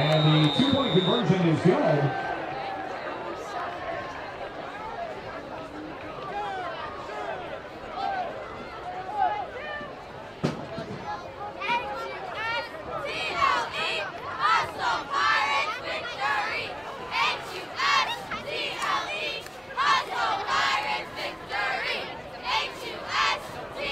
And the two-point conversion is good.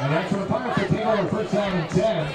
And that's for the Pirates to take over first down and 10.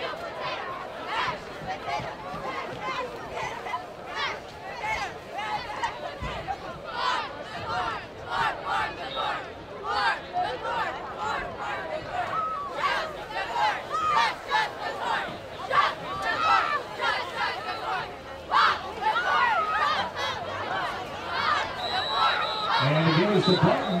And again, it's the Barrington,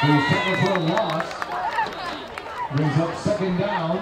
who's taken for a loss. Brings up second down.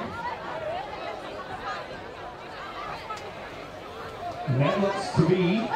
And that looks to be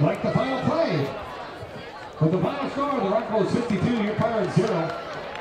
like the final play. With the final score, the Rockville 52, your Pirates 0.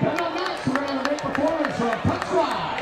Then up next, we're going to have a great performance from Palatine.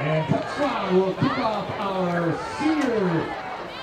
And Palatine will kick off our senior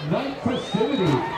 night festivities.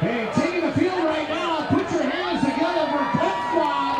Hey, taking the field right now, put your hands together for Pep Squad.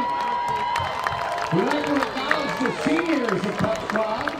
We'd like to acknowledge the seniors of Pep Squad.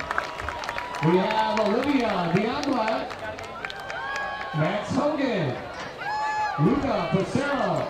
We have Olivia Diabla, Sarah Pacero,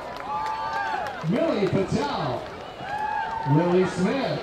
Millie Patel, Lily Smith,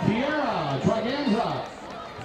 Kiera Draganza,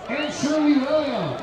and Shirley Williams.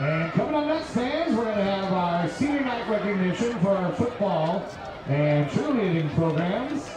And coming up next, fans, we're going to have our senior night recognition for our football and cheerleading programs.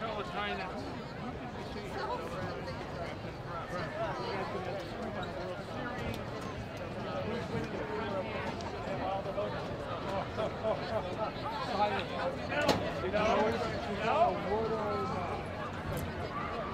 Palatine.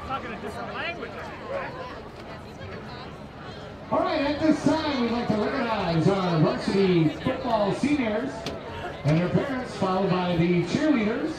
Talking a different language. All right, at this time, we'd like to recognize our varsity football seniors and their parents, followed by the cheerleaders.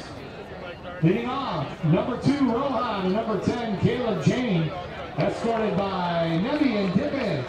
Leading off, number 2, Rohan, and number 10, Caleb Jane, escorted by Nevi and Dippin.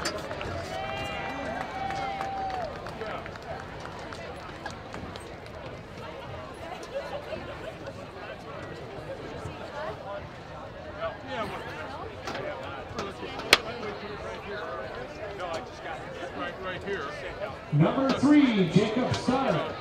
Number 3, Jacob Stark,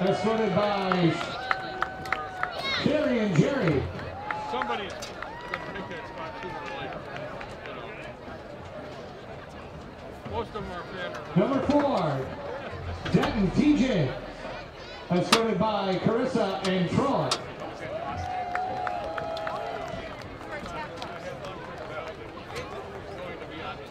escorted by Jerry and Jerry. Somebody's going to pick that spot sooner or later. Most of them are fans. Number 4, Denton TJ, escorted by Carissa and Troy.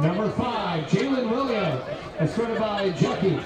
Number 5, Jalen Williams, escorted by Jackie.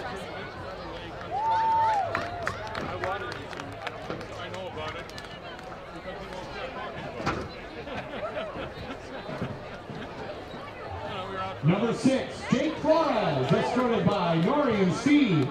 Number 6, Jake Flores, escorted by Nori and Steve.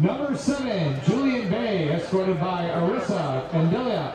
Number 7, Julian Bay, escorted by Arissa and Delia.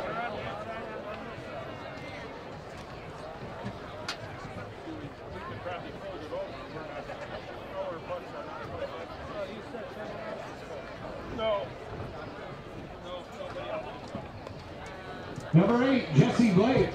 Number 8, Jesse Blake,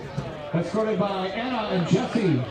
escorted by Anna and Jesse.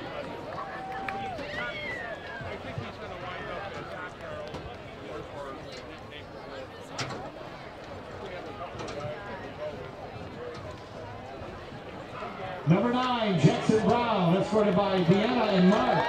Number 9, Jackson Brown, escorted by Deanna and Mark.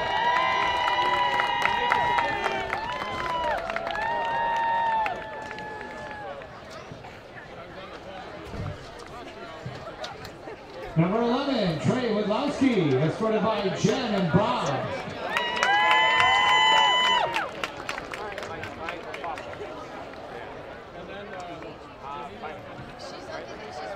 Number 11, Trey Widlowski, escorted by Jen and Bob.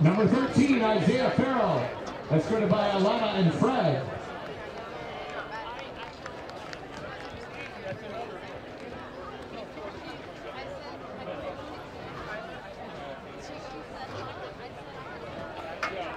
Number 13, Isaiah Farrell, escorted by Alana and Fred.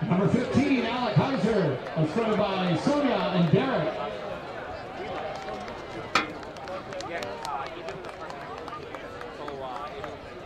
Number 15, Alec Heiser, escorted by Sonia and Derek.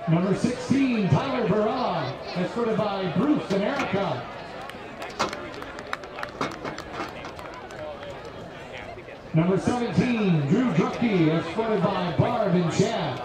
Number 16, Tyler Barella, escorted by Bruce and Erica. Number 17, Drew Drucky, escorted by Barb and Chad.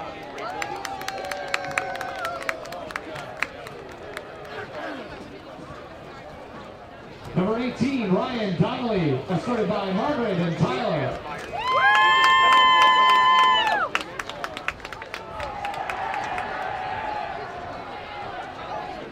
Number 18, Ryan Donnelly, escorted by Margaret and Tyler.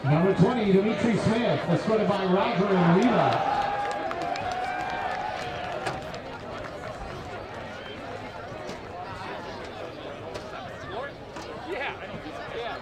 Number 20, Dimitri Smith, escorted by Roger and Rita.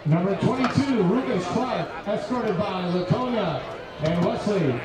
Number 22, Lucas Clark, escorted by Latonia and Wesley.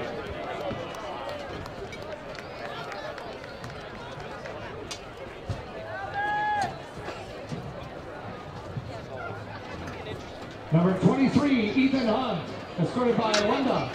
Number 23, Ethan Hunt, escorted by Wanda.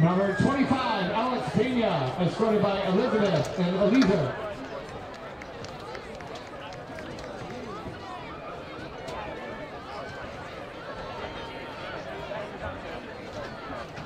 Number 25, Alex Pena, escorted by Elizabeth and Eliza.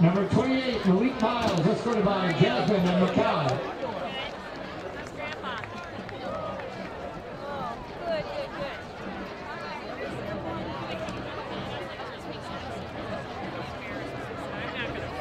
Number 28, Malik Miles, escorted by Jasmine and Mackay.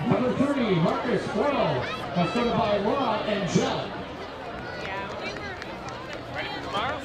Number 30, Marcus Worrell, escorted by Laura and Jeff. Ready for tomorrow?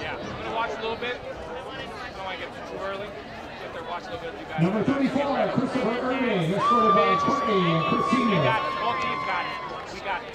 Yeah, I'm going to watch a little bit. I don't want to get too early. If they're watching a little bit of you guys. Number 34, Christopher Irving, escorted by Courtney and Christina. We got it. Both teams got it. We got it.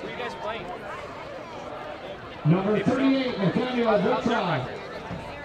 Who are you guys playing? Number 38, Nathaniel Viltron,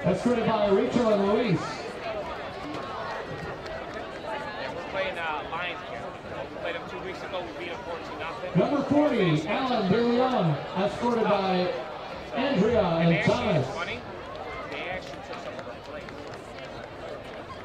escorted by Rachel and Luis. Yeah, we're playing Lions here. We played them 2 weeks ago. We beat them 14-0. Number 40, Alan De Leon, escorted by Andrea and Thomas. It's funny. They actually took some of our plays.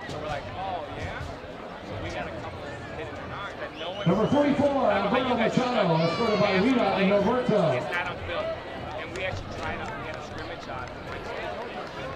So we're like, oh yeah? So we got a couple hit in their knock that no one... Number 44, Alberto Machado, escorted by Rita and Roberto. It's not on film. And we actually tried them. We had a scrimmage on Wednesday.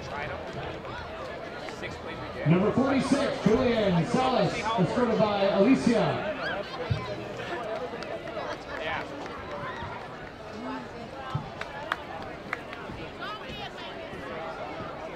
We tried them. 6 plays we did. Number 46, Julian Salas, escorted by Alicia. Yeah.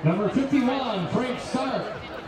Number 51, Frank Stark,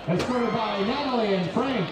escorted by Natalie and Frank.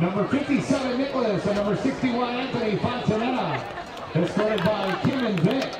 Number 57, Nicholas, and number 61, Anthony Fontanella, escorted by Kim and Vic.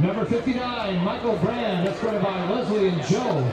Number 59, Michael Brand, escorted by Leslie and Joe.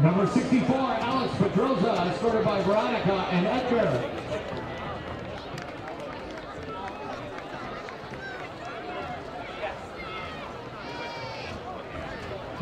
Number 64, Alex Pedroza, escorted by Veronica and Edgar.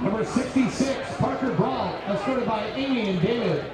Number 66, Parker Brault, escorted by Amy and David.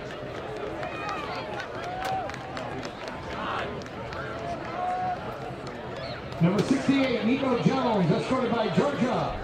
Number 68, Nico Jones, escorted by Georgia.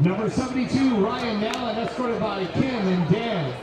Number 72, Ryan Nallen, escorted by Kim and Dan.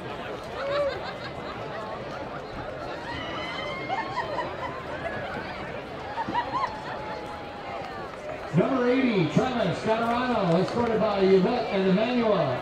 Number 80, Travis Scatterano, escorted by Yvette and Emmanuel.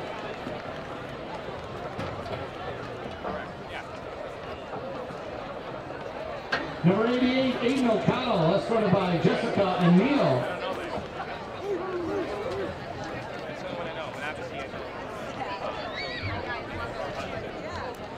Number 88, Aiden O'Connell, escorted by Jessica and Neil.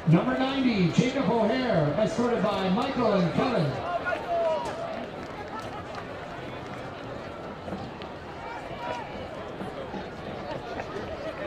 Number 90, Jacob O'Hare, escorted by Michael and Kevin.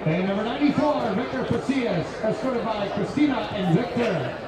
And number 94, Victor Pasillas, escorted by Christina and Victor.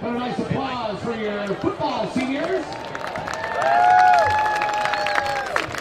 And a nice applause for your football seniors.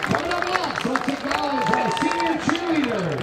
Coming up next, let's acknowledge our senior cheerleaders.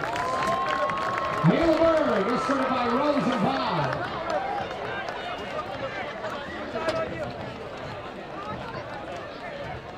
Mayla Berg, escorted by Rose and Bob.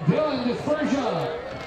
Dylan Dispersia,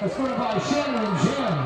escorted by Shannon and Jim.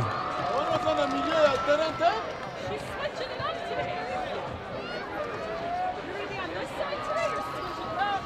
She's switching it up today. You're going to be on this side today or switching it up?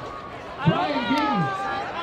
Brian Giddens,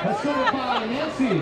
escorted by Nancy.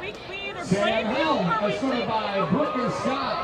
We either Sam brave you Helm, or we escorted by Brooke and Scott.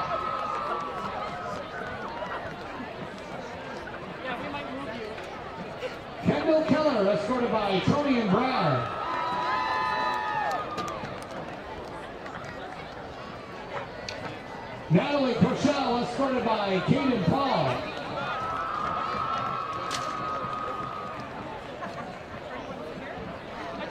Yeah, we might move you. Kendall Keller, escorted by Tony and Brad. Natalie Purcell, escorted by Kate and Paul.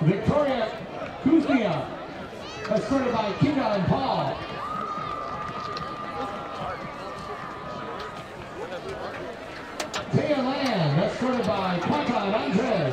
Victoria Kuzmi, escorted by Kinga and Paul. Taya Land, escorted by Palatine Andre.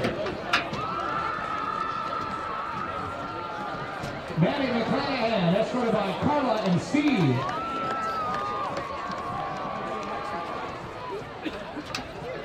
Maddie McClanahan, escorted by Carla and Steve.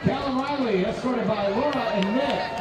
Callum Riley, escorted by Laura and Nick.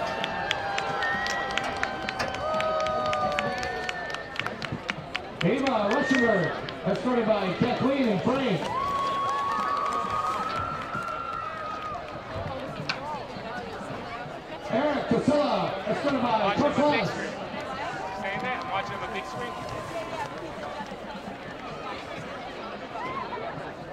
Ava Rushenberg, escorted by Kathleen and Frank. Eric Priscilla, escorted by Coach Ross. Saying that, I'm watching on a big screen.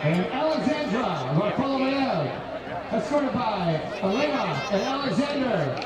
And Alexandra Bartholomew, escorted by Elena and Alexander.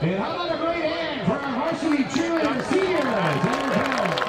And how about a great hand for our varsity cheerleader seniors and their parents?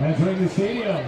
Entering the stadium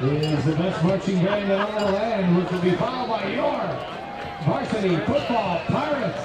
is the best marching band in all the land, which will be followed by your varsity football Pirates.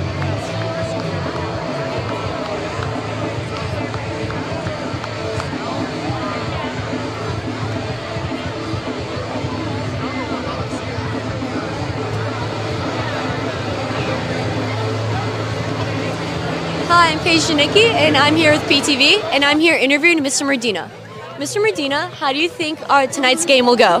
Hi, I'm Paige Janicki, and I'm here with PTV, and I'm here interviewing Mr. Medina. Mr. Medina, how do you think tonight's game will go?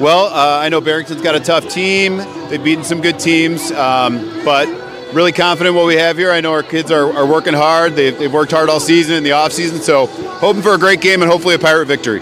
Well, I know Barrington's got a tough team. They've beaten some good teams, but really confident what we have here. I know our kids are working hard. They've worked hard all season in the off season, so hoping for a great game and hopefully a Pirate victory.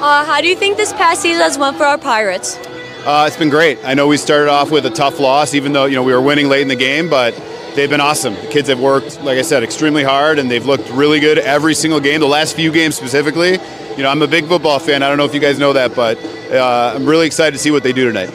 How do you think this past season has went for our Pirates? It's been great. I know we started off with a tough loss, even though we were winning late in the game, but they've been awesome. The kids have worked, like I said, extremely hard, and they've looked really good every single game. The last few games specifically. I'm a big football fan. I don't know if you guys know that, but I'm really excited to see what they do tonight.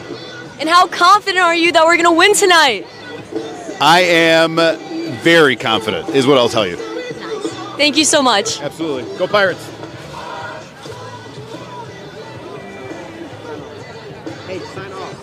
And how confident are you that we're going to win tonight? I am very confident, is what I'll tell you. Thank you so much. Absolutely. Go Pirates. Hey, sign off.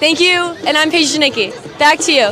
Thank you, and I'm Paige Janicki. Back to you.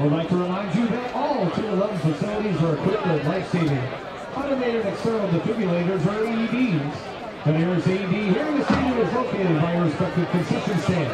We'd like to remind you that all Tier 11 facilities are equipped with life-saving automated external defibrillators or AEDs. The nearest AED here in the stadium is located by your respective concession stand.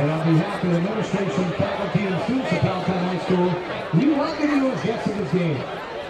And on behalf of the administration, faculty, and students of Palatine High School, we welcome you as guests of this game.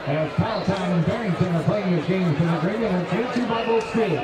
As Palatine and Barrington are playing this game for the agreement entered into by both schools.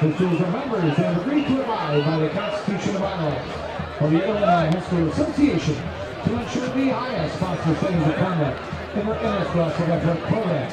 The schools are members and have agreed to abide by the Constitution of bylaws of the Illinois High School Association to ensure the highest possible settings of conduct in their NSBUS athletic programs.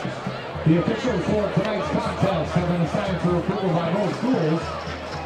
The officials for tonight's contest have been assigned for approval by both schools.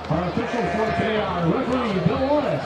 Our officials for today are referee Bill Morris,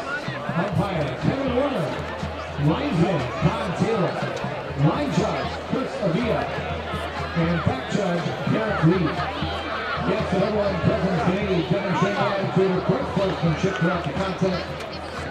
umpire Kevin Warner, linesman Tom Taylor, line judge Chris Avila, and back judge Derek Lee. Yes, and everyone present today demonstrating attitude of great sportsmanship throughout the contest.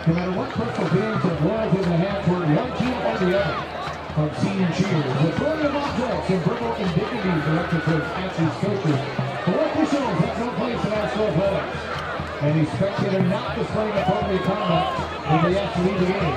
No matter what personal feelings and loyalty they have toward one team or the other. From senior cheers, the throwing of objects and verbal indignities directed towards athletes, coaches, or officials have no place in our school athletics. Any spectator not displaying appropriate conduct will be asked to leave the game.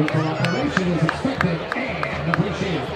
Your cooperation is expected and appreciated.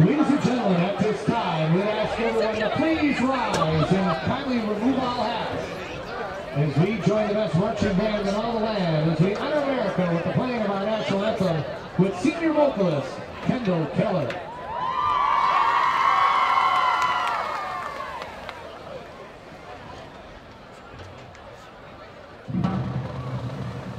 Ladies and gentlemen, at this time, we'll ask everyone to please rise and kindly remove all hats as we join the best marching band in all the land as we honor America with the playing of our national anthem with senior vocalist Kendall Keller.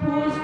Whose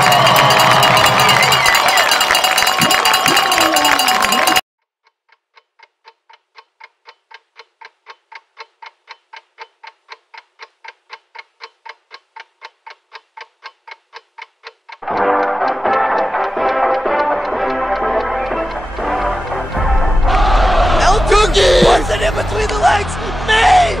it in between the legs. Me!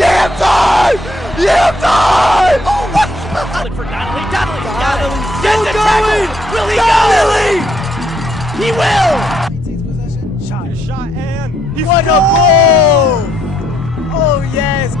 Yam time! Yam time! Oh my God! For Donnelly. Donnelly's got it. Still Gets a going! tackle. Will he Donnelly! He will! Shot and what a move! Oh yes!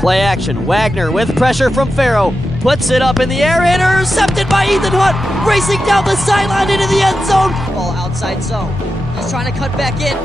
Play action. Wagner with pressure from Farrow. Puts it up in the air. Intercepted by Ethan Hunt. Racing down the sideline into the end zone. Ball outside zone. He's trying to cut back in.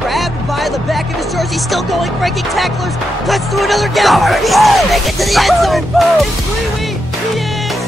Grabbed by the back of his jersey. Still going. Breaking tacklers. Cuts through another gap. He's going to make it to the end zone. It's Lee. He is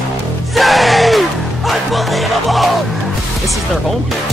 saved! Unbelievable! This is their home here.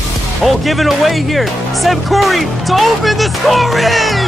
Oh, given away here. Sam Corey to open the scoring!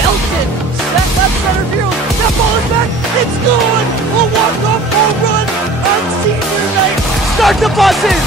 Belton, that left center field. That ball is back. It's gone. A walk-off home run on senior night. Start the buses!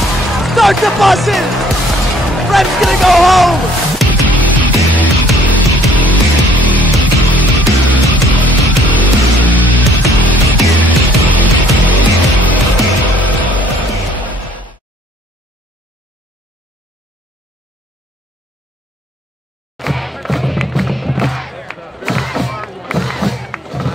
Start the buses! Fred's gonna go home!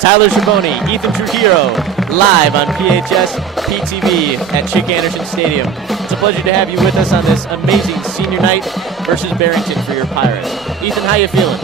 Tyler Schiavone, Ethan Trujillo, live on PHS PTV at Chick Anderson Stadium. It's a pleasure to have you with us on this amazing senior night versus Barrington for your Pirates. Ethan, how you feeling?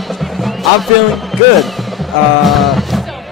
I'm feeling good.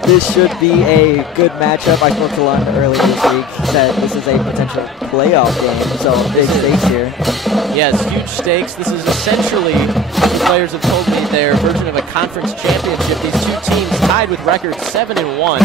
This should be a good matchup. I spoke to Lund earlier this week, said this is a potential playoff game, so big stakes here. Yes, huge stakes. This is essentially, the players have told me, their version of a conference championship. These two teams tied with records 7-1.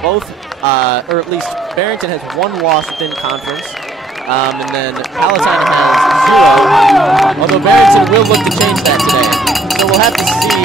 Both, or at least Barrington has one loss within conference, and then Palatine has 0. Although Barrington will look to change that today. So we'll have to see.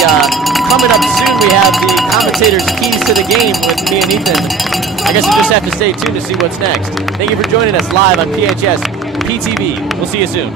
Coming up soon, we have the commentators' keys to the game with me and Ethan. I guess you just have to stay tuned to see what's next. Thank you for joining us live on PHS PTV. We'll see you soon.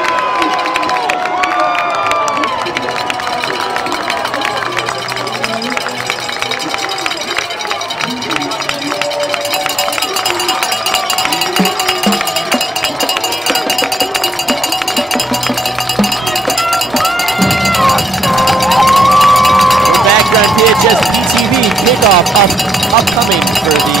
Upcoming for the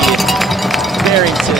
Barrington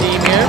team here.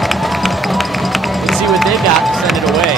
Let's see what they got to send it away.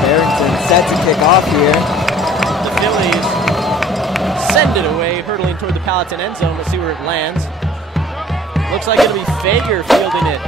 Barrington set to kick off here. The Phillies send it away, hurtling toward the Palatine end zone. Let's see where it lands. Looks like it'll be Fager fielding it.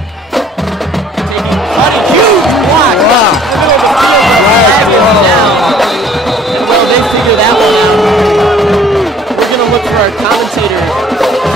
Taking a huge block in the middle of the field. Down. And well, they figured that one out. We're going to look for our commentator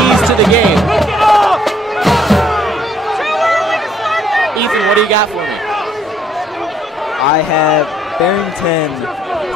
keys to the game. Ethan, what do you got for me? I have Barrington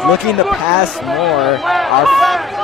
looking to pass more. Our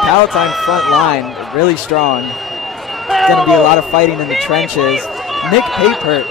Palatine front line really strong. It's going to be a lot of fighting in the trenches. Nick Papert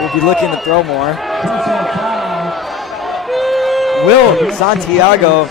will be looking to throw more. Will Santiago,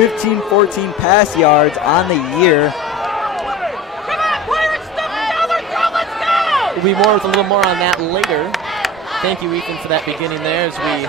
15-14 pass yards on the year. Come on, Pirates, step together, go, let's go! We'll be more with a little more on that later. Thank you, Ethan, for that beginning there as we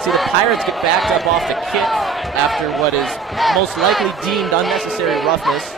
see the Pirates get backed up off the kick after what is most likely deemed unnecessary roughness.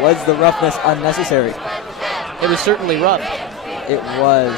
Was the roughness unnecessary? It was certainly rough. It was.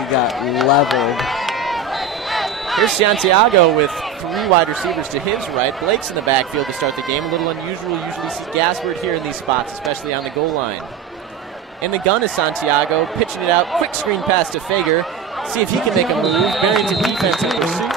He got leveled. Here's Santiago with 3 wide receivers to his right. Blake's in the backfield to start the game. A little unusual. Usually see Gaspard here in these spots, especially on the goal line. In the gun is Santiago, pitching it out. Quick screen pass to Fager. See if he can make a move. Barrington defense in pursuit.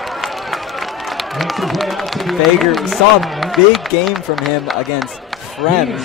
Fager, we saw a big game from him against Frem.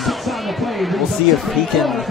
We'll see if he can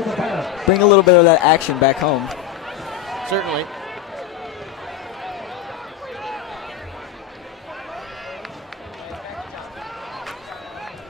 bring a little bit of that action back home. Certainly.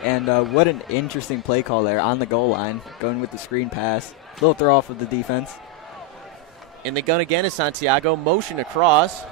And what an interesting play call there on the goal line, going with the screen pass. Little throw off of the defense. In the gun again is Santiago, motion across.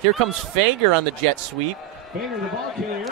Here comes Fager on the jet sweep. Fager, the ball carrier,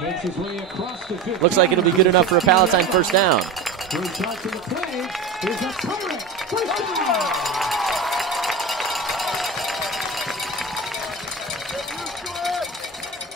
makes his way across the 50. Looks like it'll be good enough for a Palatine first down. First shot to the play is a Pirate first down.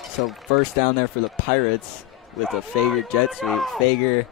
So first down there for the Pirates with a Fager jet sweep. Fager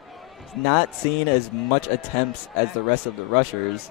not seen as much attempts as the rest of the rushers,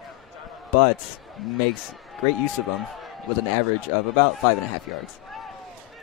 but makes great use of them with an average of about 5.5 yards.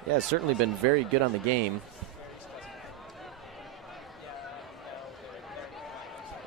Yeah, it's certainly been very good on the game.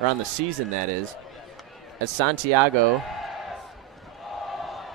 Or on the season, that is. As Santiago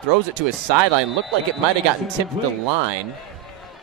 throws it to his sideline. Looked like it might have gotten tipped the line,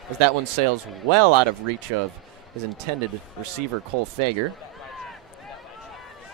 as that one sails well out of reach of his intended receiver, Cole Fager.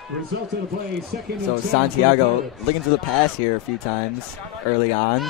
Result of the play, second So and 10 Santiago looking to the pass here a few times early on.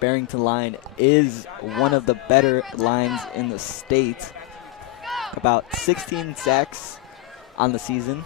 Barrington line is one of the better lines in the state. About 16 sacks on the season.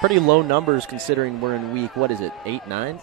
Pretty low numbers considering we're in week, what is it, 8, 9?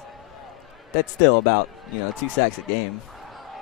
That's still about, 2 sacks a game.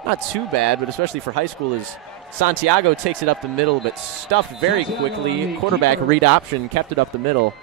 Not too bad, but especially for high school, is Santiago takes it up the middle, but stuffed very quickly. Quarterback read option, kept it up the middle.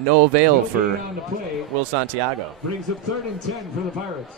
No avail for Will Santiago. Brings up 3rd and 10 for the Pirates.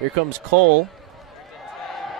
Here comes Cole,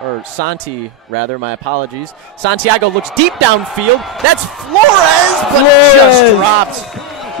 or Santi, rather, my apologies. Santiago looks deep downfield. That's Flores, but just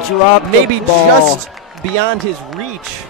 dropped. Maybe just beyond his reach.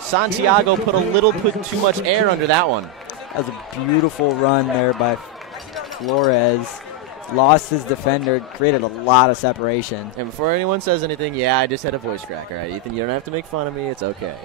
Santiago put too much air under that one. That was a beautiful run there by Flores. Lost his defender, created a lot of separation. And before anyone says anything, yeah, I just had a voice crack. All right, Ethan, you don't have to make fun of me. It's okay.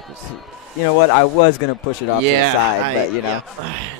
You know what? I was going to push it off to the side, but,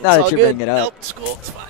now that you're bringing it up. Nope, it's cool. It's fine.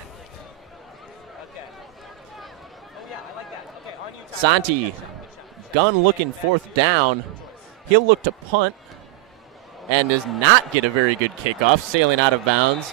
Santi, gun looking 4th down. He'll look to punt and does not get a very good kickoff, sailing out of bounds.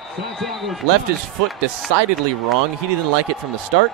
Left his foot decidedly wrong. He didn't like it from the start.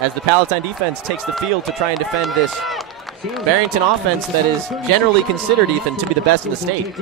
As the Palatine defense takes the field to try and defend this Barrington offense that is generally considered, Ethan, to be the best in the state.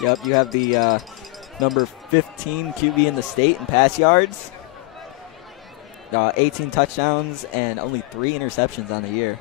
Yep, you have the number 15 QB in the state in pass yards. 18 touchdowns and only 3 interceptions on the year.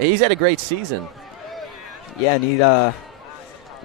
He's had a great season. Yeah, and he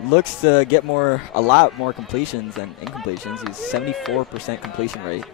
looks to get a lot more completions than incompletions. He's 74% completion rate.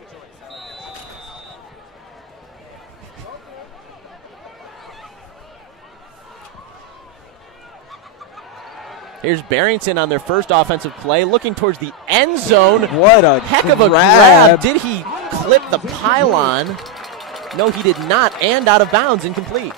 Here's Barrington on their first offensive play, looking towards the end zone. What a heck of a grab. Did he clip the pylon? No, he did not, and out of bounds, incomplete.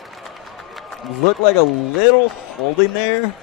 Looked like a little holding there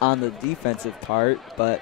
on the defensive part, but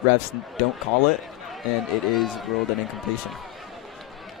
refs don't call it, and it is ruled an incompletion.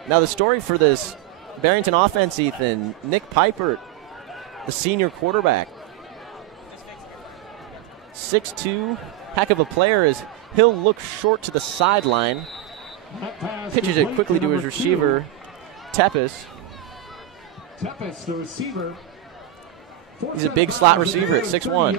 Now the story for this Barrington offense, Ethan, Nick Piper, the senior quarterback. 6'2", heck of a player, as he'll look short to the sideline. Pitches it quickly to his receiver, Tepes. Tepes, the receiver. He's a big slot receiver at 6'1".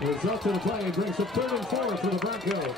Result of the play brings up 3rd and 4 for the Broncos.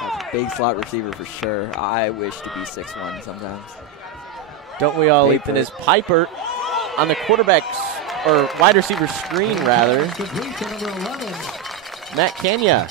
That's a big slot receiver for sure. I wish to be 6'1" sometimes. Don't we all, Ethan? As Piper on the quarterback's, or wide receiver screen, rather. Matt Kenya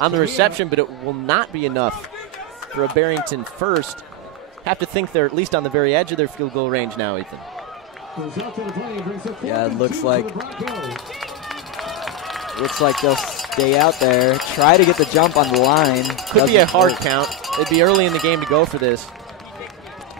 on the reception, but it will not be enough for a Barrington first. Have to think they're at least on the very edge of their field goal range now, Ethan. Yeah, it looks like they'll stay out there, try to get the jump on the line. Could be a hard count. It'd be early in the game to go for this.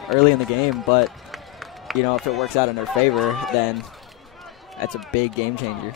Early in the game, but you know, if it works out in their favor, then that's a big game changer.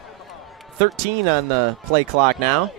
13 on the play clock now.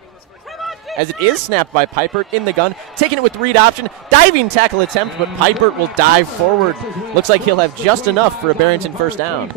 As it is snapped by Pipert in the gun, taking it with read option, diving tackle attempt, but Pipert will dive forward. Looks like he'll have just enough for a Barrington first down.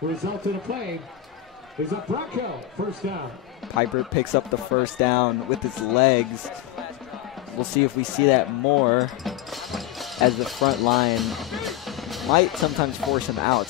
Result of the play is a Bronco first down. Pipert picks up the first down with his legs. We'll see if we see that more, as the front line might sometimes force him out.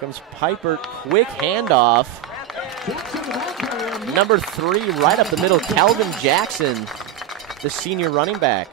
Comes Pipert, quick handoff. Number 3 right up the middle, Calvin Jackson, the senior running back.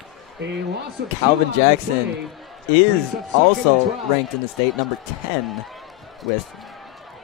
Calvin Jackson is also ranked in the state, number 10, with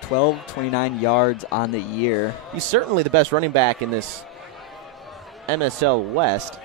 1229 yards on the year. He's certainly the best running back in this MSL West.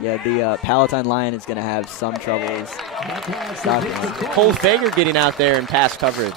Yeah, the Palatine line is going to have some troubles stopping him. Cole Fager getting out there in pass coverage.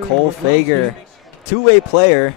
Cole Fager, two-way player.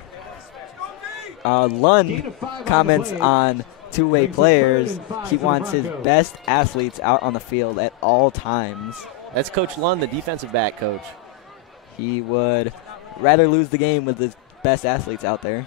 Lund comments on two-way players. He wants his best athletes out on the field at all times. That's Coach Lund, the defensive back coach. He would rather lose the game with his best athletes out there.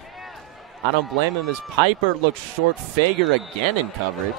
I don't blame him as Piper looks short. Fager again in coverage.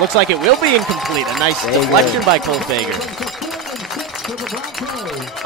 Looks like it will be incomplete. A nice deflection by Cole Fager.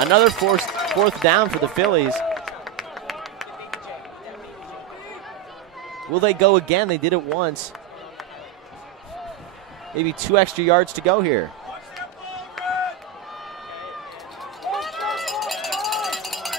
Another fourth down for the Phillies. Will they go again? They did it once. Maybe 2 extra yards to go here.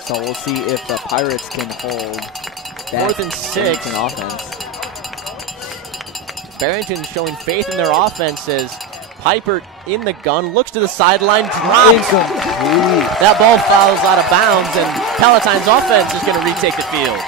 So we'll see if the Pirates can hold that 4th and 6 offense. Barrington showing faith in their offense as Piper in the gun, looks to the sideline, drops. That ball fouls out of bounds, and Palatine's offense is going to retake the field.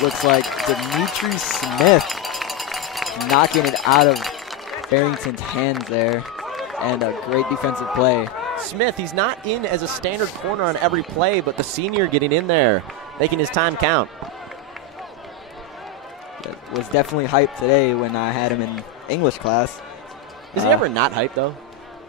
Looks like Dimitri Smith knocking it out of Barrington's hands there, and a great defensive play. Smith, he's not in as a standard corner on every play, but the senior getting in there, making his time count. It was definitely hyped today when I had him in English class. Is he ever not hyped, though?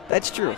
That's true.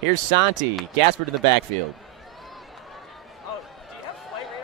Here's Santi, Gaspard in the backfield.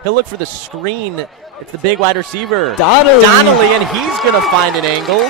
He'll look for the screen. It's the big wide receiver, Donnelly, and he's going to find an angle.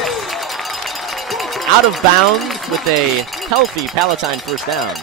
Out of bounds with a healthy Palatine first down.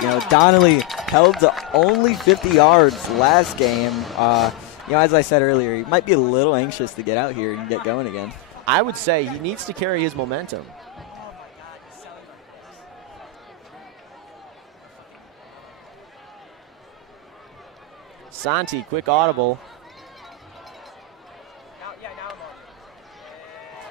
You know, Donnelly held to only 50 yards last game. You know, as I said earlier, he might be a little anxious to get out here and get going again. I would say he needs to carry his momentum. Santi, quick audible.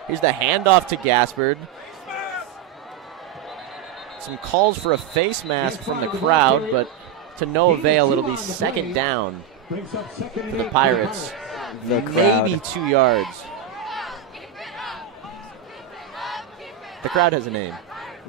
Here's the handoff to Gaspard. Some calls for a face mask from the crowd, but to no avail. It'll be second down for the Pirates. The crowd. Maybe 2 yards. The crowd has a name.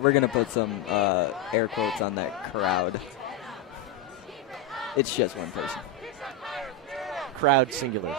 We're going to put some air quotes on that crowd. It's just one person. Crowd singular.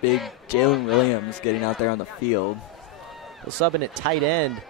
Big Jalen Williams getting out there on the field. He'll sub in at tight end.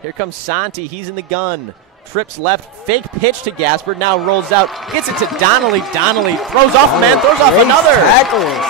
Here comes Santi. He's in the gun. Trips left, fake pitch to Gaspard, now rolls out, gets it to Donnelly. Donnelly throws off a man, throws off another.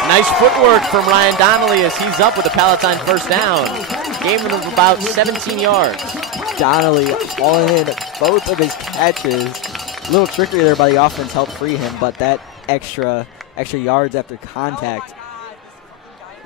Nice footwork from Ryan Donnelly as he's up with a Palatine first down. Gain of about 17 yards. Donnelly falling in both of his catches. A little trickery there by the offense helped free him, but that extra extra yards after contact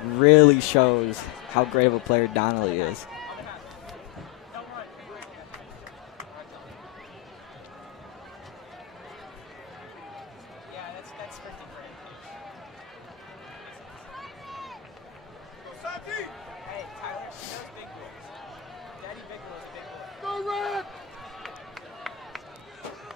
really shows how great of a player Donnelly is.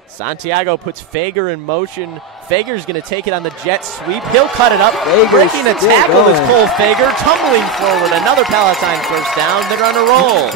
Santiago puts Fager in motion. Fager's going to take it on the jet sweep. He'll cut it up. Fager's breaking a tackle going. is Cole Fager, tumbling forward. Another Palatine first down. They're on a roll.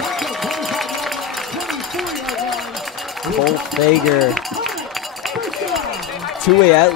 Cole Fager.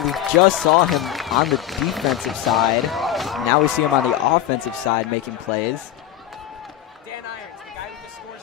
We just saw him on the defensive side. Now we see him on the offensive side making plays.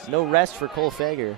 No rest for Cole Fager.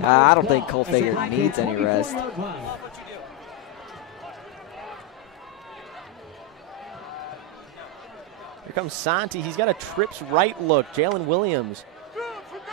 I don't think Cole Fager needs any rest. Here comes Santi. He's got a trips right look. Jalen Williams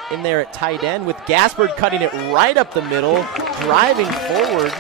in there at tight end with Gaspard cutting it right up the middle, driving forward.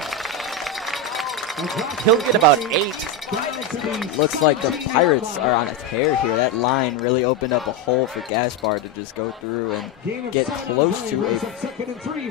He'll get about 8. Looks like the Pirates are on a tear here. That line really opened up a hole for Gaspard to just go through and get close to a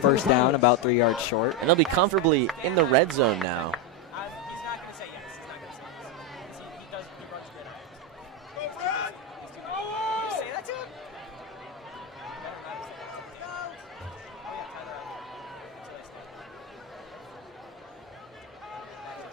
first down, about 3 yards short. And they'll be comfortably in the red zone now.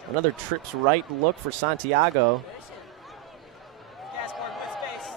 Another trips right look for Santiago.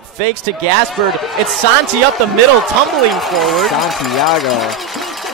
Fakes to Gaspard. It's Santi up the middle, tumbling forward. Santiago.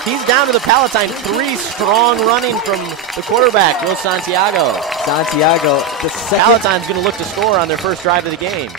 He's down to the Palatine. 3 strong running from the quarterback, Will Santiago. Santiago, the second. Palatine's going to look to score on their first drive of the game.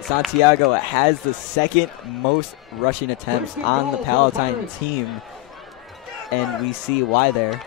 Santiago has the second most rushing attempts on the Palatine team, and we see why there.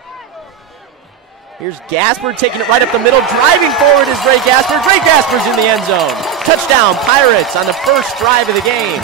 Here's Gaspard taking it right up the middle. Driving forward is Ray Gaspard. Ray Gaspard's in the end zone. Touchdown, Pirates on the first drive of the game.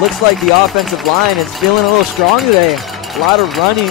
Looks like the offensive line is feeling a little strong today. A lot of running,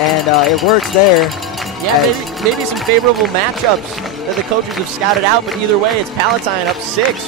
and it works there. Yeah, maybe some favorable matchups that the coaches have scouted out, but either way, it's Palatine up 6.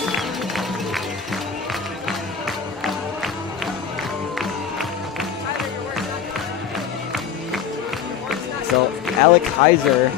So Alec Heiser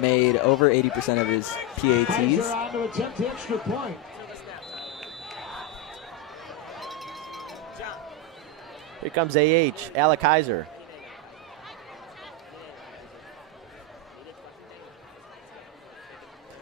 made over 80% of his PATs. Here comes AH, Alec Heiser.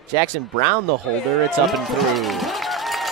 Jackson Brown, the holder. It's up and through.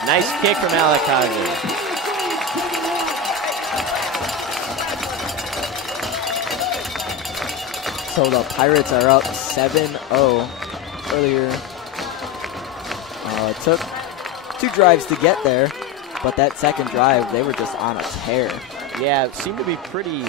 Nice kick from Alec Heiser. So the Pirates are up 7-0 earlier. It took 2 drives to get there, but that second drive, they were just on a tear. Yeah, it seemed to be pretty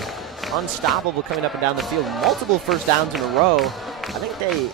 unstoppable coming up and down the field. Multiple first downs in a row. I think they,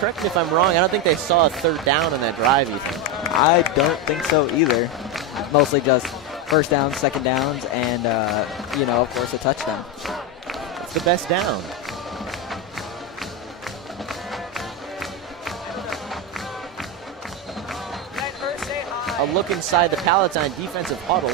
correct me if I'm wrong, I don't think they saw a third down on that drive, Ethan. I don't think so either. Mostly just first downs, second downs, and, of course, a touchdown. It's the best down. A look inside the Palatine defensive huddle.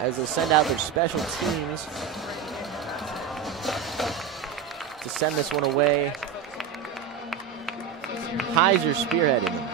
As they'll send out their special teams to send this one away. Heiser spearheading him.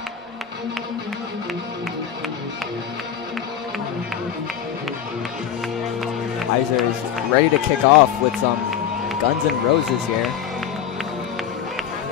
Heiser is ready to kick off with some Guns N' Roses here.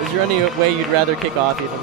Is there any way you'd rather kick off, Ethan?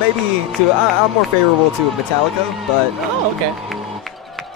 Maybe I'm more favorable to Metallica, but oh, okay.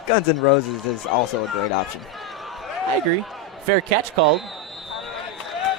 Guns N' Roses is also a great option. I agree. Fair catch called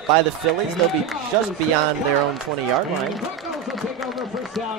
by the Phillies. They'll be just beyond their own 20-yard line.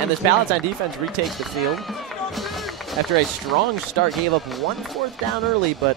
And this Palatine defense retakes the field. After a strong start, gave up 1 fourth down early, but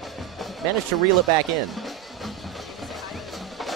managed to reel it back in.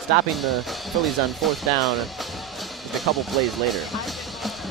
Stopping the Phillies on 4th down just a couple plays later.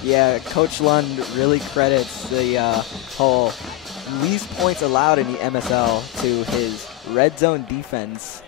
Yeah, Coach Lund really credits the whole least points allowed in the MSL to his red zone defense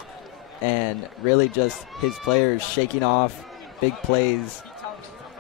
and really just his players shaking off big plays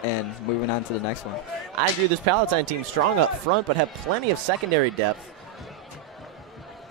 and moving on to the next one. I agree, this Palatine team strong up front but have plenty of secondary depth.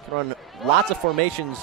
Can run lots of formations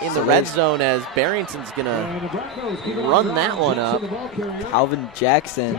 in the red zone as Barrington's going to run that one up. Calvin Jackson,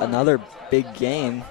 another big game.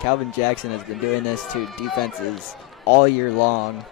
Calvin Jackson has been doing this to defenses all year long,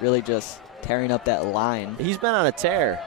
really just tearing up that line. He's been on a tear.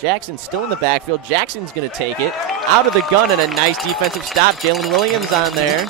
Jackson's still in the backfield. Jackson's going to take it out of the gun, and a nice defensive stop. Jalen Williams on there,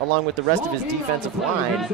along with the rest of his defensive line.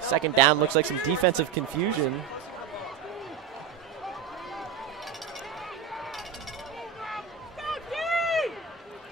Second down, looks like some defensive confusion.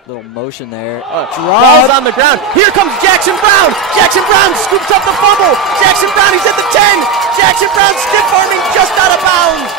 Little motion there. Ball's on the ground. Here comes Jackson Brown. Jackson Brown scoops up the fumble. Jackson Brown, he's at the 10. Jackson Brown stiff arming just out of bounds.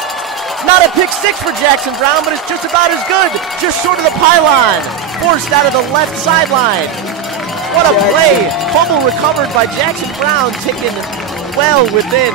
Not a pick six for Jackson Brown, but it's just about as good. Just short of the pylon. Forced out of the left sideline. What a play. Fumble recovered by Jackson Brown, taken well within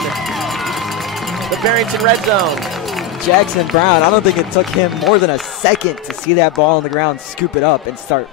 the Barrington red zone. Jackson Brown, I don't think it took him more than a second to see that ball on the ground, scoop it up, and start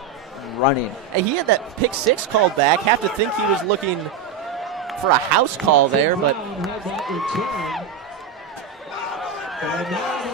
running. And he had that pick six called back. Have to think he was looking for a house call there, but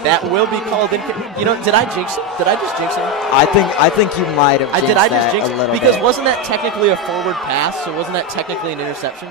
that will be called in. You know, did I jinx him? Did I just jinx him? I think you might have jinxed that a little bit. Because wasn't that technically a forward pass? So wasn't that technically an interception?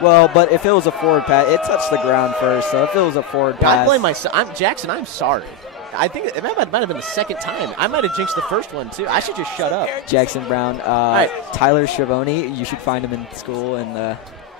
Well, but if it was a forward pass, it touched the ground first. So if it was a forward pass, I blame myself. Jackson, I'm sorry. I think it might have been the second time. I might have jinxed the first one too. I should just shut up. Jackson Brown, right. Tyler Schiavone, you should find him in school and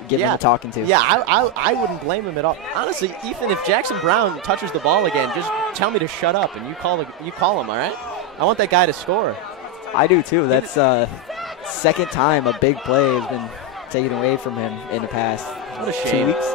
give him a talking to. Yeah, I wouldn't blame him at all. Honestly, Ethan, if Jackson Brown touches the ball again, just tell me to shut up and you call him. All right? I want that guy to score. I do too. That's second time a big play has been taken away from him in the past what a shame. 2 weeks.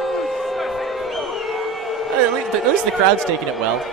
At least the crowd's taking it well.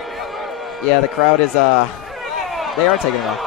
Yeah, the crowd is, they are taking it well.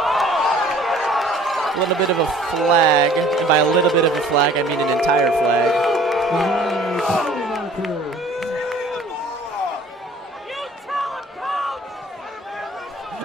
A little bit of a flag, and by a little bit of a flag, I mean an entire flag.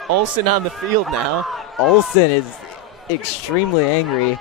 Olsen on the field now. Olsen is extremely angry.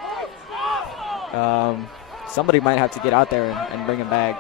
Somebody might have to get out there and bring him back.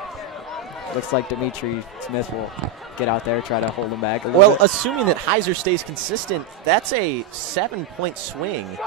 Looks like Dimitri Smith will get out there, try to hold him back a little bit. Assuming that Heiser stays consistent, that's a 7-point swing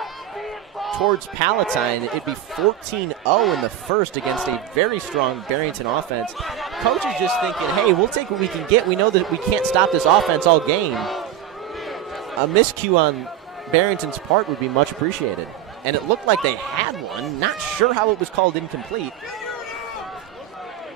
towards Palatine. It'd be 14-0 in the first against a very strong Barrington offense. Coach is just thinking, hey, we'll take what we can get. We know that we can't stop this offense all game. A miscue on Barrington's part would be much appreciated. And it looked like they had one. Not sure how it was called incomplete.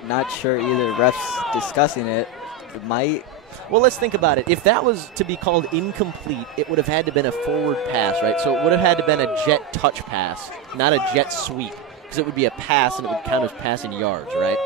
Not sure either. Refs discussing it. It might. Well, let's think about it. If that was to be called incomplete, it would have had to been a forward pass, right? So it would have had to been a jet touch pass, not a jet sweep, because it would be a pass and it would count as passing yards, right?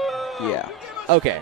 Yeah. Okay.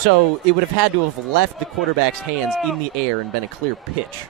So it would have had to have left the quarterback's hands in the air and been a clear pitch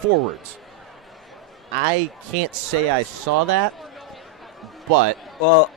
forwards. I can't say I saw that, but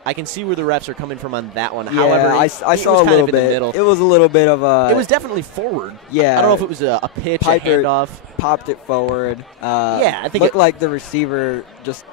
I can see where the refs are coming from on that one. Yeah, however, I saw a little bit. It was a little bit of a. It was definitely forward. Yeah. I don't know if it was a pitch, a handoff. Popped it forward. Yeah, I think looked like the receiver just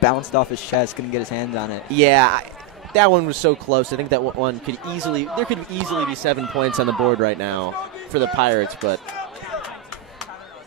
bounced off his chest, couldn't get his hands on it. Yeah, that one was so close. I think that one could easily be 7 points on the board right now for the Pirates, but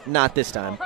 not this time.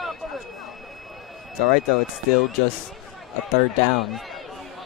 It's all right, though. It's still just a third down.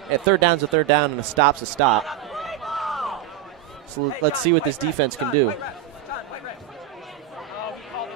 Yeah, third down's a third down, and a stop's a stop. So let's see what this defense can do.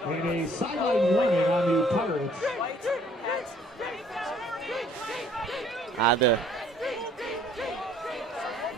And a sideline warning on the Pirates.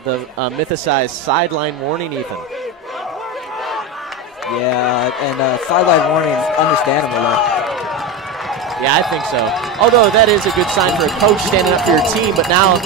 The mythicized sideline warning, Ethan. Yeah, and sideline warning, understandable though. Yeah, I think so. Although that is a good sign for a coach standing up for your team, but now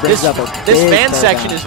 brings up a this big fan section is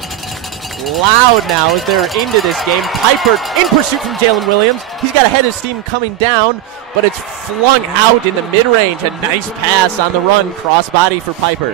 loud now as they're into this game. Piper in pursuit from Jalen Williams. He's got a head of steam coming down, but it's flung out in the mid-range. A nice pass on the run, crossbody for Piper.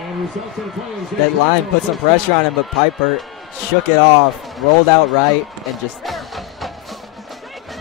That line put some pressure on him, but Piper shook it off, rolled out right, and just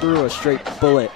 threw a straight bullet.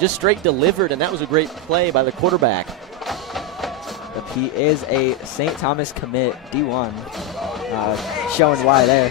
Just straight delivered, and that was a great play by the quarterback. He is a St. Thomas commit, D1, showing why there.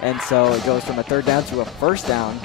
And so it goes from a 3rd down to a 1st down.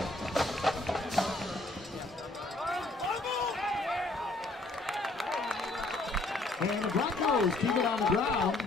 And the Broncos keep it on the ground.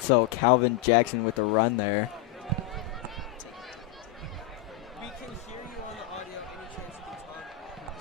So Calvin Jackson with the run there.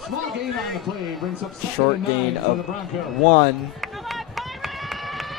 Small gain on the play brings up Short gain of 1.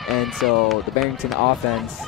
And so the Barrington offense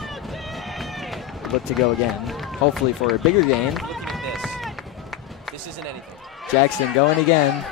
look to go again, hopefully for a bigger gain. This isn't anything. Jackson going again,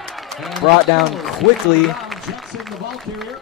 brought down quickly. Jackson, the ball carrier,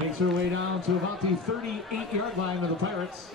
makes her way down to about the 38-yard line of the Pirates.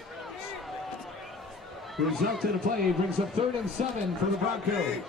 Result of the play brings up 3rd and 7 for the Broncos.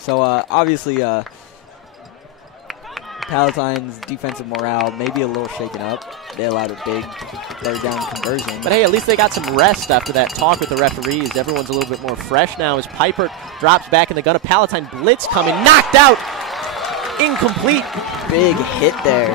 So obviously Palatine's defensive morale may be a little shaken up. They allowed a big 3rd down conversion. But hey, at least they got some rest after that talk with the referees. Everyone's a little bit more fresh now as Piper drops back in the gun. A Palatine blitz coming, knocked out, incomplete. Big hit there.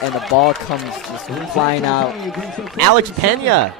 And the ball comes just flying out. Alex Pena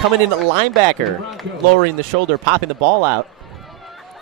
coming in at linebacker, lowering the shoulder, popping the ball out,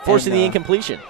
forcing the incompletion.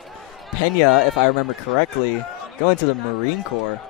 Pena, if I remember correctly, going to the Marine Corps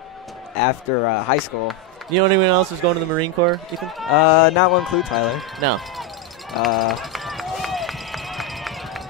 after high school. You know anyone else who's going to the Marine Corps, Ethan? Not one clue, Tyler. No.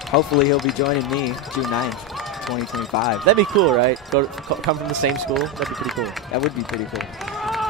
Hopefully he'll be joining me June 9th, 2025. That'd be cool, right? Come from the same school? That'd be pretty cool. That would be pretty cool.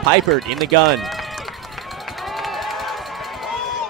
Piper in the gun.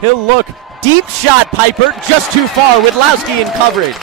He'll look. Deep shot, Piper, just too far. Widlowski in coverage.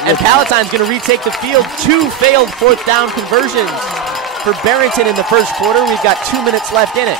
And Palatine's going to retake the field. 2 failed 4th down conversions for Barrington in the 1st quarter. We've got 2 minutes left in it.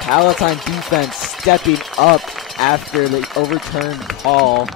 Palatine defense stepping up after the overturned call.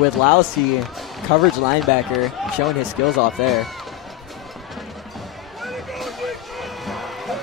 Widlowski, coverage linebacker, showing his skills off there.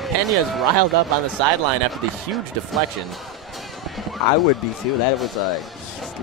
Pena's riled up on the sideline after the huge deflection. I would be too. That was a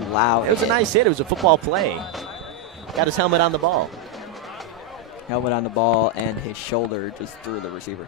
loud. It was a nice hit. It was a football play. Got his helmet on the ball. Helmet on the ball and his shoulder just through the receiver.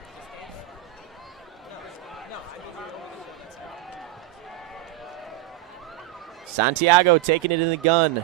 Santiago taking it in the gun.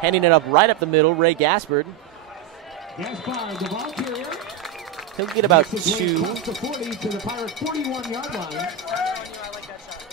Handing it up right up the middle. Ray Gaspard. Gaspard, the ball carrier. He'll get about 2. Close to 40 to the Pirates' 41-yard line.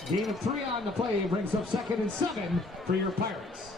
Gain of 3 on the play brings up 2nd and 7 for your Pirates.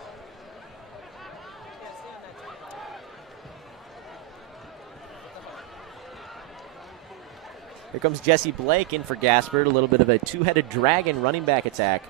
Here comes Jesse Blake in for Gaspard. A little bit of a 2-headed dragon running back attack.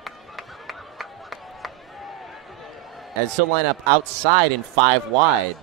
As he'll line up outside in 5 wide.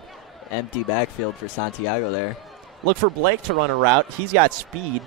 Empty backfield for Santiago there. Look for Blake to run a route. He's got speed.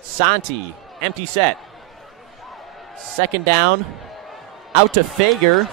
Santi, empty set. 2nd down. Out to Fager.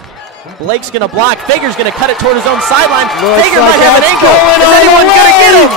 Blake's going to block. Fager's going to cut it toward his own sideline. Fager might have an ankle. Is anyone going to get him?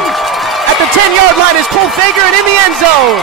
At the 10-yard line is Cole Fager and in the end zone.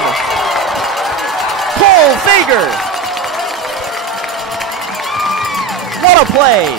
Cole Fager. What a play.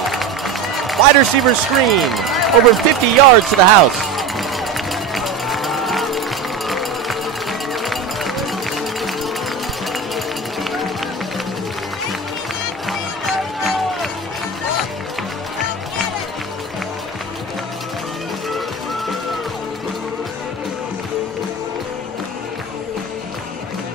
Wide receiver screen. Over 50 yards to the house.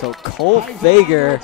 So Cole Fager,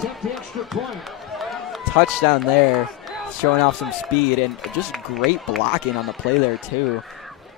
touchdown there showing off some speed and just great blocking on the play there too.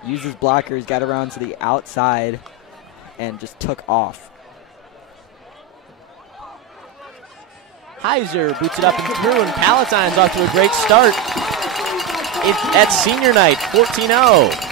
Used his blockers, got around to the outside, and just took off. Heiser boots it up and through, and Palatine's off to a great start. At senior night, 14-0.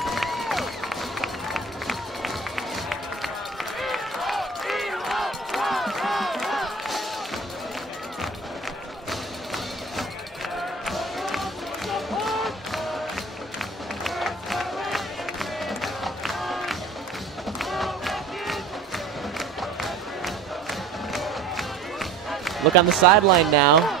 Look on the sideline now.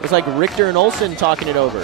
It's like Richter and Olsen talking it over.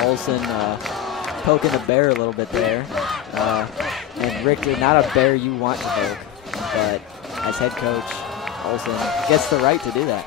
Olsen poking the bear a little bit there. And Richter, not a bear you want to poke, but as head coach, Olsen gets the right to do that.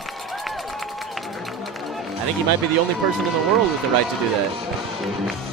I think he might be the only person in the world with the right to do that.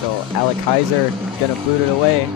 So Alec Heiser gonna boot it away.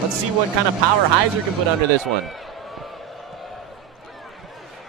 Let's see what kind of power Heiser can put under this one.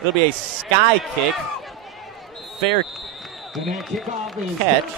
It'll be a sky kick. Fair catch.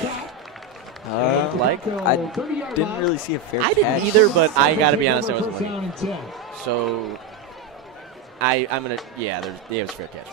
I didn't really see a fair catch. I didn't either, but I gotta be honest, I wasn't looking. So I'm gonna, yeah, it was a fair catch.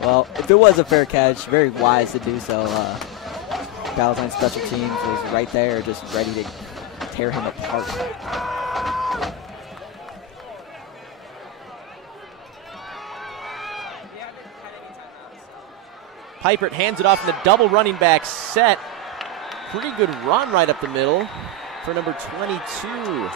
Well, if it was a fair catch, very wise to do so. Palatine special teams was right there, just ready to tear him apart. Pipert hands it off in the double running back set. Pretty good run right up the middle for number 22.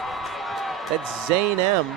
That's Zane M.,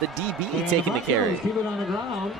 the DB, taking the carry. Keep it on the ground.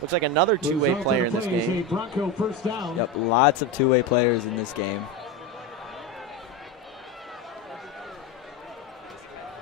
Looks like another two-way player in this game. Bronco first down. Yep, lots of two-way players in this game.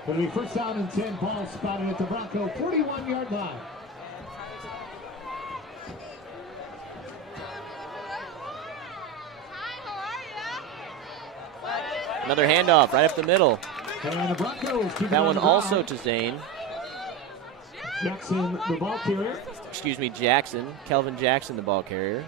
It'll be first down and 10. Ball spotted at the Bronco 41-yard line. Another handoff right up the middle. And the Broncos keep That it one on the also ground. to Zane. Jackson, the ball carrier. Excuse me, Jackson. Kelvin Jackson, the ball carrier.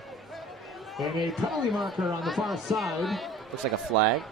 And a penalty marker on the far side. Looks like a flag.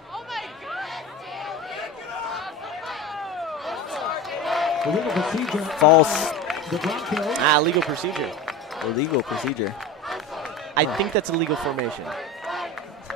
Illegal procedure. False. The Broncos. Legal procedure. Illegal procedure. I think that's a legal formation.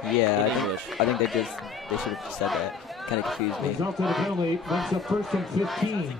Yeah, In English. I think they should have just said that. Kind of confused me. Result of the penalty. That's a first and 15.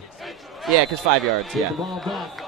Yeah, because 5 yards, The yeah. ball back.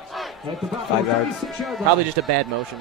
At the Broncos 5 yards. 36-yard line. Probably just a bad motion.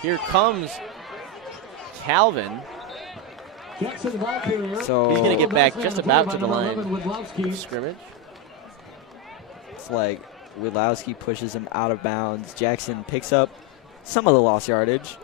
Here comes Calvin. Jackson, the ball carrier. So He's going to get back just about to the line. Widlowski. of scrimmage. it's like Widlowski pushes him out of bounds. Jackson picks up some of the lost yardage.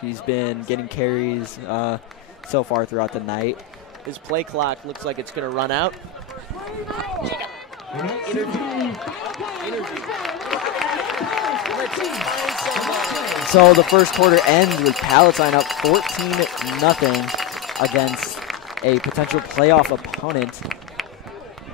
He's been getting carries so far throughout the night. His play clock looks like it's going to run out. So the first quarter ends with Palatine up 14-0 against a potential playoff opponent.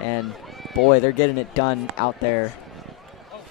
And boy, they're getting it done out there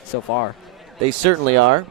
so far. They certainly are.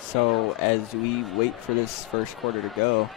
So as we wait for this first quarter to go,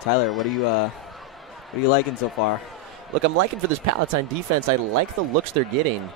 Tyler, what are you What are you liking so far? Look, I'm liking for this Palatine defense. I like the looks they're getting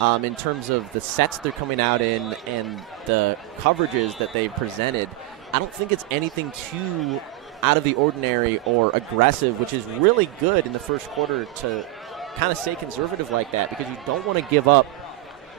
in terms of the sets they're coming out in and the coverages that they've presented. I don't think it's anything too out of the ordinary or aggressive, which is really good in the first quarter to kind of stay conservative like that because you don't want to give up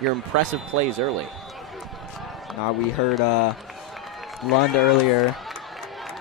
your impressive plays early. We heard Lund earlier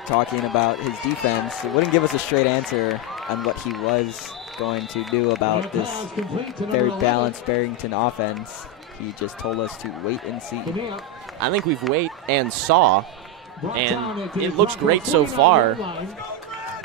talking about his defense. He wouldn't give us a straight answer on what he was going to do about this very balanced Barrington offense. He just told us to wait and see. I think we've wait and saw, and it looks great so far.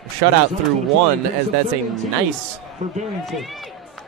Shutout through one, as that's a nice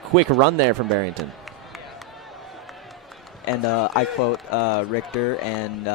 quick run there from Barrington. And I quote Richter and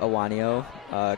Awanio,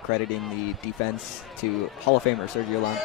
crediting the defense to Hall of Famer Sergio Lund.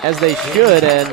As they should, and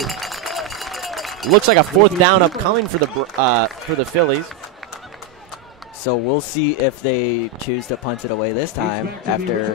looks like a fourth down upcoming for the Phillies. So we'll see if they choose to punt it away this time after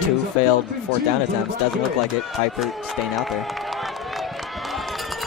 2 failed fourth down attempts. Doesn't look like it. Piper staying out there.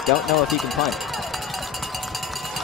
Don't know if he can punt.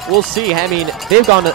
We'll see. I mean, they've gone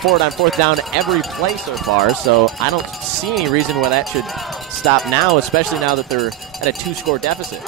forward on fourth down every play so far, so I don't see any reason why that should stop now, especially now that they're at a 2-score deficit.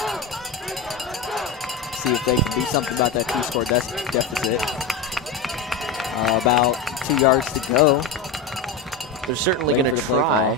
See if they can do something about that 2-score deficit. About 2 yards to go. They're certainly going to try.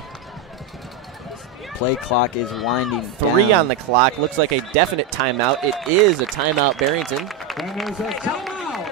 Play clock is winding 3 down. on the clock. Looks like a definite timeout. It is a timeout, Barrington. And there's a timeout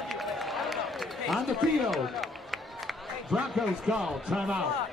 on the field. Broncos call timeout.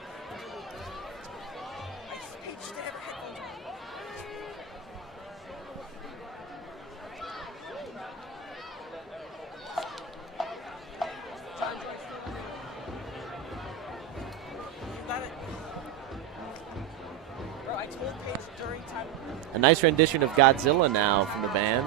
A nice rendition of Godzilla now from the band.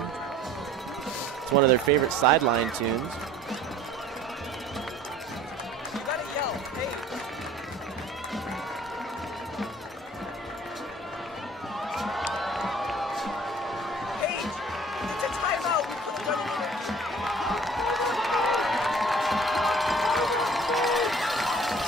It's one of their favorite sideline tunes.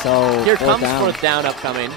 So here comes fourth down upcoming.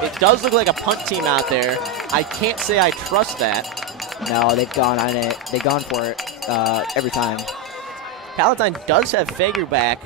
It does look like a punt team out there. I can't say I trust that. No, they've gone on it. They've gone for it every time. Palatine does have Fager back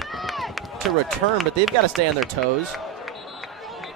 to return, but they've got to stay on their toes.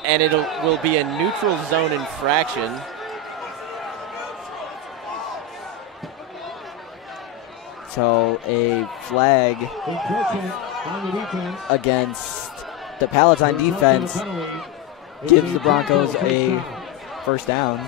And it will be a neutral zone infraction. So a flag against the Palatine defense gives the Broncos a first down.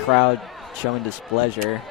Crowd showing displeasure.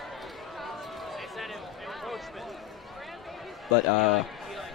But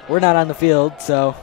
we're not on the field, so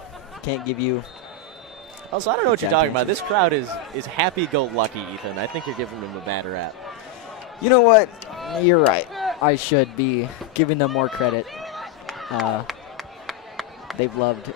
can't give you. Also, I don't know what you're talking about. This crowd is happy-go-lucky, Ethan. I think you're giving them a bad rap. You know what? You're right. I should be giving them more credit. They've loved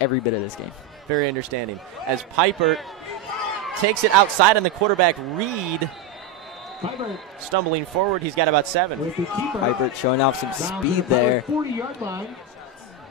every bit of this game. Very understanding. As Piper takes it outside on the quarterback, Reed stumbling forward. He's got about 7. Piper showing off some speed there,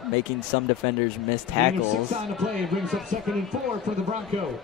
making some defenders miss tackles. On the play brings up 2nd and 4 for the Broncos.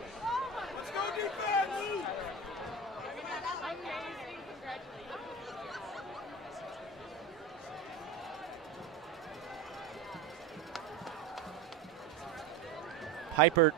Piper,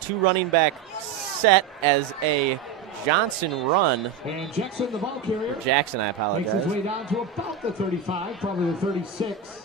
2 running back set as a Johnson run. And Jackson, the ball carrier. Jackson, I apologize. Makes his way down to about the 35, probably the 36.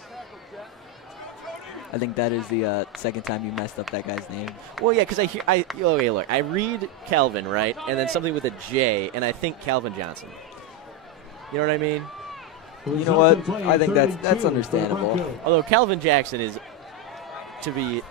I think that is the second time you messed up that guy's name. Well, yeah, because okay, look, I read Calvin, right, and then something with a J, and I think Calvin Johnson. You know what I mean? You know what? I think that's understandable. Although Calvin Jackson is to be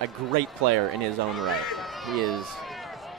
a great player in his own right. He has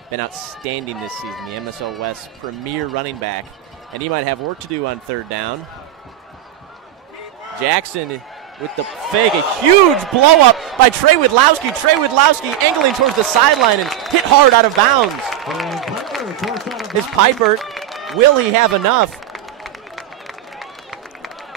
been outstanding this season, the MSO West premier running back, and he might have work to do on 3rd down. Jackson with the fake, a huge blow up by Trey Widlowski. Trey Widlowski angling towards the sideline and hit hard out of bounds. is Piper. Will he have enough?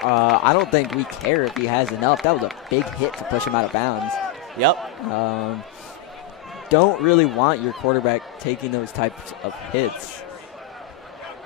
I don't think we care if he has enough. That was a big hit to push him out of bounds. Yep. Don't really want your quarterback taking those types of hits.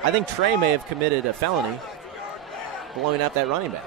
I think Trey may have committed a felony blowing up that running back.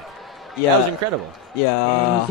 Yeah. That was incredible. Yeah.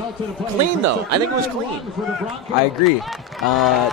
Clean, though. I think it was clean. I agree.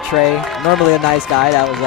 Trey, normally a nice guy. That was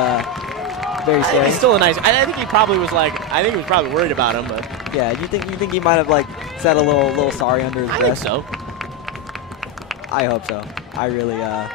very scary. He's still a nice. I think he probably was like. I think he was probably worried about him, but. Yeah. You think he might have like said a little sorry under his breath? I think so. I hope so. I really hope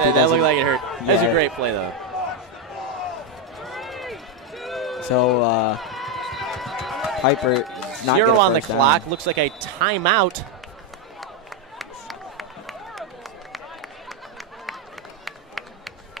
he doesn't. That looked like it hurt. That was a great play, though. So Piper. Not 0 on the clock. Down. Looks like a timeout.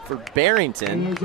For Barrington.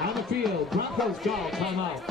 On the field, Broncos call timeout.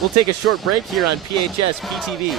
We'll take a short break here on PHS PTV.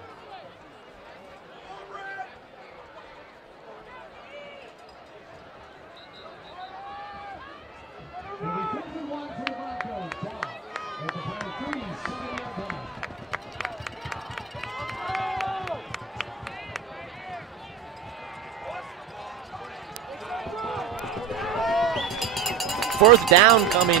Fourth down coming.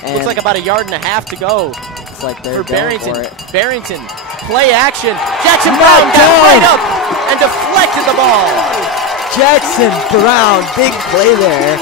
And looks like about 1.5 yards to go. It's like they're for Barrington. For it. Barrington, play action. Jackson Brown got right up and deflected the ball. Jackson Brown, big play there.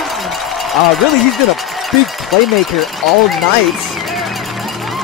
Really, he's been a big playmaker all night.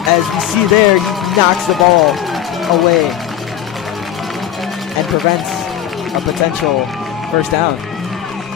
As we see there, he knocks the ball away and prevents a potential first down.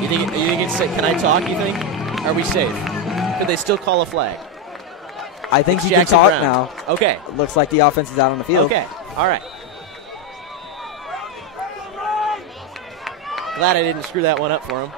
You think it's safe? Can I talk, you think? Are we safe? Could they still call a flag? I think it's you can talk Brown. now. Okay. Looks like the offense is out on the field. Okay. All right. Glad I didn't screw that one up for him.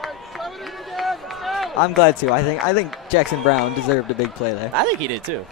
I'm glad too. I think Jackson Brown deserved a big play there. I think he did too.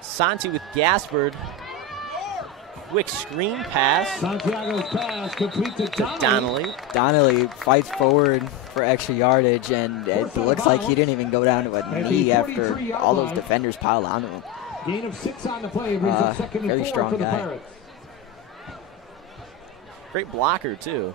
Santi with Gaspard. Quick screen pass. Santiago's pass complete to Donnelly. Donnelly fights forward for extra yardage, and it looks like he didn't even go down to a knee after all those defenders piled onto him. Gain of 6 on the play. Brings up second and Very 4 strong for the guy. Pirates. Great blocker too.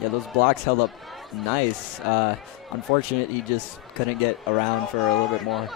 Yeah, those blocks held up nice. Unfortunate he just couldn't get around for a little bit more.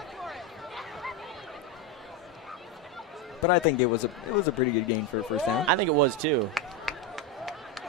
But I think it was a pretty good game for a first down. I think it was too.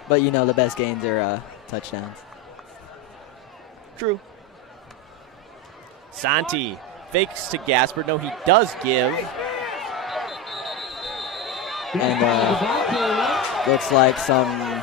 But you know the best gains are touchdowns. True. Santi fakes to Gaspard. No, he does give. And looks like some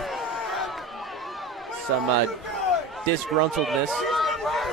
disgruntledness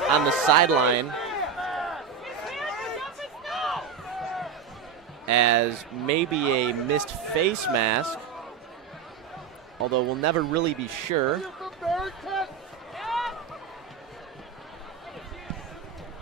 on the sideline. As maybe a missed face mask, although we'll never really be sure.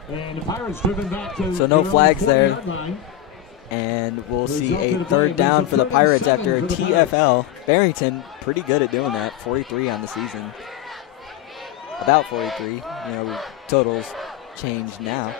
And the Pirates driven back to so no flags there. And we'll see a third down for the Pirates after a TFL. Barrington, pretty good at doing that. 43 on the season. About 43. You know, totals change now.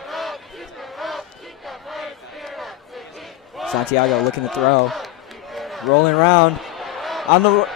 Santiago looking to throw. Rolling around on the...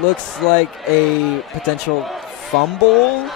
Looks like a potential fumble.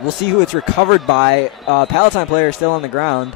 We'll see who it's recovered by. Palatine player still on the ground.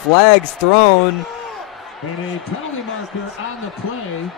Flags thrown. And a penalty marker on the play.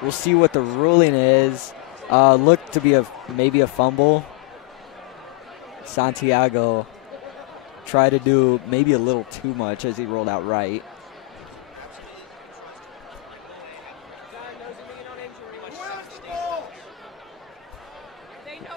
We'll see what the ruling is. Looked to be maybe a fumble. Santiago tried to do maybe a little too much as he rolled out right.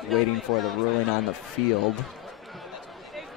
waiting for the ruling on the field.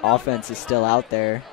Offense is still out there.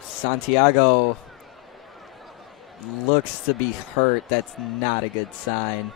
Santiago looks to be hurt. That's not a good sign.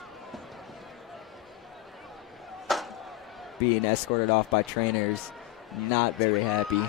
Being escorted off by trainers, not very happy.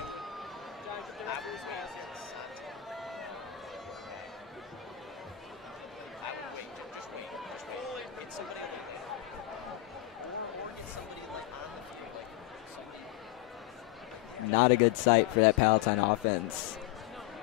Not a good sight for that Palatine offense.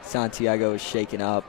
Santiago is shaken up.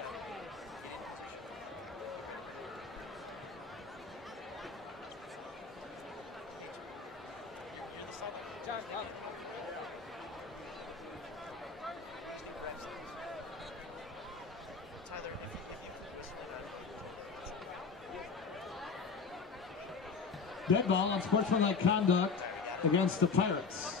Dead ball on sportsmanlike conduct against the Pirates.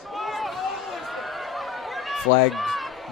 Flag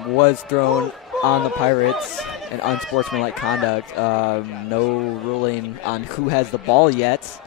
was thrown on the Pirates and unsportsmanlike conduct. No ruling on who has the ball yet.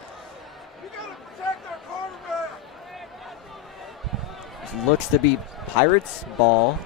It looks to be Pirates' ball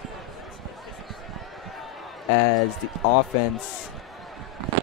as the offense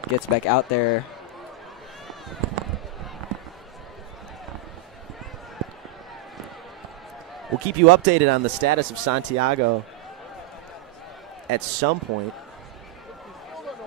gets back out there. We'll keep you updated on the status of Santiago at some point.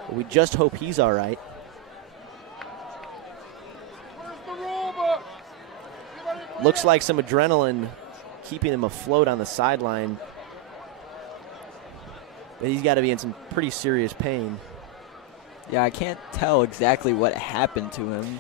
We just hope he's all right. Looks like some adrenaline keeping him afloat on the sideline. But he's got to be in some pretty serious pain. Yeah, I can't tell exactly what happened to him.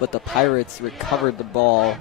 But the Pirates recovered the ball.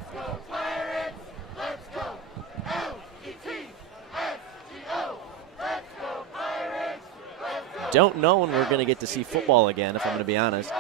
Don't know when we're going to get to see football again, if I'm going to be honest.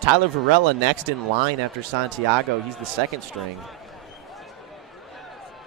Tyler Varela next in line after Santiago. He's the second string.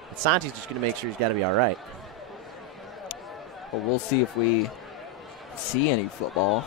And Santi's just going to make sure he's got to be all right. Well, we'll see if we see any football.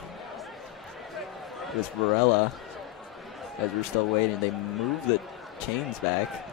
With Varela, as we're still waiting, they move the chains back.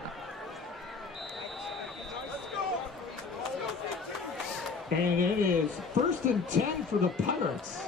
And it is 1st and 10 for the Pirates.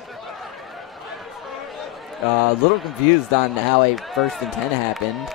A little confused on how a 1st and 10 happened.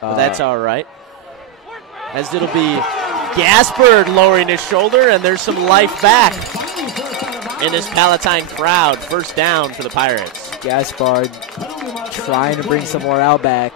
But that's all right. As it'll be Gaspard lowering his shoulder, and there's some life back in this Palatine crowd. First down for the Pirates. Gaspard trying to bring some more out back.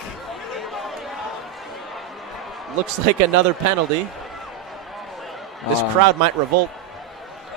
Looks like another penalty. This crowd might revolt.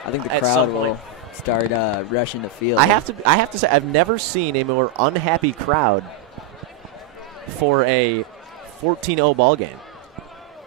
I think the at crowd some will point. start rushing the field. I have to say, I've never seen a more unhappy crowd for a 14-0 ball game.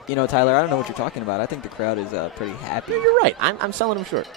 You know, Tyler, I don't know what you're talking about. I think the crowd is pretty happy. You're right. I'm selling them short.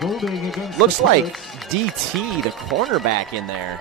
Against Looks the like Pirates. DT, the cornerback in there.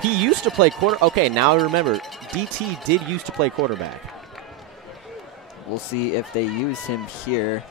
He used to play quarter. Okay, now I remember. DT did used to play quarterback. We'll see if they use him here.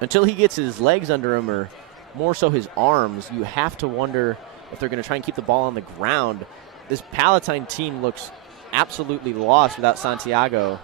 Until he gets his legs under him, or more so his arms, you have to wonder if they're going to try and keep the ball on the ground. This Palatine team looks absolutely lost without Santiago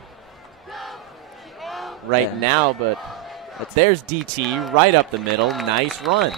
right now, but there's DT right up the middle. Nice run.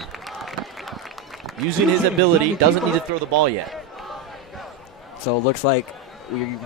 Using his ability, doesn't need to throw the ball yet. So it looks like we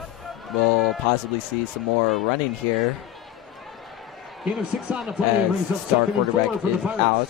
will possibly see some more running here as star quarterback is out.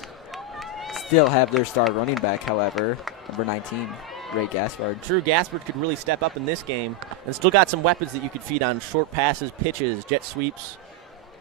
Still have their star running back, however, number 19, Ray Gaspard. True, Gaspard could really step up in this game and still got some weapons that you could feed on: short passes, pitches, jet sweeps.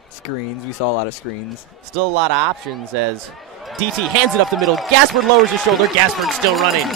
Screens. We saw a lot of screens. Still a lot of options as DT hands it up the middle. Gaspard lowers his shoulder. Gaspard still running.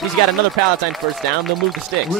He's got another Palatine first down. They'll move the sticks.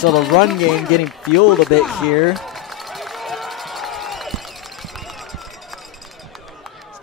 So the run game getting fueled a bit here.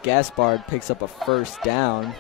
Gaspard picks up a first down.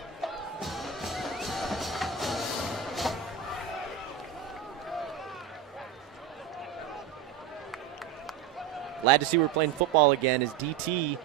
Glad to see we're playing football again as DT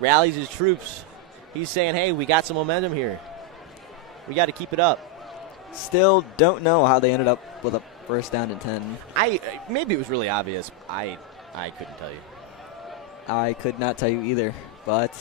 rallies his troops. He's saying, hey, we got some momentum here. We got to keep it up. Still don't know how they ended up with a first down and 10. Maybe it was really obvious. I couldn't tell you. I could not tell you either, but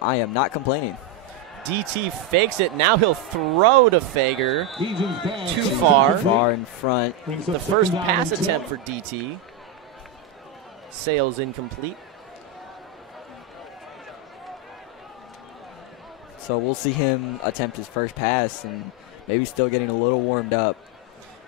I am not complaining. DT fakes it. Now he'll throw to Fager. Too far. Too far in front. The first pass attempt for DT. Sails incomplete. So we'll see him attempt his first pass and maybe still getting a little warmed up.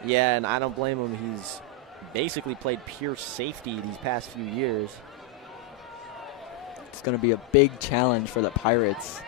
Yeah, and I don't blame him. He's basically played pure safety these past few years. It's going to be a big challenge for the Pirates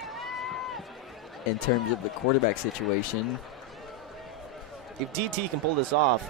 in terms of the quarterback situation. If DT can pull this off,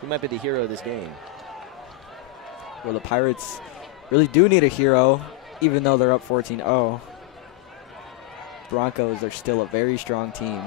he might be the hero of this game. Well, the Pirates really do need a hero, even though they're up 14-0. Broncos are still a very strong team.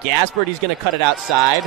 Gaspard, he's going to cut it outside.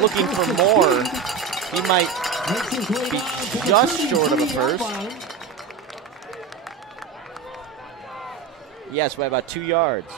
Looking for more. He might be just short of a first. Yes, by about 2 yards.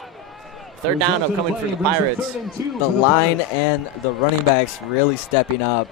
Third down coming for the Pirates. The line and the running backs really stepping up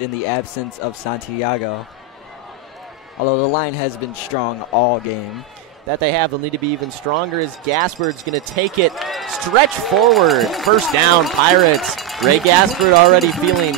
in the absence of Santiago. Although the line has been strong all game. That they have. They'll need to be even stronger as Gaspard's going to take it. Stretch forward. First down, Pirates. Ray Gaspard already feeling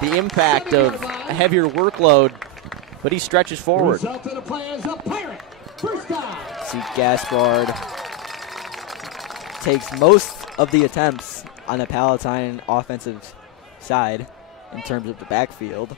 the impact of a heavier workload, but he stretches forward. See, Gaspard takes most of the attempts on the Palatine offensive side in terms of the backfield. You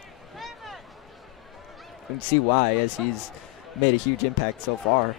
can see why, as he's made a huge impact so far.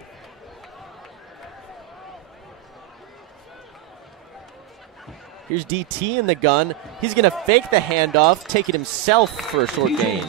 Here's DT in the gun. He's going to fake the handoff, take it himself for a short gain.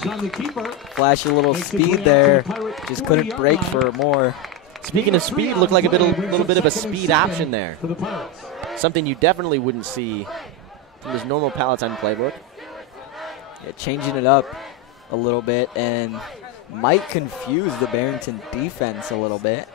Flash a little speed there. Just couldn't break for more. Speaking of speed, looked like a little bit of a speed option there. Something you definitely wouldn't see from his normal Palatine playbook. Yeah, changing it up a little bit and might confuse the Barrington defense a little bit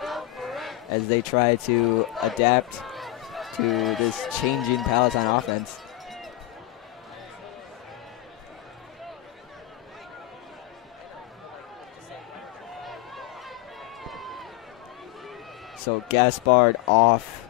as they try to adapt to this changing Palatine offense. So Gaspard off,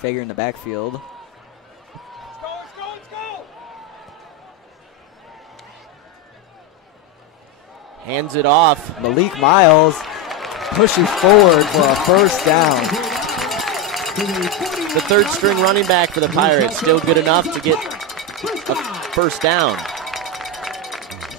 Fager in the backfield. Hands it off. Malik Miles pushes forward for a first down. The third string running back for the Pirates, still good enough to get a first down.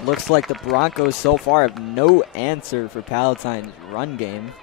Looks like the Broncos so far have no answer for Palatine's run game.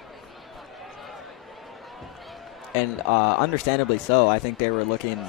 And understandably so. I think they were looking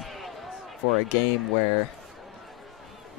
for a game where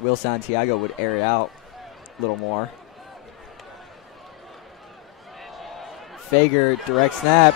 Will Santiago would air it out a little more. Fager, direct snap.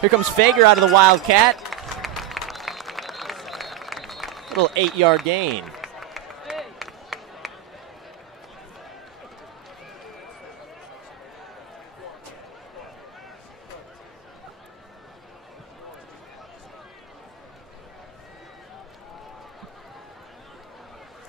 Here comes Fager out of the Wildcat. Little 8-yard gain.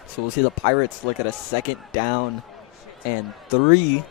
So we'll see the Pirates look at a 2nd down and 3.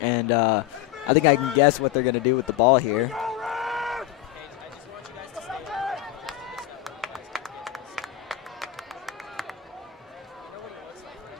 And I think I can guess what they're going to do with the ball here.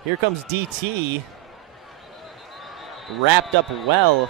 Here comes DT. Wrapped up well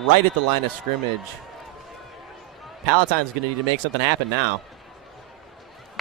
right at the line of scrimmage. Palatine's going to need to make something happen now.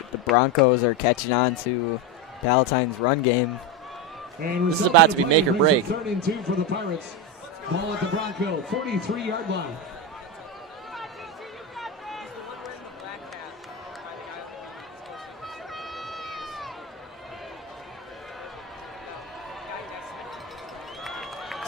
The Broncos are catching on to Palatine's run game. This is about to be make or break. 3rd and 2 for the Pirates. Ball at the Bronco 43-yard line.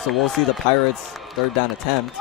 So we'll see the Pirates' 3rd down attempt.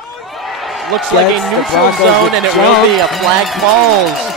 Looks like a neutral zone, and it will be. A flag falls.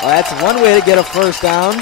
Well, that's one way to get a 1st down.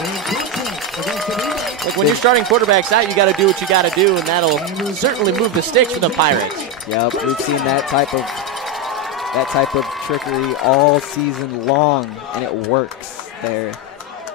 Look, when you're starting quarterbacks out, you got to do what you got to do, and that'll certainly move the sticks for the Pirates. Yep, we've seen that type of trickery all season long, and it works there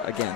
again.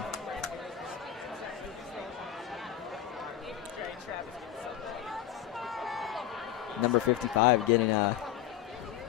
Number 55 getting a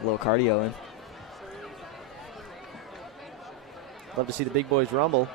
little cardio in. Love to see the big boys rumble.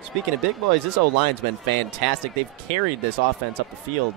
Speaking of big boys, this O-line's been fantastic. They've carried this offense up the field.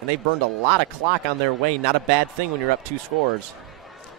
And they've burned a lot of clock on their way. Not a bad thing when you're up 2 scores.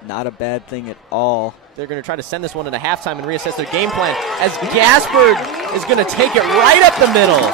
Not a bad thing at all. They're going to try to send this one into halftime and reassess their game plan as Gaspard is going to take it right up the middle.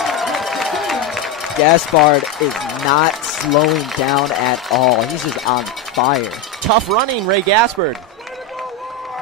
Gaspard is not slowing down at all. He's just on fire. Tough running, Ray Gaspard.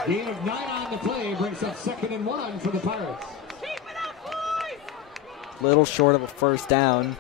Gain of 9 on the play brings up 2nd and 1 for the Pirates. Little short of a 1st down.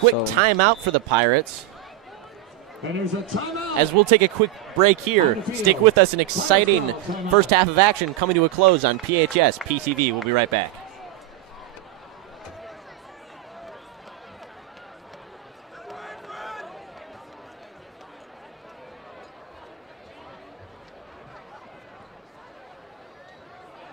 Quick timeout for the Pirates. And there's a timeout. As we'll take a quick break here. Stick with us. An exciting first half of action coming to a close on PHS PTV. We'll be right back.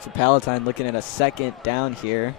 So Palatine looking at a 2nd down here.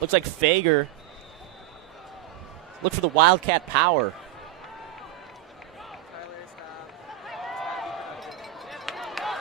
Looks like Fager. Look for the Wildcat power.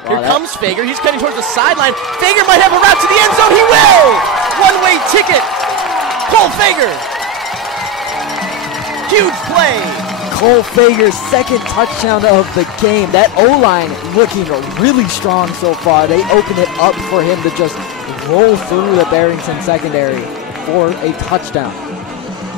Wow, Here comes Fager. He's cutting towards the sideline. Fager might have a route to the end zone. He will! One-way ticket. Cole Fager. Huge play. Cole Fager's 2nd touchdown of the game. That O-line looking really strong so far. They open it up for him to just roll through the Barrington secondary for a touchdown.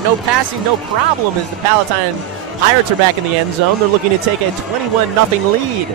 No passing, no problem as the Palatine Pirates are back in the end zone. They're looking to take a 21-0 lead.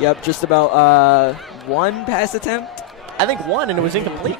Yep, just about one pass attempt. I think one, and it was incomplete.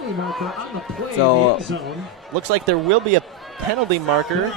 So, looks like there will be a penalty marker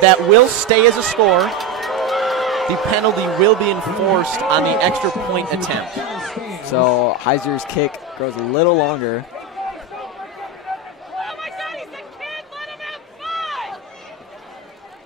that will stay as a score. The penalty will be enforced on the extra point attempt. So Heiser's kick grows a little longer. Oh my God, he's a kid. Let him have fun.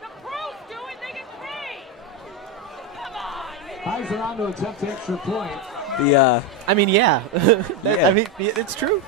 The pros do it. They get paid. Come on. Heiser on to attempt the extra point. I mean, yeah. Yeah. I mean, it's true.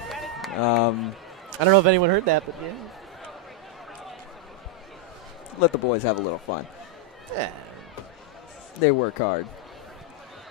I don't know if anyone heard that, but yeah. Let the boys have a little fun. Yeah. They work hard.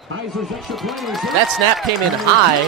Heiser's extra point is That snap came in high.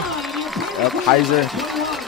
Yep, Heiser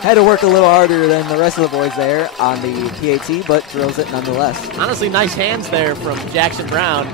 had to work a little harder than the rest of the boys there on the PAT, but drills it nonetheless. Honestly, nice hands there from Jackson Brown.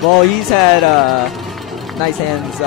Well, he's had nice hands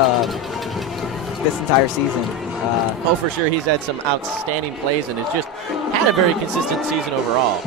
this entire season. Oh, for sure, he's had some outstanding plays and has just had a very consistent season overall.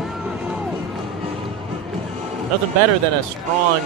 Nothing better than a strong,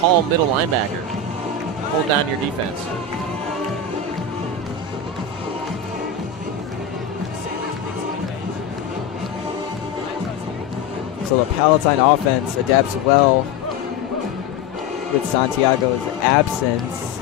tall middle linebacker. Hold down your defense. So the Palatine offense adapts well with Santiago's absence.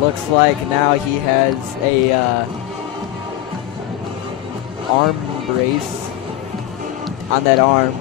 Looks like now he has a arm brace on that arm.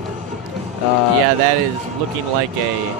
Yeah, that is looking like a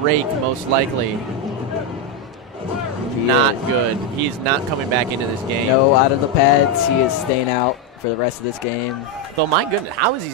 rake, most likely. Not good. He's not coming back into this game. No, out of the pads. He is staying out for the rest of this game. Though, my goodness, how is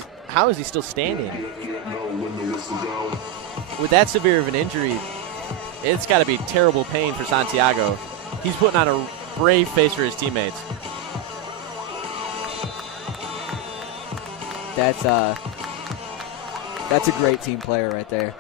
he still standing? With that severe of an injury, it's got to be terrible pain for Santiago. He's putting on a brave face for his teammates. That's a great team player right there.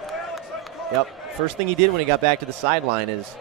Yep. First thing he did when he got back to the sideline is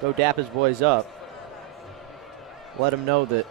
go dap his boys up. Let him know that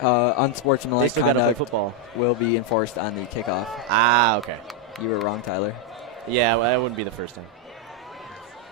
unsportsmanlike they still got to play conduct football. Will be enforced on the kickoff. Ah, okay. You were wrong, Tyler. Yeah, well, that wouldn't be the first time.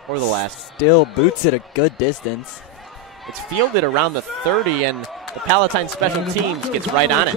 Or the last. Still boots it a good distance. It's fielded around the 30, and the Palatine special teams gets right on it.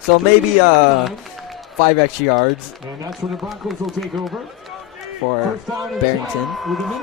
So maybe 5 extra yards. And that's when the Broncos will take over. For Barrington.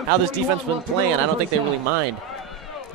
How this defense been playing, I don't think they really mind.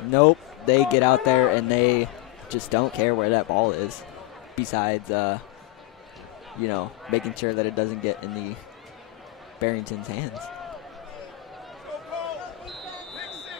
Nope. They get out there and they just don't care where that ball is. Besides, making sure that it doesn't get in the Barrington's hands.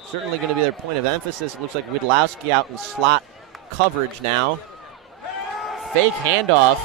Certainly going to be their point of emphasis. It looks like Widlowski out in slot coverage now. Fake handoff.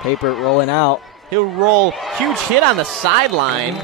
Paper rolling out. He'll roll. Huge hit on the sideline.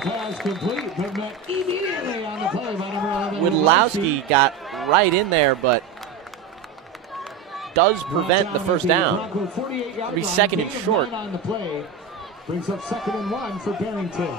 Widlowski got right in there, but does prevent the first down. It'll be second and short. Brings up 2nd and 1 for Barrington.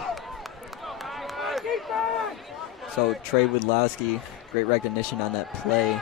So Trey Widlowski, great recognition on that play.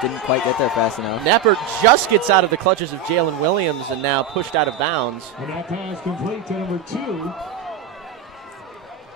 Didn't quite get there fast enough. Neppert just gets out of the clutches of Jalen Williams and now pushed out of bounds. And that pass complete to number 2.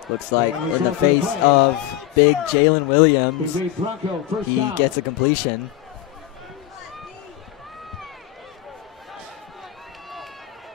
Looks like in the face of big Jalen Williams, he gets a completion.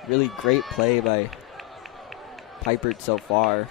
Really great play by Pipert so far.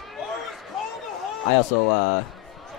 I also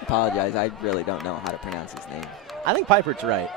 apologize. I really don't know how to pronounce his name. I think Pipert's right.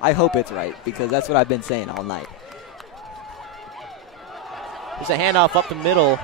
I hope it's right because that's what I've been saying all night. There's a handoff up the middle.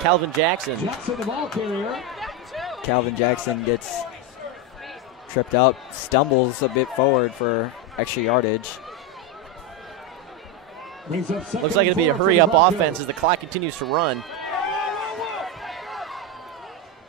Calvin Jackson. Jackson, the ball carrier. Calvin Jackson gets tripped up, stumbles a bit forward for extra yardage. Looks like it'll be a hurry-up offense as the clock continues to run.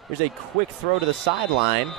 Here's a quick throw to the sideline.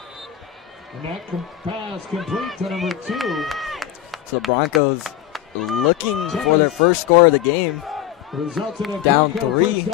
And that pass complete to number 2. So Broncos looking for their first score of the game. Down 3.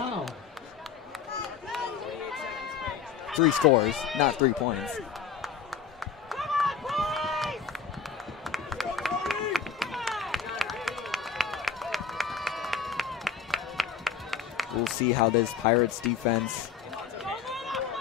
3 scores, not 3 points. see how this Pirates defense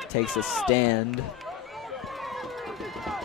takes a stand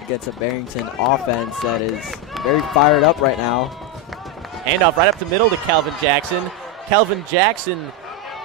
against a Barrington offense that is very fired up right now. Handoff right up the middle to Calvin Jackson. Calvin Jackson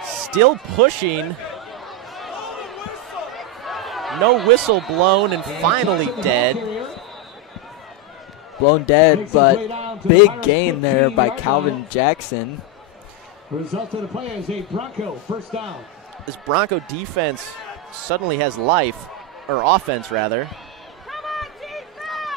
still pushing. No whistle blown and finally dead. Blown dead, but big gain there by Calvin Jackson. Result of the play is a Bronco first down. This Bronco defense suddenly has life, or offense rather.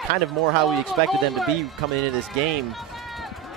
Kind of more how we expected them to be coming into this game.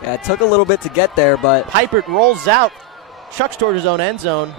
Yeah, it took a little bit to get there, but Pipert rolls out, chucks toward his own end zone.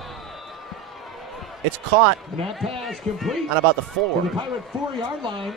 It's caught And that pass complete on about the to 4. the Pirate 4-yard line.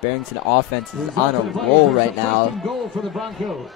Barrington offense is Result on a of the play roll is a right first now. and goal for the Broncos.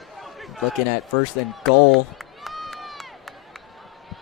Looking at 1st and goal.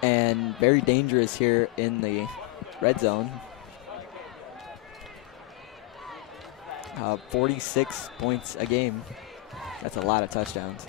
And very dangerous here in the red zone. 46 points a game. That's a lot of touchdowns.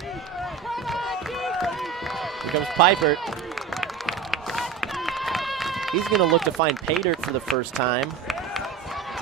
Here comes Pipert. He's going to look to find pay dirt for the first time.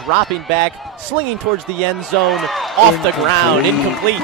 Dropping back, slinging towards the end zone, off the ground, incomplete.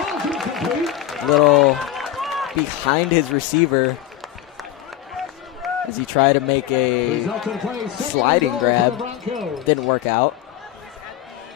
Little behind his receiver as he tried to make a sliding grab. Didn't work out.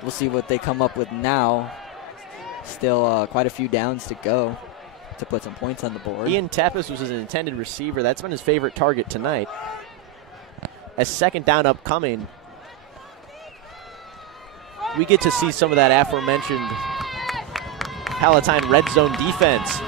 We'll see what they come up with now. Still quite a few downs to go to put some points on the board. Ian Tepes was his intended receiver. That's been his favorite target tonight. As 2nd down upcoming, we get to see some of that aforementioned Palatine red zone defense.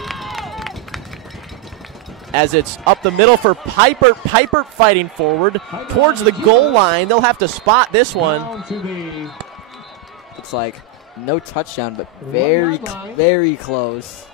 As it's up the middle for Pipert. Pipert fighting forward towards the goal line. They'll have to spot this one. Looks like no touchdown, but very, very close.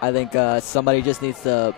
I think somebody just needs to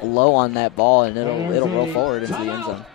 blow on that ball, and it'll roll forward into the end zone.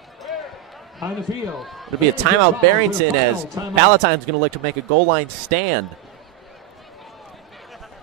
On the field. It'll be a timeout Barrington as Palatine's going to look to make a goal line stand.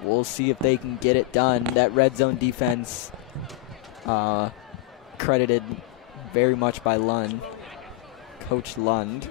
We'll see if they can get it done. That red zone defense credited very much by Lund, Coach Lund.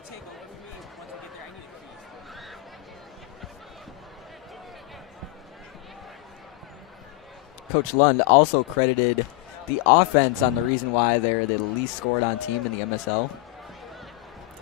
Coach Lund also credited the offense on the reason why they're the least scored on team in the MSL.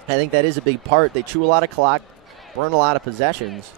I think that is a big part. They chew a lot of clock, burn a lot of possessions.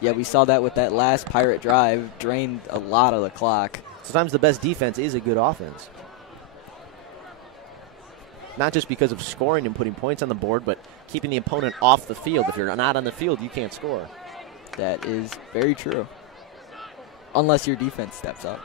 Yeah, we saw that with that last Pirate drive, drained a lot of the clock. Sometimes the best defense is a good offense. Not just because of scoring and putting points on the board, but keeping the opponent off the field. If you're not on the field, you can't score. That is very true. Unless your defense steps up.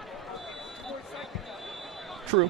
True.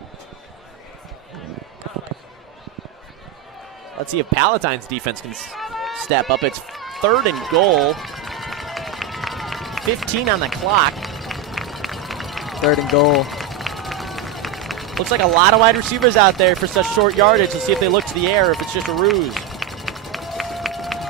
Let's see if Palatine's defense can step up. It's 3rd and goal. 15 on the clock. 3rd and goal. Looks like a lot of wide receivers out there for such short yardage. Let's see if they look to the air, if it's just a ruse.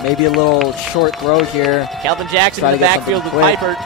Maybe a little short throw here. Calvin Jackson in the backfield with Pipert.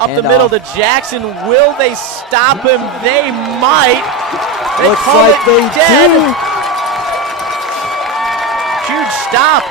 Up the Handoff. middle to Jackson. Will they stop him? They might. They Looks call like it they dead. do. Huge stop.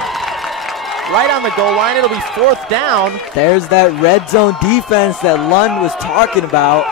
Right on the goal line. It'll be 4th down. There's that red zone defense that Lund was talking about.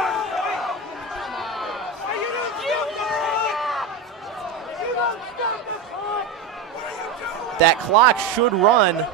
That clock should run.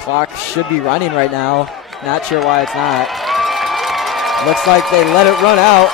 Clock should be running right now. Not sure why it's not. Looks like they let it run out,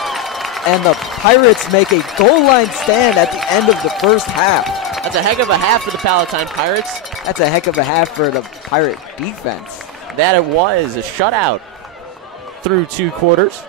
and the Pirates make a goal line stand at the end of the 1st half. That's a heck of a half for the Palatine Pirates. That's a heck of a half for the Pirate defense. That it was a shutout through 2 quarters.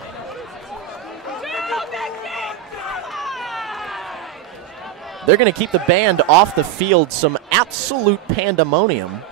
They're going to keep the band off the field. Some absolute pandemonium.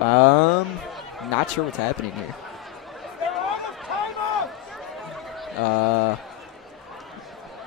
Not sure what's happening here.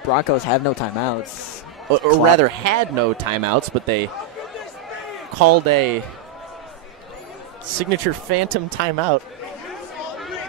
Broncos have no timeouts. Or rather had no timeouts, but they called a signature phantom timeout.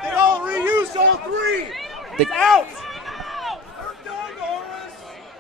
They all reused all three. The, Out.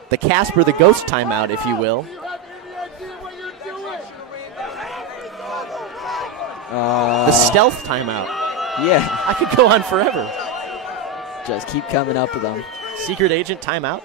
the Casper the Ghost timeout, if you will. The stealth timeout. Yeah. I could go on forever. Just keep coming up with them. Secret agent timeout.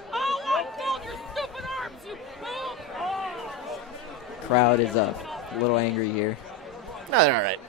Crowd is a little angry here. No, they're all right.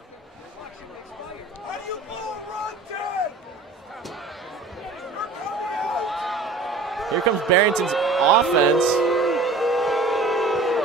Here comes Barrington's offense.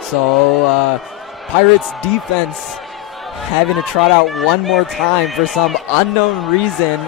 So Pirates defense having to trot out one more time for some unknown reason.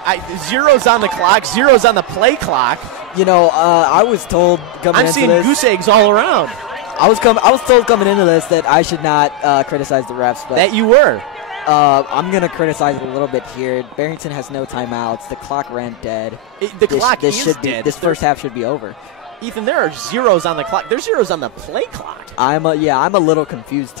Zero's on the clock, zero's on the play clock. You know, I was told coming into this. I'm seeing goose eggs all around. I was told coming into this that I should not criticize the refs, but that you were. I'm gonna criticize it a little bit here. Barrington has no timeouts. The clock ran dead. Clock is dead. This first half should be over. Ethan, there are zeros on the clock. There's zeros on the play clock. I'm a little confused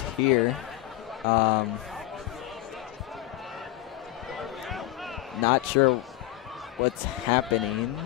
here. Not sure what's happening.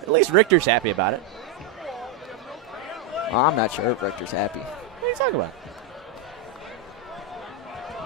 At least Richter's happy about it. I'm not sure if Richter's happy. What are you talking about?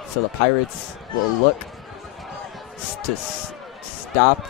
So the Pirates will look to stop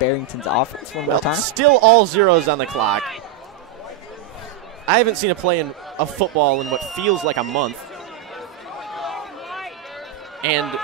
Barrington's offense one more time. Still all zeros on the clock. I haven't seen a play of football in what feels like a month. And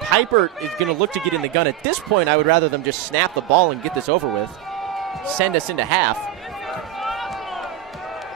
Piper is going to look to get in the gun. At this point, I would rather them just snap the ball and get this over with. Send us into half.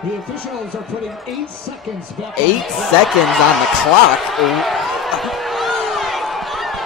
The officials are putting 8 seconds back. 8 seconds on the clock.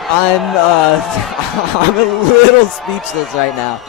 I'm a little speechless right now.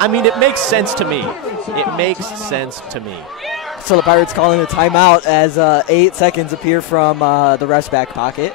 I mean, it makes sense to me. It makes sense to me. So the Pirates calling a timeout as 8 seconds appear from the ref's back pocket.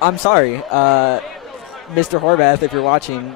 I'm sorry, Mr. Horvath, if you're watching.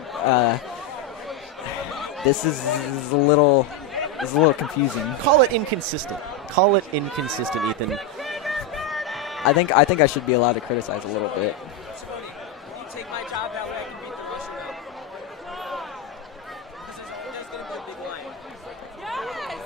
This is a little confusing. Call it inconsistent. Call it inconsistent, Ethan. I think I should be allowed to criticize a little bit. You take my job that way, I can beat the Russian out. There's going to be a big line. Yes!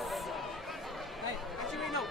Hey, actually, no,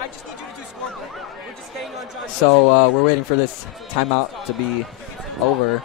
I just need you to do scoreboard. We're just staying on John. So we're waiting for this timeout to be over.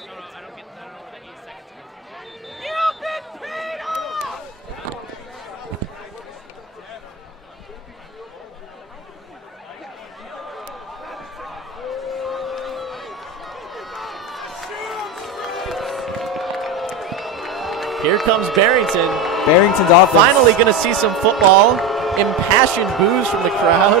Here comes Barrington. Barrington's offense. Finally going to see some football. Impassioned boos from the crowd.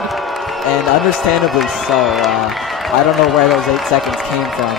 And understandably so. I don't know where those 8 seconds came from.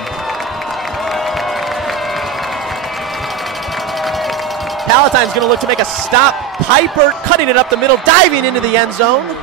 Palatine's going to look to make a stop. Piper cutting it up the middle, diving into the end zone.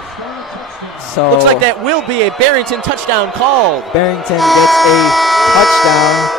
So looks like that will be a Barrington touchdown call. Barrington gets a touchdown.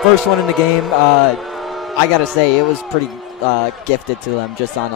First one in the game. I gotta say it was pretty gifted to them, just on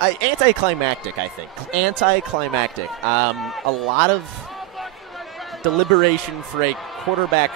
anticlimactic, I think. Anticlimactic. A lot of deliberation for a quarterback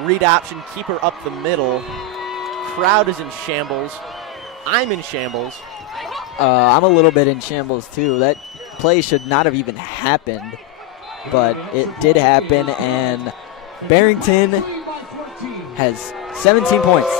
read option keeper up the middle. Crowd is in shambles. I'm in shambles. I'm a little bit in shambles too. That play should not have even happened, but it did happen, and Barrington has 17 points.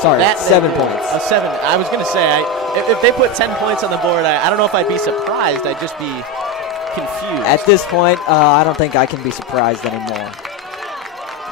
Sorry, 7 points. 7. I was going to say, if they put 10 points on the board, I don't know if I'd be surprised. I'd just be confused. At this point, I don't think I can be surprised anymore.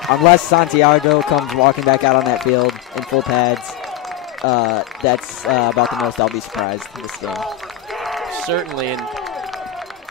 Unless Santiago comes walking back out on that field in full pads, that's about the most I'll be surprised in this game. Certainly, and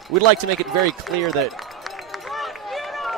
we'd like to make it very clear that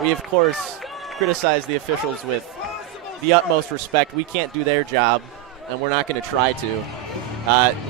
we, of course, criticize the officials with the utmost respect. We can't do their job, and we're not going to try to.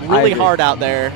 Really hard out there.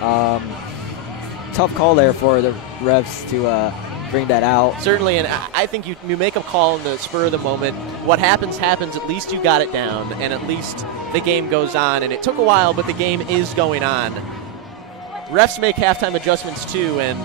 Tough call there for the refs to bring that out. Certainly, and I think you make a call in the spur of the moment. What happens, happens. At least you got it down, and at least the game goes on. And it took a while, but the game is going on. Refs make halftime adjustments too, and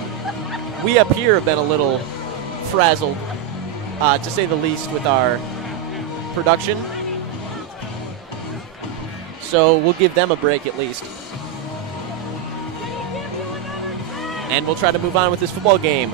we up here have been a little frazzled, to say the least, with our production. So we'll give them a break at least. And we'll try to move on with this football game.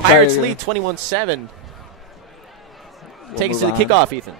Pirates lead 21-7. Take us to the kickoff, Ethan.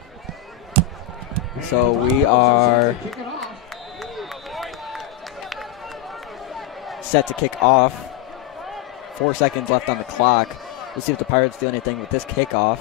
So we are set to kick off. 4 seconds left on the clock. We'll see if the Pirates do anything with this kickoff.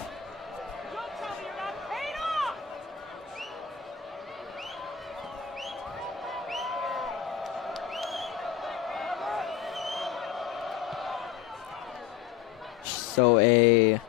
So a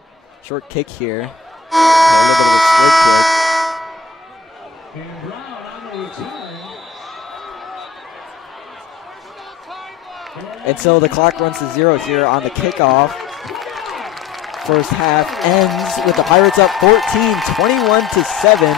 short kick here. A little bit of a straight kick. And so the clock runs to 0 here on the kickoff. First half ends with the Pirates up 14, 21-7.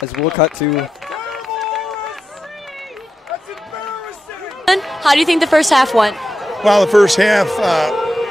As we'll cut to. How do you think the first half went? Well, the first half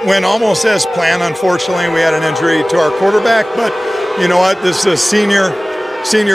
went almost as planned. Unfortunately, we had an injury to our quarterback, but you know what? This is a senior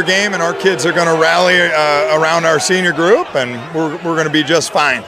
game, and our kids are going to rally around our senior group, and we're going to be just fine.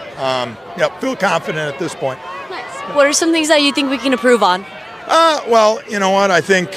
Feel confident at this point. Nice. What are some things that you think we can improve on? Well, you know what? I think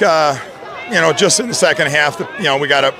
just in the second half, we got to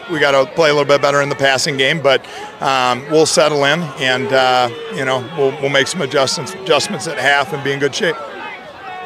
play a little bit better in the passing game, but we'll settle in, and we'll make some adjustments at half and be in good shape.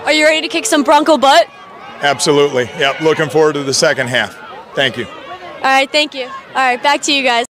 Are you ready to kick some Bronco butt? Absolutely. Yep. Looking forward to the second half. Thank you. All right. Thank you. All right. Back to you guys.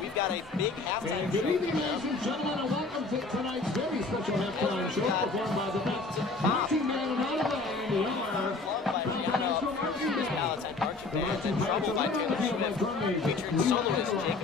We've got a big halftime show. Good evening, ladies and gentlemen, and welcome to tonight's very special halftime show performed by the best team man in all of the Palatine marching band and Trouble by Taylor Swift, featuring soloist Jacob.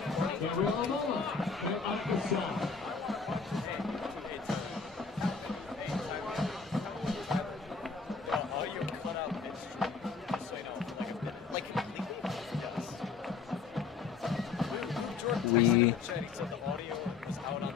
We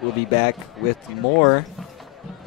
will be back with more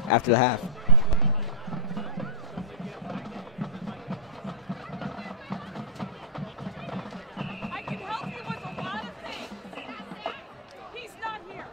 after the half. I can help you with a lot of things. He's not here.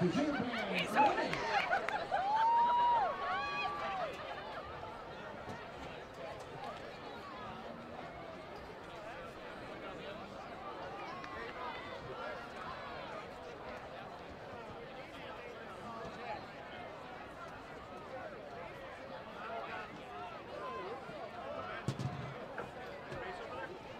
He's over here.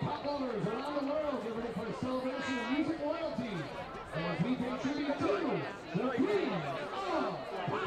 Pop owners around the world get ready for a celebration of music royalty as we pay tribute to the Queen of Pop.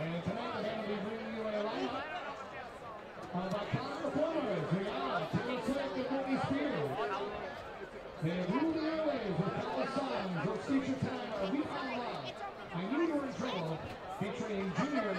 And tonight we're going to be bringing you a lineup of iconic performers. We got Taylor Swift and Britney Spears. They rule the airwaves with countless songs which feature time We Found Love, I Knew You Were in Trouble, featuring Junior,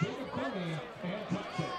Jacob Corney, and Toxic.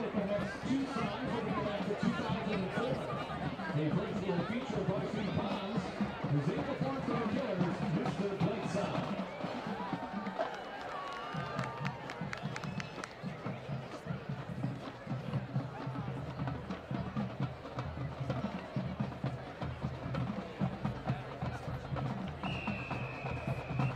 with the next two signs will be back to 2004. The first will feature varsity Ponds, who's in the fourth of the Killers, Mr. Blake South.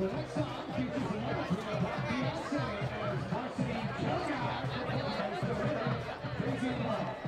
The next song features another trio of Beyonce as varsity Joker, Crazy in Love.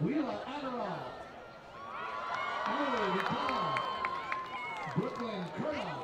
Wheeler Adderall, Emily McCullough, Brooklyn Kurnow,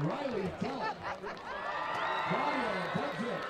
Riley Tuck, Claudia Budget,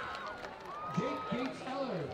Jake Gates Eller,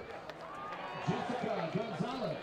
Jessica Gonzalez,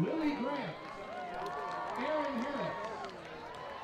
Lily Grant, Aaron Harris,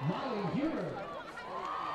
Molly Huber,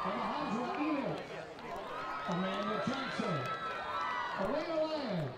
Alejandra Enid, Amanda Johnson, Elena Land,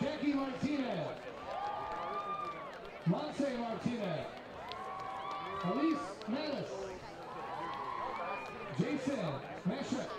Jackie Martinez, Monse Martinez, Elise Mattis, Jason Meshek,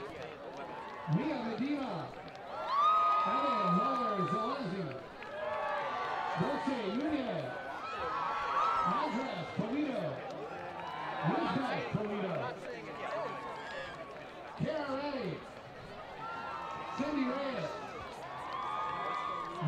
Mia Medina, Evan Muller-Zelensky, Dulce Nunez, Andres Polito, Elizabeth Polito, Kara Reddy, Cindy Reyes,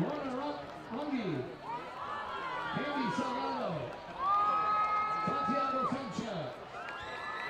Mona Rungi, Candy Salgado, Santiago Sanchez,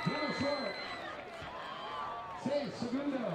Jenna Short, Say Segundo,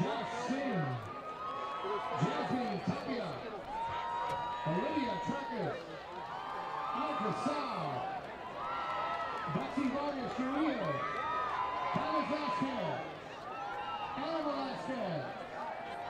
Josh Singh, Jasmine Tapia, Olivia Tracker, Alka Saw, Betsy Vargas Carrillo, Thomas Vasquez, Anna Velasquez,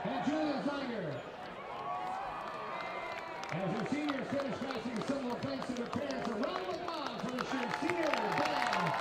and Julia Zeiger. As her seniors finish passing similar thanks to their parents, a round of applause for this year's senior band.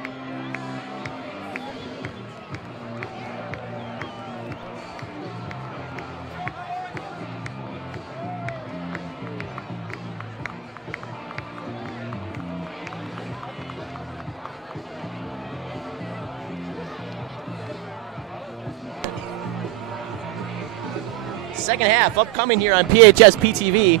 Second half upcoming here on PHS PTV.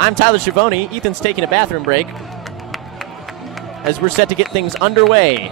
I'm Tyler Schiavone. Ethan's taking a bathroom break as we're set to get things underway.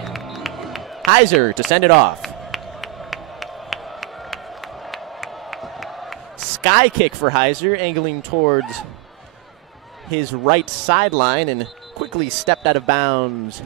Heiser to send it off. Sky kick for Heiser, angling towards his right sideline and quickly stepped out of bounds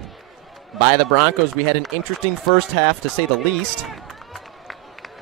by the Broncos. We had an interesting first half, to say the least.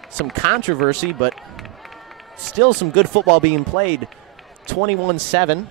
Some controversy, but still some good football being played. 21-7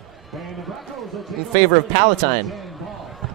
in favor of Palatine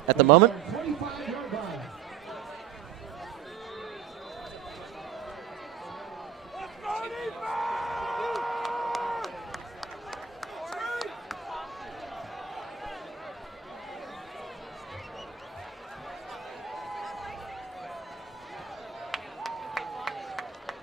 at the moment.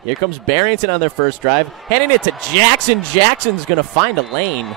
Here comes Barrington on their first drive, handing it to Jackson. Jackson's going to find a lane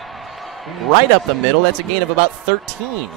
right up the middle. That's a gain of about 13.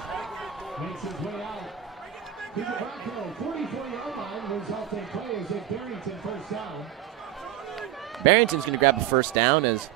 Barrington's going to grab a first down as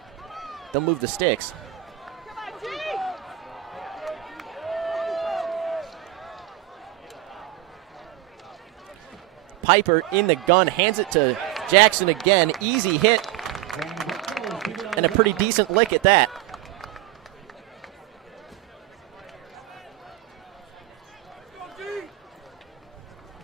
they'll move the sticks. Piper in the gun, hands it to Jackson again. Easy hit and a pretty decent lick at that.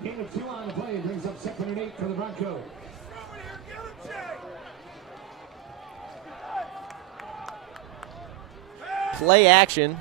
Gain of 2 on the play brings up 2nd and 8 for the Broncos. Play action.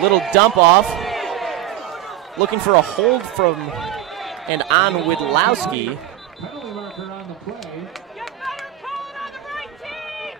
Little dump off. Looking for a hold from and on Widlowski. Penalty marker on the play. Get better, call it on the right team.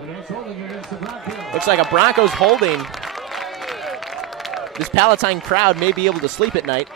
And it's holding against the Broncos. Looks like a Broncos holding. This Palatine crowd may be able to sleep at night.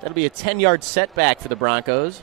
That'll be a 10-yard setback for the Broncos.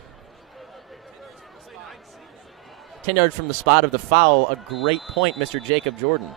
10 yards from the spot of the foul. A great point, Mr. Jacob Jordan.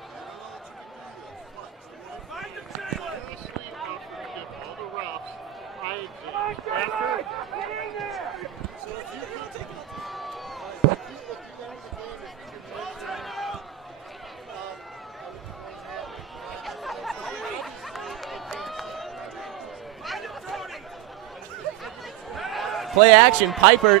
Play action, Piper.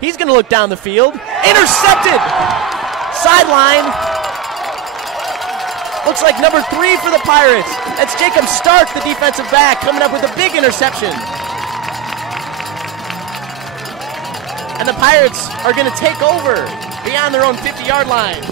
He's going to look down the field. Intercepted! Sideline. Looks like number 3 for the Pirates. That's Jacob Stark, the defensive back, coming up with a big interception. And the Pirates are going to take over beyond their own 50-yard line.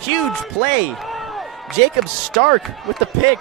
Huge play. Jacob Stark with the pick.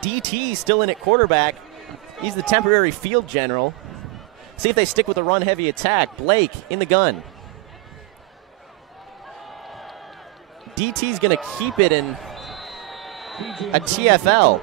DT still in at quarterback. He's the temporary field general. See if they stick with a run-heavy attack. Blake in the gun. DT's going to keep it in a TFL.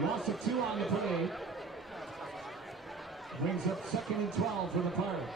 Loss of 2 on the play. Brings up 2nd and 12 for the Pirates.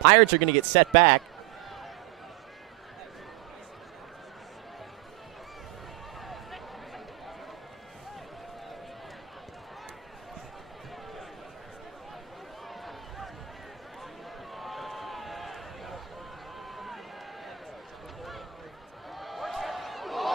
Pirates are going to get set back.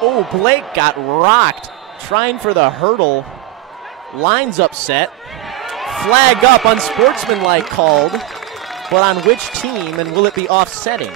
Oh, Blake got rocked trying for the hurdle. Line's upset. Flag up, unsportsmanlike called. But on which team, and will it be offsetting?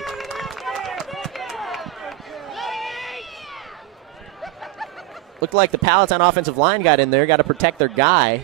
Looked like the Palatine offensive line got in there, got to protect their guy.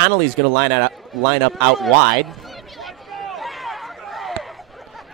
Donnelly's going to line up out wide.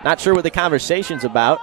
Not sure what the conversation's about.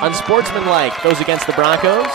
Unsportsmanlike goes against the Broncos,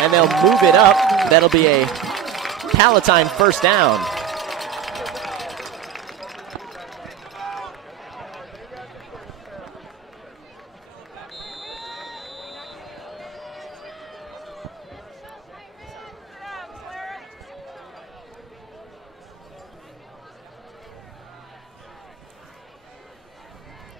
and they'll move it up. That'll be a Palatine first down.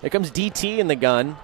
Here comes DT in the gun.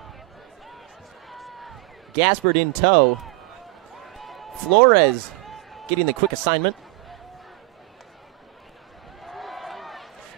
Gaspard in tow. Flores getting the quick assignment.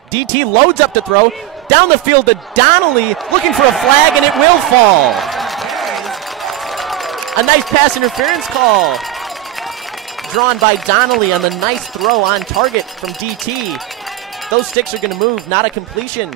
DT loads up to throw. Down the field to Donnelly, looking for a flag, and it will fall. A nice pass interference call drawn by Donnelly on the nice throw on target from DT. Those sticks are going to move, not a completion,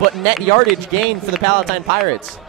but net yardage gain for the Palatine Pirates.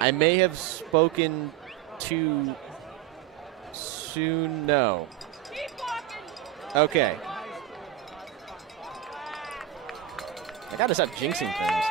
I may have spoken too soon. No. Okay. I gotta stop jinxing things.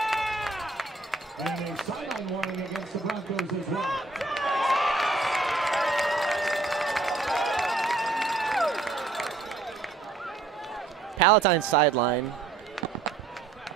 And a sideline warning against the Broncos as well. Palatine sideline,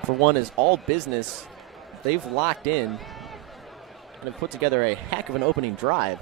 for one, is all business. They've locked in and have put together a heck of an opening drive.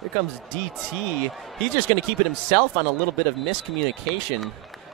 Here comes DT. He's just going to keep it himself on a little bit of miscommunication.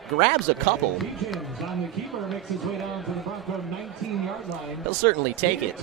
Grabs a couple. He'll certainly take it.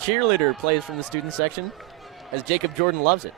Cheerleader plays from the student section as Jacob Jordan loves it.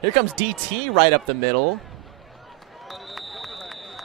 Here comes DT right up the middle.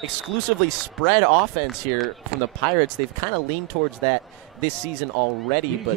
Exclusively spread offense here from the Pirates. They've kind of leaned towards that this season already, but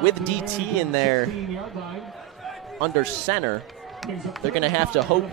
with DT in there under center, they're going to have to hope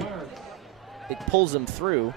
it pulls them through.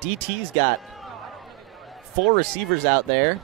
DT's got 4 receivers out there.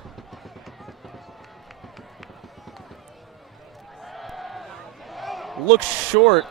Looks short.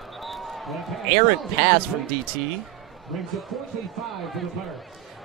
Errant pass from DT.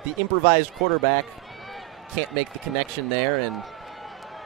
The improvised quarterback can't make the connection there, and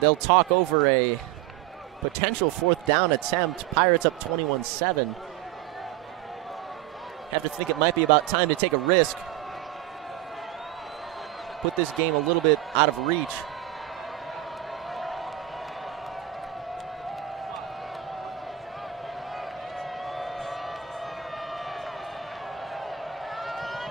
they'll talk over a potential 4th down attempt. Pirates up 21-7. Have to think it might be about time to take a risk. Put this game a little bit out of reach.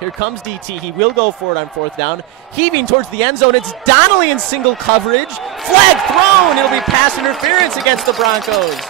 Here comes DT. He will go for it on 4th down. Heaving towards the end zone. It's Donnelly in single coverage. Flag thrown. It'll be pass interference against the Broncos.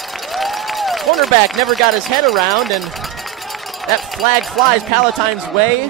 Cornerback never got his head around, and that flag flies Palatine's way,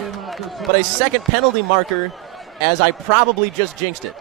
but a second penalty marker, as I probably just jinxed it.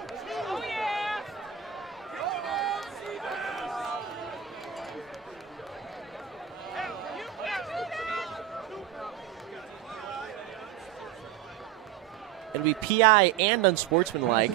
It'll be PI and unsportsmanlike.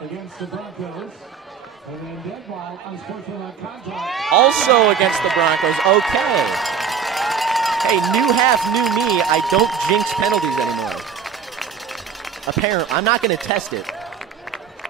Against the Broncos. And then dead ball, unsportsmanlike contact. Also against the Broncos. Okay. Hey, new half, new me. I don't jinx penalties anymore. Apparently, I'm not going to test it,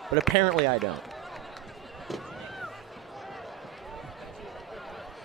but apparently I don't.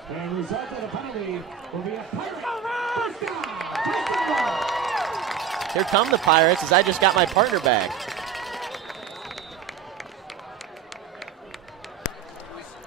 And the result of the penalty will be a Pirate. Here come the Pirates as I just got my partner back.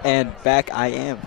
And back I am.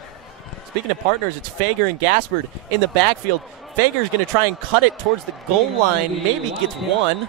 Speaking of partners, it's Fager and Gaspard in the backfield. Fager's going to try and cut it towards the goal line, maybe gets one.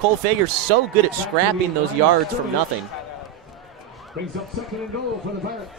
Cole Fager's so good at scrapping those yards from nothing. Brings up 2nd and goal for the Pirates.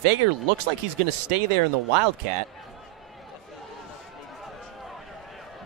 Fager looks like he's going to stay there in the Wildcat.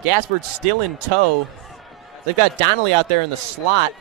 Gaspard's still in tow. They've got Donnelly out there in the slot,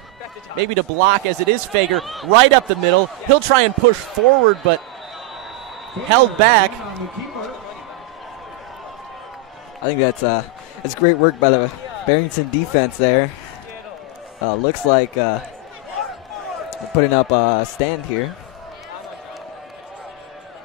maybe to block as it is Fager right up the middle. He'll try and push forward, but held back. I think that's great work by the Barrington defense there. Looks like putting up a stand here.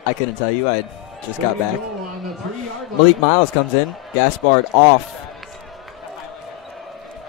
I couldn't tell you. I just got back. Malik Miles comes in. Gaspard off.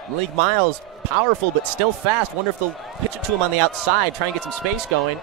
Malik Miles, powerful but still fast. Wonder if they'll pitch it to him on the outside, try and get some space going.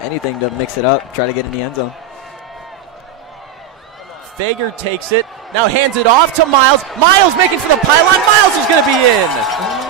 Anything to mix it up, try to get in the end zone. Fager takes it, now hands it off to Miles. Miles making for the pylon. Miles is going to be in.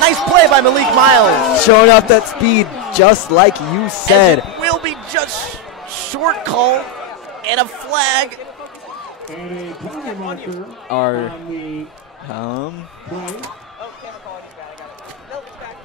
Nice play by Malik Miles. Showing off that speed, just like you said. As it will be just short call and a flag.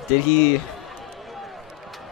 Did he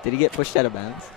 get pushed out of bounds?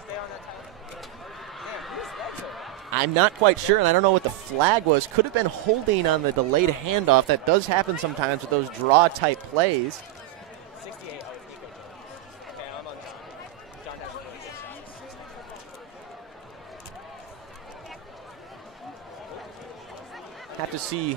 I'm not quite sure, and I don't know what the flag was. Could have been holding on the delayed handoff. That does happen sometimes with those draw-type plays. Have to see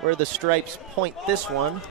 where the stripes point this one.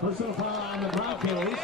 Personal foul on the Broncos.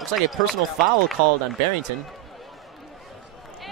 Looks like a personal foul called on Barrington.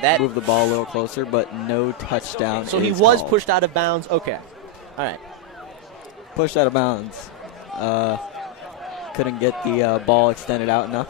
That moved the ball a little closer, but no touchdown. So he was pushed out of bounds. Okay. All right. Pushed out of bounds. Couldn't get the ball extended out enough.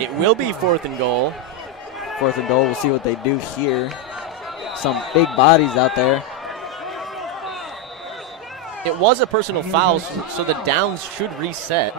It will be 4th and goal. 4th and goal. We'll see what they do here. Some big bodies out there. It was a personal foul, so the downs should reset.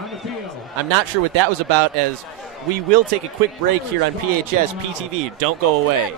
I'm not sure what that was about, as we will take a quick break here on PHS PTV. Don't go away.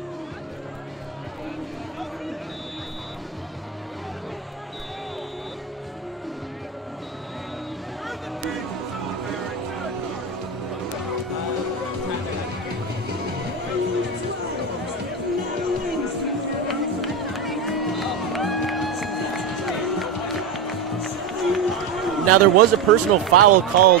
Now, there was a personal foul called.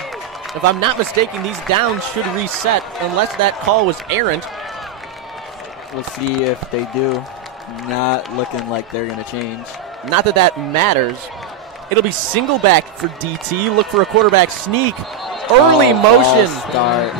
If I'm not mistaken, these downs should reset unless that call was errant. We'll see if they do. Not looking like they're going to change. Not that that matters. It'll be single back for DT. Look for a quarterback sneak. Early motion. Start.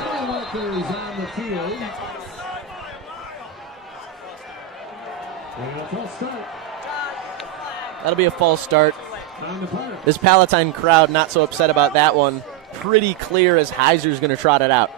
That'll be a false start. This Palatine crowd not so upset about that one. Pretty clear as Heiser's going to trot it out.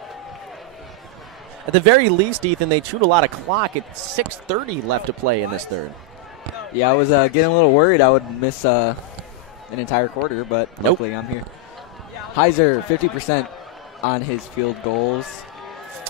At the very least, Ethan, they chewed a lot of clock. It's 6:30 left to play in this third. Yeah, I was getting a little worried I would miss an entire quarter, but luckily I'm here. Heiser, 50% on his field goals.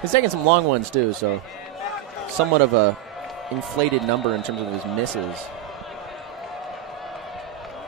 He's taking some long ones, too, so somewhat of a inflated number in terms of his misses.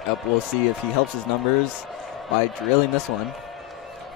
Yep, we'll see if he helps his numbers by drilling this one.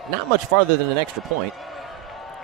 Not much farther than an extra point.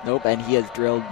Nope, and he has drilled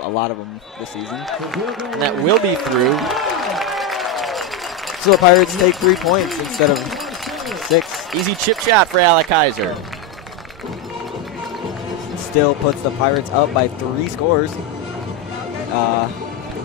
a lot of them this season. And that will be through. So the Pirates take 3 points instead of 6. Easy chip shot for Alec Heiser. Still puts the Pirates up by 3 scores.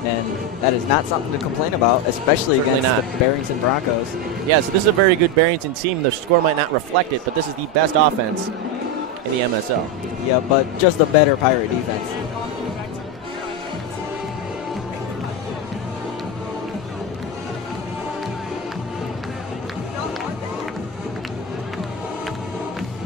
And that is not something to complain about, especially Certainly against not. the Barrington Broncos. Yeah, so this is a very good Barrington team. The score might not reflect it, but this is the best offense in the MSL. Yeah, but just a better Pirate defense.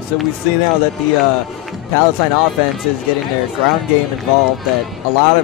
So we see now that the Palatine offense is getting their ground game involved, that a lot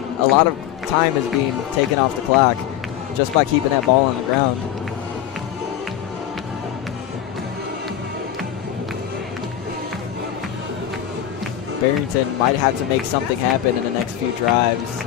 of time is being taken off the clock just by keeping that ball on the ground. Barrington might have to make something happen in the next few drives.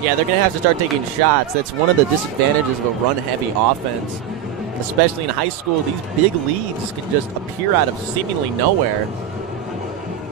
Yeah, they're going to have to start taking shots. That's one of the disadvantages of a run-heavy offense, especially in high school. These big leads can just appear out of seemingly nowhere.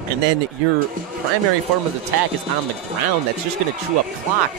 And then your primary form of attack is on the ground. That's just going to chew up clock.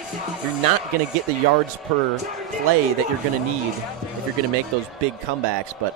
You're not going to get the yards per play that you're going to need if you're going to make those big comebacks. But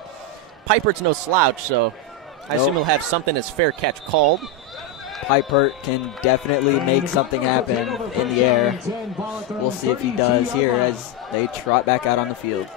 Pipert's no slouch, so I assume he'll have something as fair catch called. Pipert can definitely make something happen in the air. We'll see if he does here as they trot back out on the field.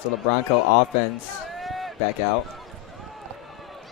So the Bronco offense back out.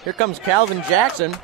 Here comes Calvin Jackson.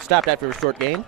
Stopped after a short gain.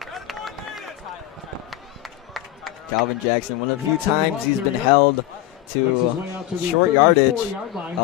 Calvin Jackson, one of the few times he's been held to short yardage,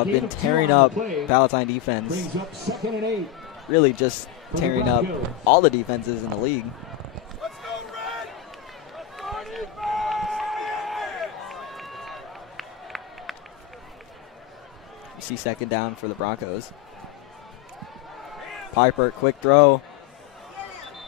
been tearing up Palatine defense. Really just tearing up all the defenses in the league. See second down for the Broncos. Piper, quick throw.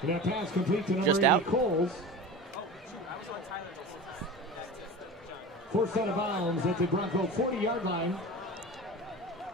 Just out. Forced out of bounds at the Bronco 40-yard line.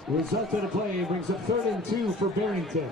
Result of the play brings up 3rd and 2 for Barrington.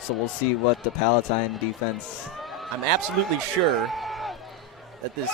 So we'll see what the Palatine defense. I'm absolutely sure that this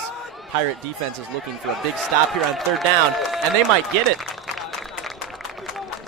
Pirate defense is looking for a big stop here on 3rd down, and they might get it.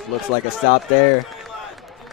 Looks like a stop there.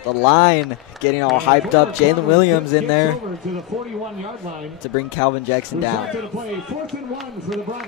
The line getting all hyped up. Jalen Williams in there to bring Calvin Jackson down.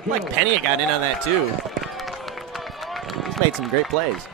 Like Penny got in on that too. He's made some great plays.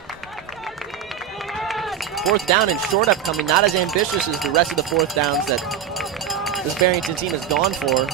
4th down and short upcoming, not as ambitious as the rest of the 4th downs that this Barrington team has gone for.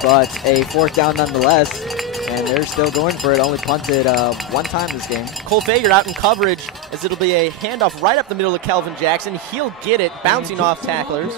But a 4th down nonetheless, and they're still going for it. Only punted one time this game. Cole Fager out in coverage as it'll be a handoff right up the middle of Calvin Jackson. He'll get it, bouncing off tacklers.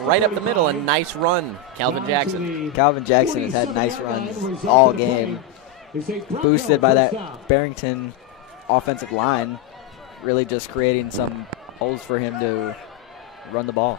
Right up the middle, a nice run, Calvin Jackson. Calvin Jackson has had nice runs all game. Boosted by that Barrington offensive line, really just creating some holes for him to run the ball.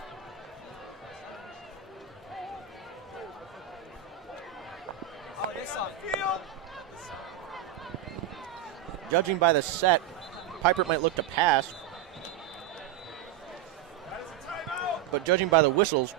Judging by the set, Piper might look to pass. But judging by the whistles,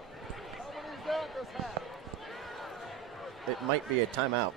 it might be a timeout.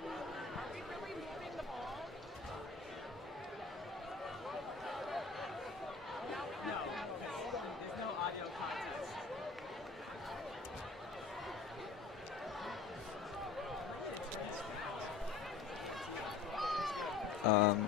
No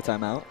timeout.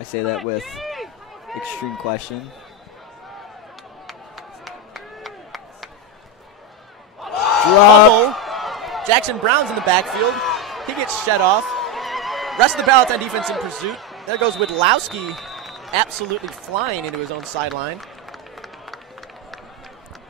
I say that with extreme question. Drop. Jackson Brown's in the backfield. He gets shut off. Rest of the Palatine defense in pursuit. There goes Widlowski, absolutely flying into his own sideline.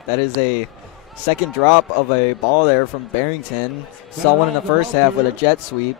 That is a second drop of a ball there from Barrington. Saw one in the first half with a jet sweep.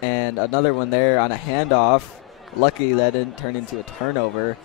And another one there on a handoff. Lucky that didn't turn into a turnover.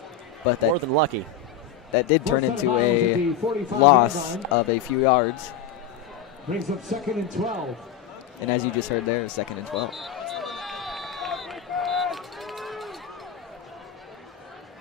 But that, more than lucky. That did turn into a loss of a few yards. Brings up 2nd and 12. And as you just heard there, 2nd and 12.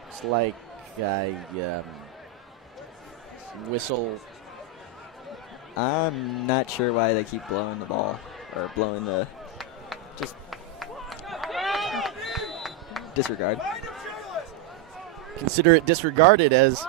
It's like whistle. I'm not sure why they keep blowing the ball or blowing the. Just disregard. Consider it disregarded as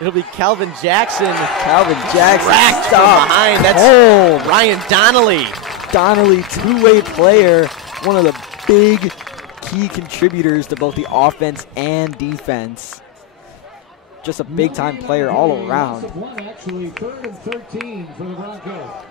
it'll be Calvin Jackson. Calvin Jackson racked from behind. That's cold. Ryan Donnelly. Donnelly, two-way player, one of the big key contributors to both the offense and defense. Just a big-time player all around. Actually, 3rd and 13 for the Broncos.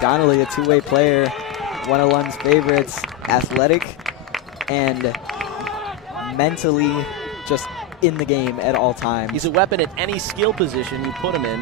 Donnelly, a two-way player, one of Lund's favorites, athletic and mentally just in the game at all times. He's a weapon at any skill position you put him in.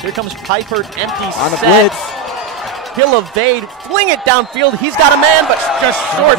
Here comes Piper, empty on the set. blitz. He'll evade, fling it downfield. He's got a man, but just short.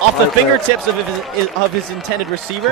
Off the fingertips of his intended receiver.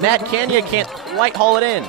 Matt Kenya can't quite haul it in.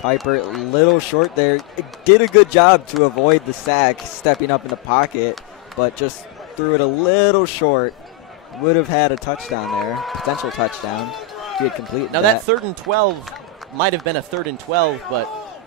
Piper, a little short there. Did a good job to avoid the sack, stepping up in the pocket, but just threw it a little short. Would have had a touchdown there, potential touchdown, if he had completed now that 3rd and 12 might have been a 3rd and 12, but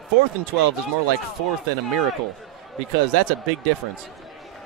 4th and 12 is more like 4th and a miracle, because that's a big difference.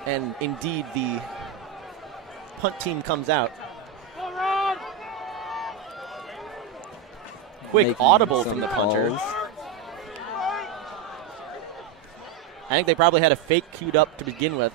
And indeed, the punt team comes out. Quick Making audible from the punter. calls. I think they probably had a fake queued up to begin with.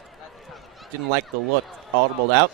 Didn't like the look. Audibled out.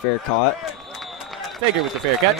Fair caught. Fager with the fair catch.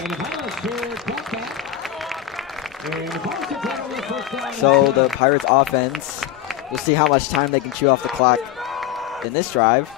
So the Pirates offense, we'll see how much time they can chew off the clock in this drive.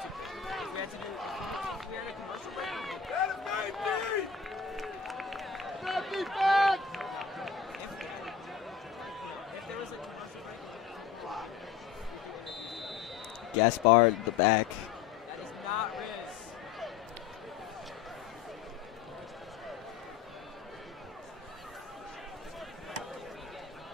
Gaspard at the back. That is not Riz.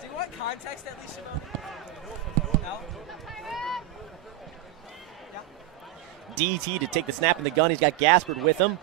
Do you want context at least, Schiavone? No? DT to take the snap in the gun. He's got Gaspard with him.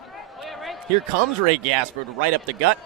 Here comes Ray Gaspard right up the gut.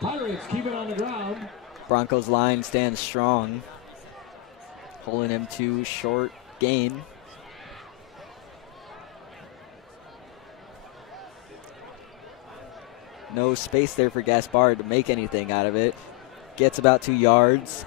Pirates keep it on the ground. Broncos line stands strong, holding him to short gain. No space there for Gaspard to make anything out of it. Gets about 2 yards,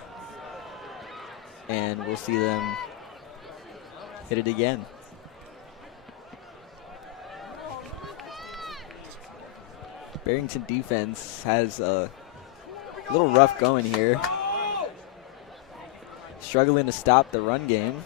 and we'll see them hit it again. Barrington defense has a little rough going here. Struggling to stop the run game.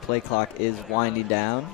Play clock is winding down.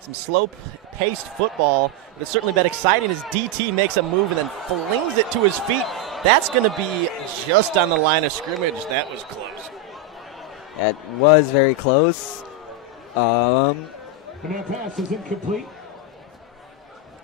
Some slow-paced football, but it's certainly been exciting as DT makes a move and then flings it to his feet. That's going to be just on the line of scrimmage. That was close. That was very close. And that pass is incomplete.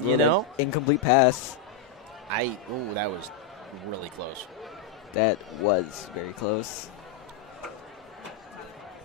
You know? Incomplete pass. That was really close. That was very close.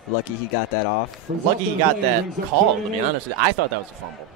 Lucky he got that off. Lucky he got that call, to be honest with you. I thought that was a fumble.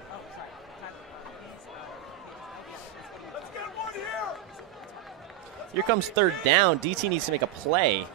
Here comes 3rd down. DT needs to make a play.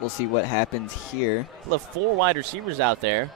we'll see what happens here. The 4 wide receivers out there.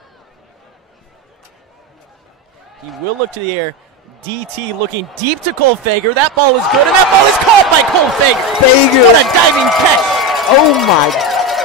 He will look to the air. DT looking deep to Cole Fager. That ball was good, and that ball is caught by Cole Fager. Fager. What a diving catch. Oh my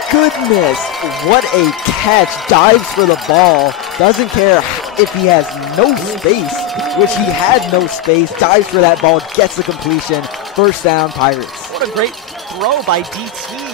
goodness. What a catch. Dives for the ball. Doesn't care if he has no space, which he had no space. Dives for that ball. Gets the completion. First down, Pirates. What a great throw by DT.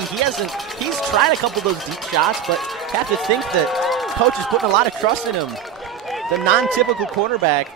He's tried a couple of those deep shots, but have to think that coach is putting a lot of trust in him. The non-typical quarterback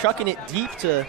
chucking it deep to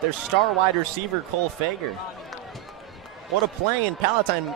their star wide receiver, Cole Fager. What a play in Palatine.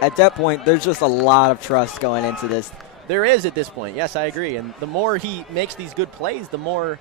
At that point, there's just a lot of trust going into this. There is at this point. Yes, I agree. And the more he makes these good plays, the more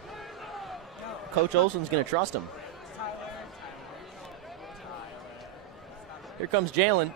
Coach Olson's going to trust him. Here comes Jalen.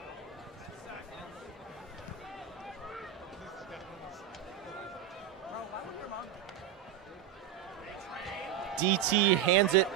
DT hands it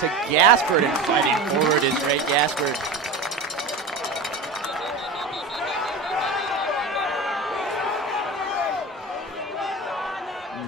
to Gaspard, and fighting forward is Ray Gaspard.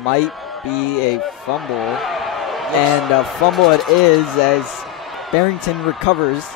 Might be a fumble, and a fumble it is as Barrington recovers.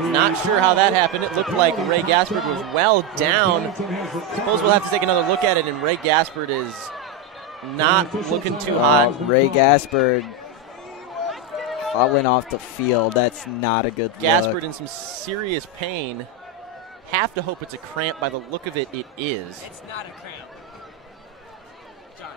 Not sure how that happened. It looked like Ray Gaspard was well down. Suppose we'll have to take another look at it, and Ray Gaspard is not looking too hot. Ray Gaspard falling off the field. That's not a good look. Gaspard in some serious pain. Have to hope it's a cramp. By the look of it, it is. It's not a cramp. John,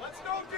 let's go, D.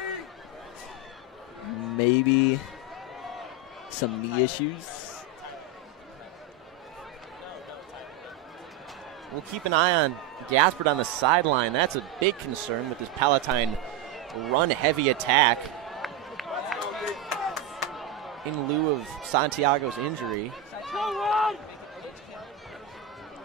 Maybe some knee issues. We'll keep an eye on Gaspard on the sideline. That's a big concern with this Palatine run-heavy attack in lieu of Santiago's injury.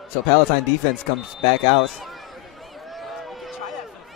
So Palatine defense comes back out.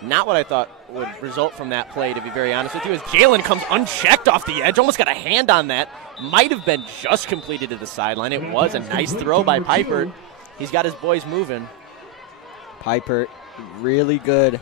Not what I thought would result from that play, to be very honest with you, as Jalen comes unchecked off the edge. Almost got a hand on that. Might have been just completed to the sideline. It was a nice throw by Piper. He's got his boys moving. Piper really good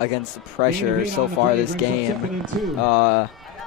against the pressure so far this game.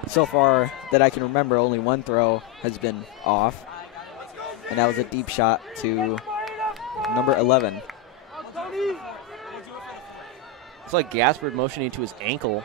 So far that I can remember, only one throw has been off, and that was a deep shot to number 11. It's like Gaspard motioning to his ankle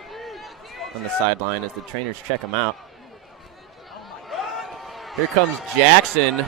on the sideline as the trainers check him out. Here comes Jackson.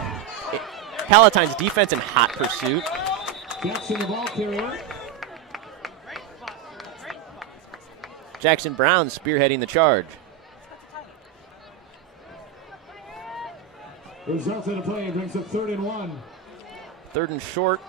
Palatine's defense in hot pursuit. Jackson, the ball carrier. Jackson Brown spearheading the charge. Result of the play brings up 3rd and 1. 3rd and short.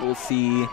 We'll see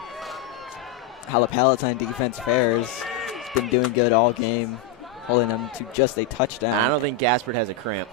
how the Palatine defense fares. It's been doing good all game, holding them to just a touchdown. I don't think Gaspard has a cramp.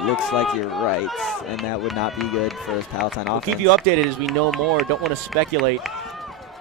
Looks like you're right, and that would not be good for this Palatine offense. We'll keep you updated as we know more. Don't want to speculate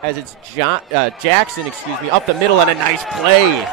as it's Jackson, up the middle and a nice play.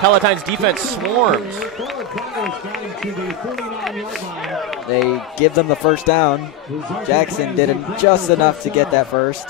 Palatine's defense swarms. They give them the first down. Jackson did just enough to get that first.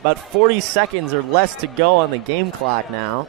About 40 seconds or less to go on the game clock now.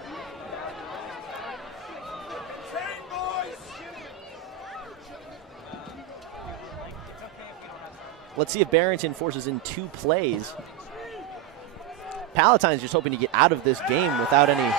Let's see if Barrington forces in 2 plays. Palatine's just hoping to get out of this game without any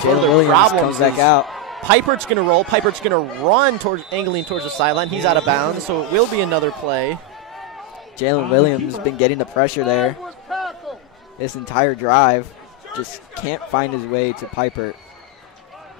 further problems. Comes back out. Pipert's going to roll. Pipert's going to run angling towards the sideline. He's out of bounds, so it will be another play. Jalen Williams has been getting the pressure there this entire drive. Just can't find his way to Piper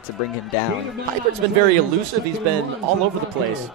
to bring him down. Pipert's been very elusive. He's been all over the place.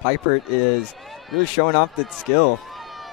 Piper is really showing off that skill,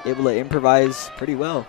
able to improvise pretty well.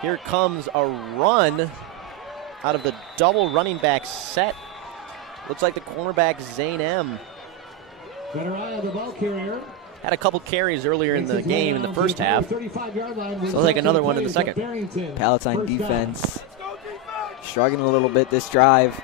Here comes a run out of the double running back set. Looks like the cornerback, Zane M. Better eye on the ball carrier. Had a couple carries earlier in the game in the first half. So like another one in the second. Palatine defense struggling a little bit this drive.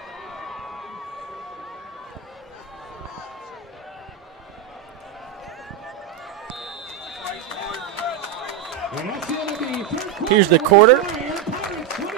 Here's the quarter,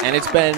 and it's been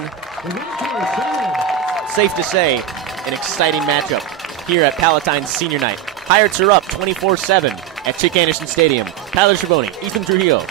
safe to say an exciting matchup here at Palatine's senior night. Pirates are up 24-7 at Chick Anderson Stadium. Tyler Schiavone, Ethan Trujillo.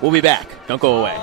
We'll be back. Don't go away.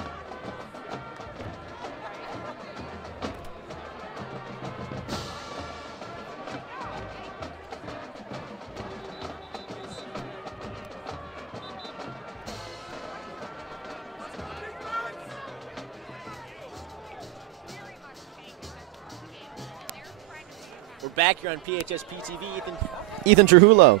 We're back here on PHSP TV. Ethan Trujillo.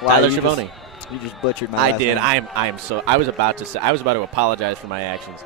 Wow, Tyler Schiavone. You just butchered my I did. name. I am so. I was about to apologize for my actions.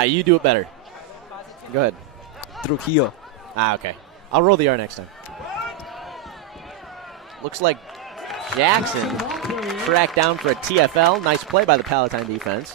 You do it better. Go ahead. Trujillo. Okay. I'll roll the R next time. Looks like Jackson tracked down for a TFL. Nice play by the Palatine defense.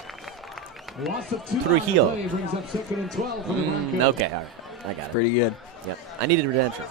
Trujillo. Okay, all right. I got it. Pretty good. Yep. I needed redemption.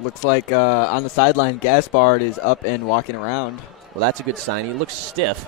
Looks like on the sideline, Gaspard is up and walking around. Well, that's a good sign. He looks stiff.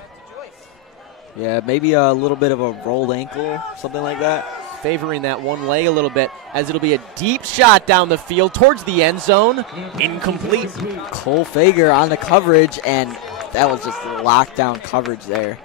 Yeah, maybe a little bit of a rolled ankle, something like that. Favoring that one leg a little bit, as it'll be a deep shot down the field towards the end zone. Incomplete. Cole Fager on the coverage, and that was just lockdown coverage there.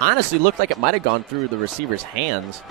Honestly, looked like it might have gone through the receiver's hands.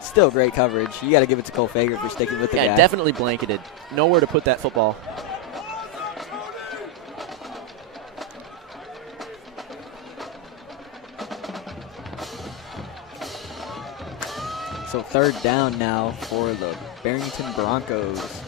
Still great coverage. You got to give it to Cole Fager for sticking with the guy. Yeah, definitely blanketed. Nowhere to put that football. So third down now for the Barrington Broncos.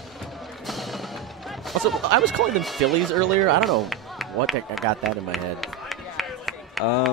Also, I was calling them Phillies earlier. I don't know what I got that in my head. I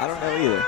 don't know either.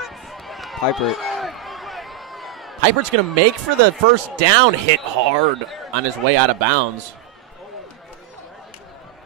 Pipert's going to make for the first down, hit hard on his way out of bounds.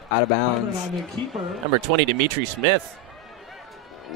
Out of bounds. Number 20, Dimitri Smith.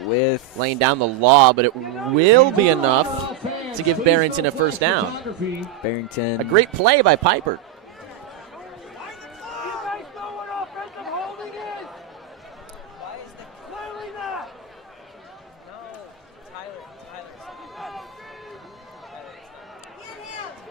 With laying down the law, but it will be enough to give Barrington a first down. Barrington. A great play by Piper.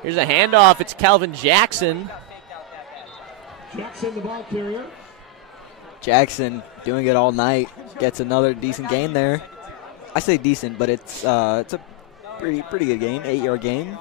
Here's a handoff. It's Calvin Jackson. Jackson, the ball carrier. Jackson doing it all night. Gets another decent game there. I say decent, but it's a pretty good game. 8-yard game.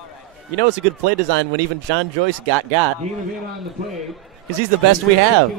You know it's a good play design when even John Joyce got. Because he's the best we have.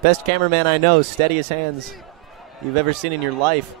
Best cameraman I know. Steadiest hands you've ever seen in your life.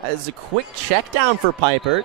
As a quick check down for Piper.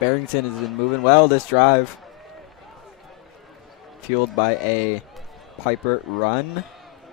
Barrington has been moving well this drive. Fueled by a Piper run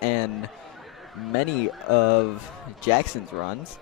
and many of Jackson's runs.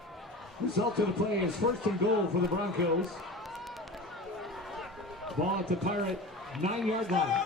Result of the play is 1st and goal for the Broncos. Ball at the Pirate 9-yard line.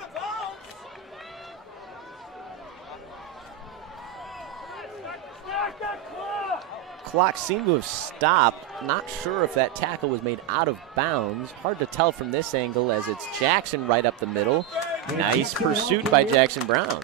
clock seemed to have stopped. Not sure if that tackle was made out of bounds. Hard to tell from this angle as it's Jackson right up the middle. Nice pursuit by Jackson Brown.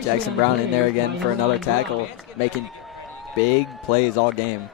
Jackson Brown in there again for another tackle, making big plays all game.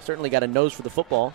Certainly got a nose for the football.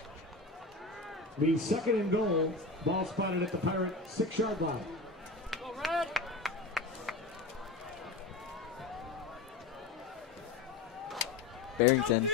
The 2nd and goal, ball spotted at the Pirate 6-yard line. Barrington.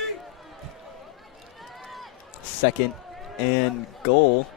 2nd and goal.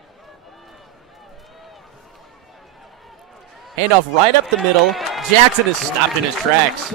Handoff right up the middle. Jackson is stopped in his tracks.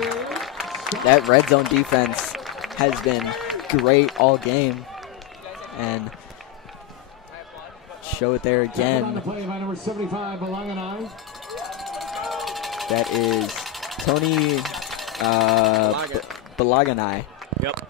That red zone defense has been great all game. And show it there again. That is Tony Balaganai. Yep.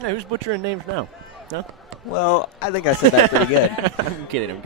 Hey, who's butchering names now? No? Well, I think I said that pretty good. I'm kidding.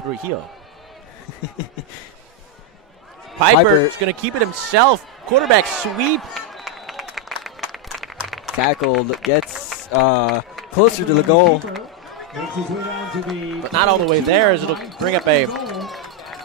Trujillo. Piper's going to keep it himself. Quarterback sweep. Tackle gets closer to the goal. But not all the way there, as it'll bring up a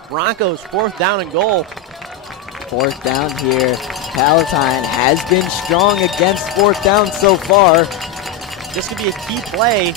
Broncos 4th down and goal. 4th down here. Palatine has been strong against 4th down so far. This could be a key play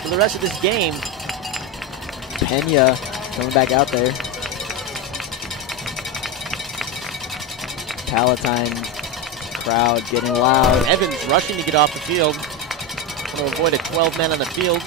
for the rest of this game. Pena coming back out there. Palatine crowd getting loud. Evans rushing to get off the field. Going to avoid a 12 man on the field.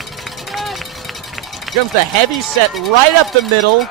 Here comes the heavy set right up the middle.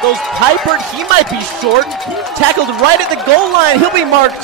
Goes Piper. He might be short. Tackled right at the goal line. He'll be marked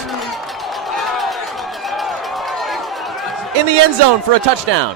in the end zone for a touchdown.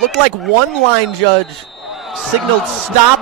Looked like one line judge signaled stop.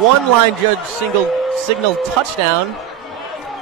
One line judge signaled touchdown.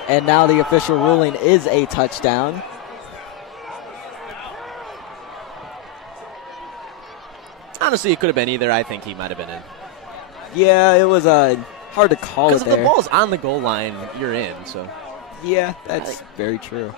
And now the official ruling is a touchdown. Honestly, it could have been either. I think he might have been in. Yeah, it was hard to call it there. Because if the ball's on the goal line, you're in. So. Yeah, that's very true.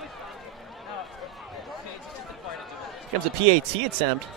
Here comes a PAT attempt.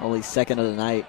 Only 2nd of the night.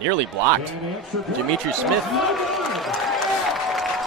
Nearly blocked. Dimitri Smith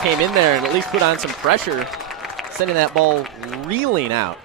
came in there and at least put on some pressure, sending that ball reeling out.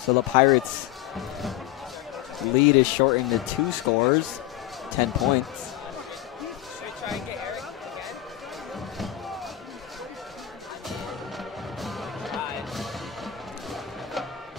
So the Pirates' lead is shortened to 2 scores, 10 points.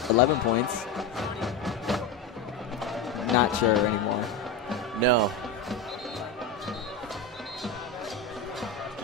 11 points. Not sure anymore. No.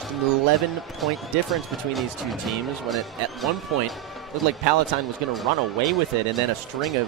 An 11-point difference between these two teams when it, at one point, looked like Palatine was going to run away with it, and then a string of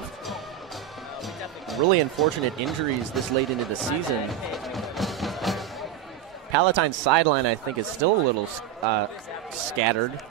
really unfortunate injuries this late into the season. Palatine's sideline, I think, is still a little scattered.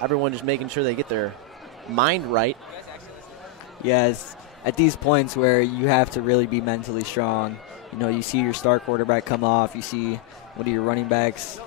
Everyone just making sure they get their mind right. Yes, at these points where you have to really be mentally strong. You know, you see your star quarterback come off. You see one of your running backs,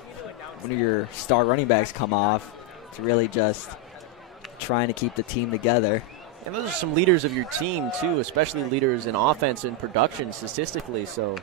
one of your star running backs come off. It's really just trying to keep the team together. And those are some leaders of your team, too, especially leaders in offense and production statistically. So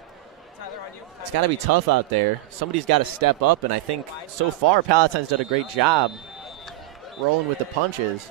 it's got to be tough out there. Somebody's got to step up, and I think so far Palatine's done a great job rolling with the punches,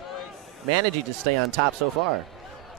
managing to stay on top so far.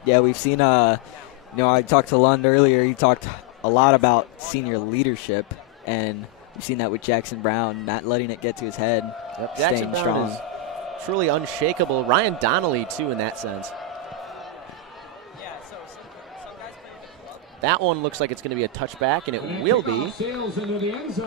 Yeah, we've seen, I talked to Lund earlier. He talked a lot about senior leadership, and we've seen that with Jackson Brown, not letting it get to his head, Jackson staying strong. Brown is truly unshakable. Ryan Donnelly, too, in that sense. That one looks like it's going to be a touchback, and it will be.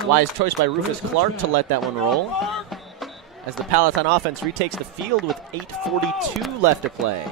Wise choice by Rufus Clark to let that one roll, as the Palatine offense retakes the field with 8:42 left to play.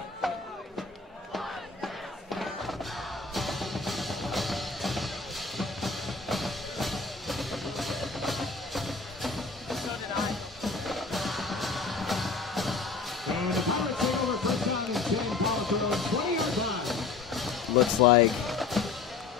Looks like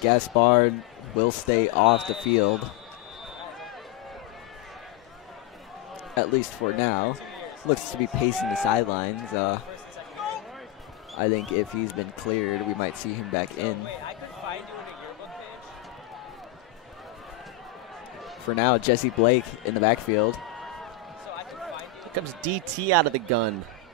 Gaspard will stay off the field, at least for now. Looks to be pacing the sidelines. I think if he's been cleared, we might see him back in. For now, Jesse Blake in the backfield. Here comes DT out of the gun.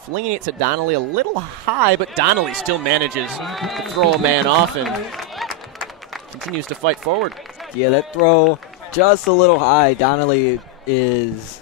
Flinging it to Donnelly a little high, but Donnelly still manages to throw a man off and continues to fight forward. Yeah, that throw just a little high. Donnelly is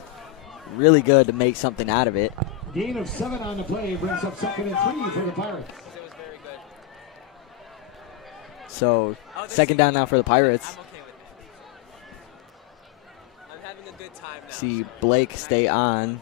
really good to make something out of it. Gain of 7 on the play brings up 2nd and 3 for the Pirates. So, 2nd down now for the Pirates. I'm having a good time now. See Blake stay on.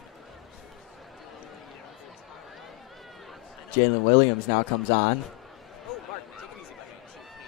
Jalen Williams now comes on.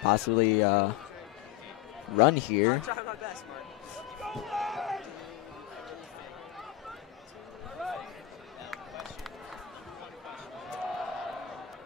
Possibly run here. I'm trying my best, Mark.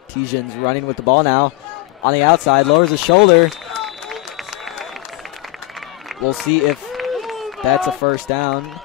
Tijan's running with the ball now. On the outside, lowers the shoulder. We'll see if that's a first down.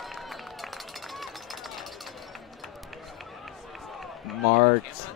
Marked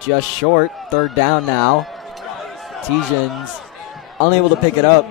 just short. 3rd down now. Tijan's unable to pick it up.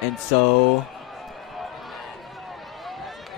And so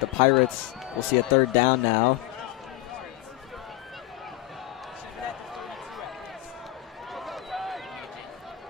the Pirates will see a 3rd down now.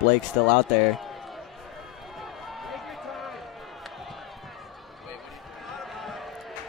Blake still out there.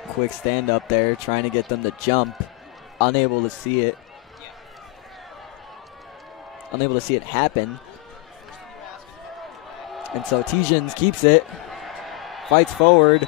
Quick stand up there, trying to get them to jump. Unable to see it. Unable to see it happen. And so Tijan's keeps it. Fights forward.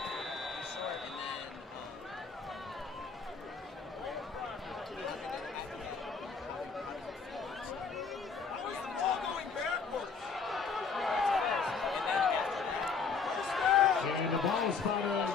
And the ball is spotted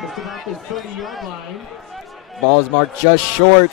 just about the 30-yard line. Ball is marked just short.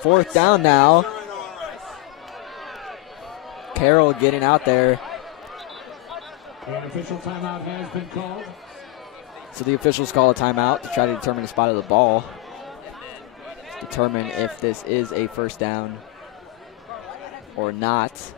4th down now. Carroll getting out there. An official timeout has been called. So the officials call a timeout to try to determine the spot of the ball. Determine if this is a first down or not.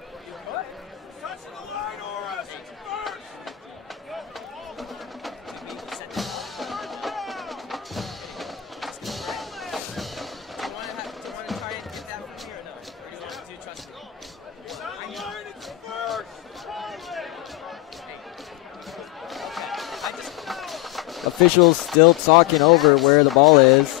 Officials still talking over where the ball is.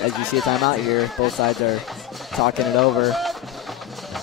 As you see a timeout here, both sides are talking it over,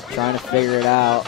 trying to figure it out.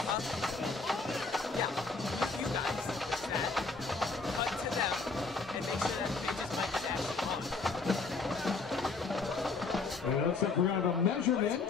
And it looks like we're going to have a measurement.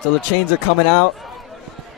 So the chains are coming out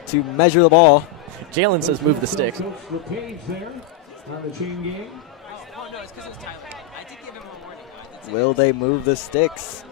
to measure the ball. Jalen says move the sticks. The page there on the chain game. Oh, no, it's because it was Tyler. I did give him a warning. Will they move the sticks?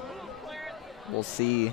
We'll see.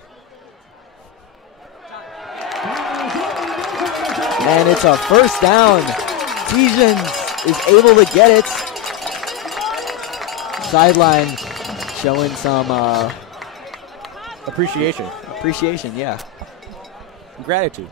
And it's a first down. Tijan is able to get it. Sideline showing some appreciation. Appreciation, yeah. Gratitude.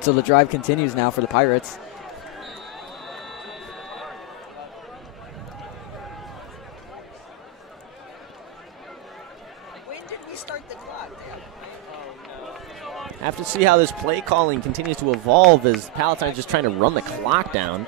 So the drive continues now for the Pirates. When did we start the clock? Have to see how this play calling continues to evolve as Palatine's just trying to run the clock down.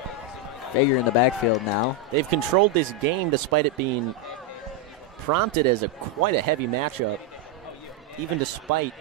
Fager in the backfield now. They've controlled this game despite it being prompted as quite a heavy matchup, even despite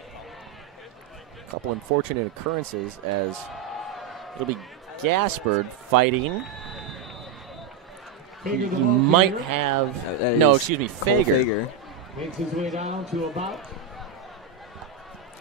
a couple unfortunate occurrences, as it'll be Gaspard fighting. He might have, no, excuse me, Fager. Makes his way down to about.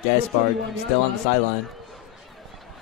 Gaspard still on the sideline.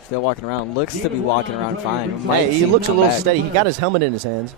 Still walking around. Looks to be walking around fine. Hey, he looks a little steady. He got his helmet in his hands.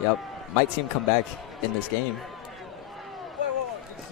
Yep. Might see him come back in this game.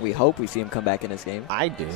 We hope we see him come back in this game. I do.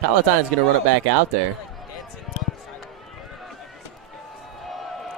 Palatine's going to run it back out there.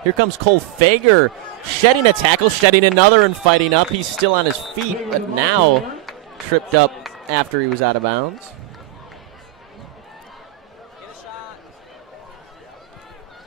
Here comes Cole Fager, shedding a tackle, shedding another, and fighting up. He's still on his feet, but now tripped up after he was out of bounds.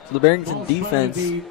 So the Barrington defense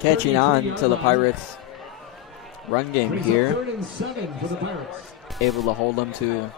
catching on to the Pirates' run game here. Able to hold them to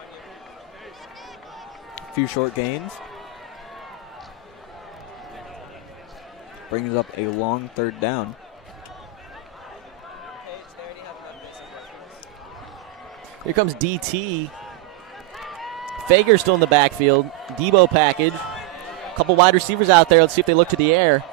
a few short gains. Brings up a long third down. Here comes DT. Fager still in the backfield. Debo package. A couple wide receivers out there. Let's see if they look to the air.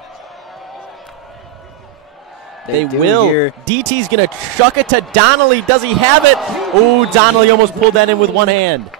They will. Here. DT's going to chuck it to Donnelly. Does he have it? Oh, Donnelly almost pulled that in with one hand.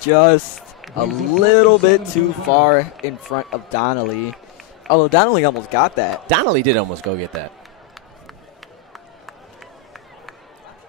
Just a little bit too far in front of Donnelly. Although Donnelly almost got that. Donnelly did almost go get that.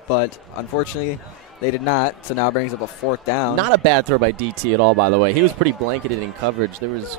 But unfortunately, they did not. So now it brings up a fourth down. Not a bad throw by DT at all, by the way. He was pretty blanketed in coverage. There was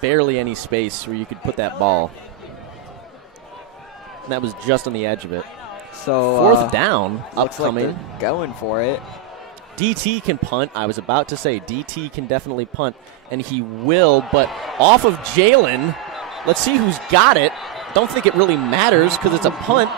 barely any space where you could put that ball. And that was just on the edge of it. So fourth down, looks upcoming. Like they're going for it. DT can punt. I was about to say DT can definitely punt, and he will, but off of Jalen. Let's see who's got it. Don't think it really matters because it's a punt.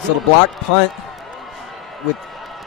So the block punt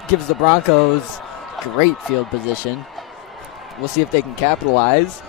gives the Broncos great field position. We'll see if they can capitalize.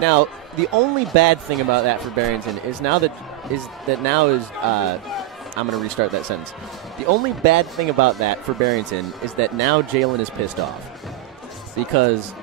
Now, the only bad thing about that for Barrington is I'm going to restart that sentence. The only bad thing about that for Barrington is that now Jalen is pissed off because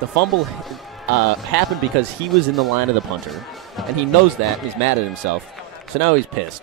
the fumble happened because he was in the line of the punter, and he knows that, and he's mad at himself. So now he's pissed.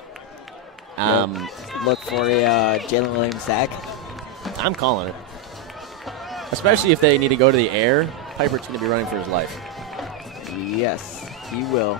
Look for a Jalen Williams sack. I'm calling it. Especially if they need to go to the air, Pipert's going to be running for his life. Yes, he will.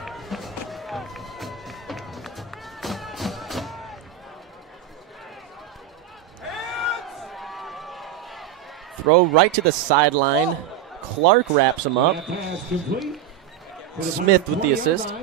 Throw right to the sideline. Clark wraps him up. Smith with the assist.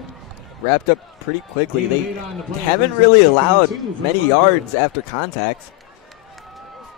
Wrapped up pretty quickly. They haven't really allowed many yards after contact.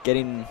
Doing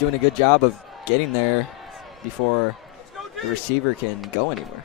a good job of getting there before the receiver can go anywhere.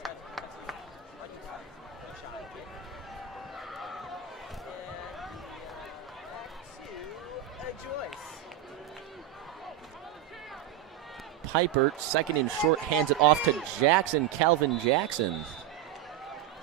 Pipert, second and short, hands it off to Jackson, Calvin Jackson.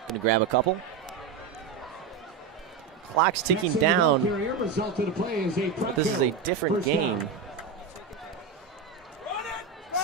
Gonna grab a couple. Clock's ticking down. But this is a different game.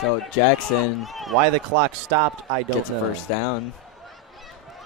So Jackson, why the clock stopped, I don't know. Gets a first down.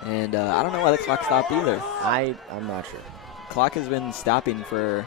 And I don't know why the clock stopped either. I'm not sure. Clock has been stopping for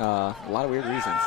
a lot of weird reasons.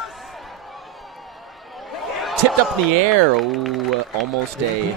Tipped up in the air. Oh, almost a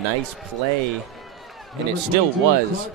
nice play. And it still was.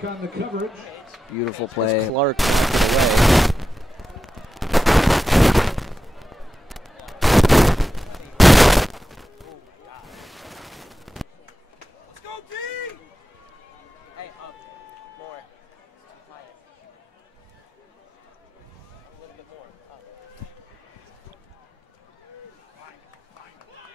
Beautiful play. As Clark knocked it away.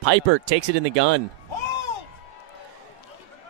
Piper takes it in the gun.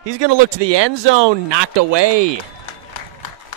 He's going to look to the end zone. Knocked away.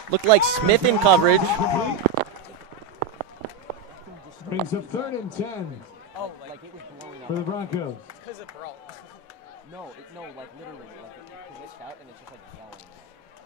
Looked like Smith in coverage. Brings up 3rd and 10 for the Broncos. No, like literally, like it glitched out and it's just like yelling.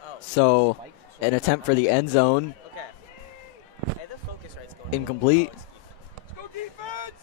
Oh. So, an attempt for the end zone. Okay. Hey, the focus right's going. Incomplete. Let's go defense!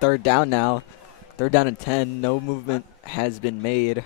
Third down now. Third down and 10. No movement has been made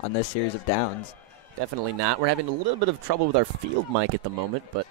on this series of downs. Definitely not. We're having a little bit of trouble with our field mic at the moment, but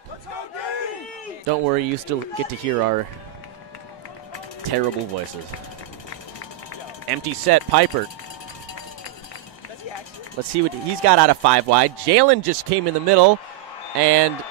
don't worry, you still get to hear our terrible voices. Empty set, Piper. Let's see what he's got out of 5 wide. Jalen just came in the middle, and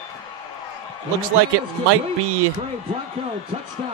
looks like it might be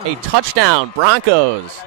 a touchdown, Broncos.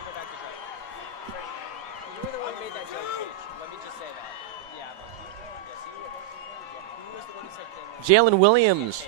Jalen Williams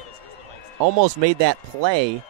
almost made that play,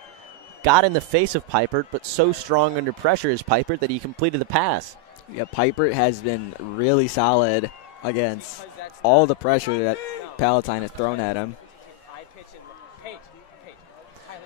got in the face of Piper, but so strong under pressure is Piper that he completed the pass. Yeah, Piper has been really solid against all the pressure that Palatine has thrown at him.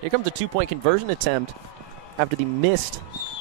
Here comes a 2-point conversion attempt after the missed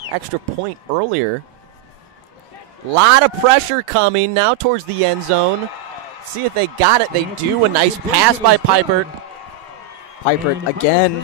extra point earlier. Lot of pressure coming now towards the end zone. See if they got it. They do. A nice pass by Piper. Piper again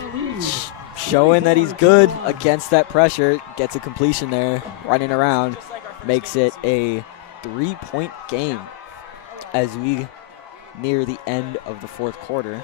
showing that he's good against that pressure. Gets a completion there, running around. Makes it a 3-point game as we near the end of the fourth quarter.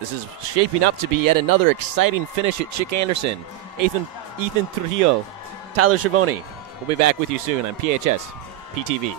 This is shaping up to be yet another exciting finish at Chick Anderson. Ethan Trujillo, Tyler Schiavone. We'll be back with you soon on PHS PTV.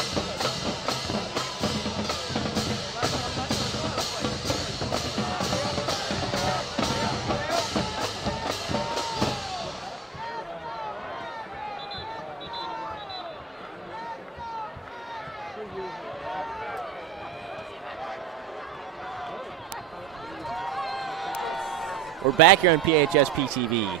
We're back here on PHS PTV.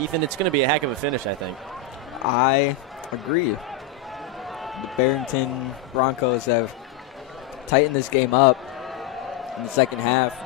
Ethan, it's going to be a heck of a finish, I think. I agree. The Barrington Broncos have tightened this game up in the second half.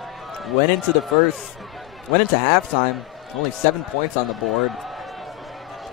Went into halftime, only 7 points on the board.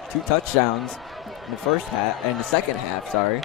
2 touchdowns in the first half, and the second half, sorry.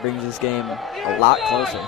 Brings this game a lot closer.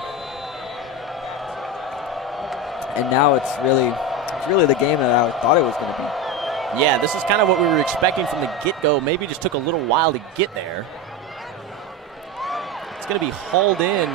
And now it's really the game that I thought it was going to be. Yeah, this is kind of what we were expecting from the get-go. Maybe it just took a little while to get there. It's going to be hauled in.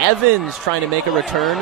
Evans trying to make a return.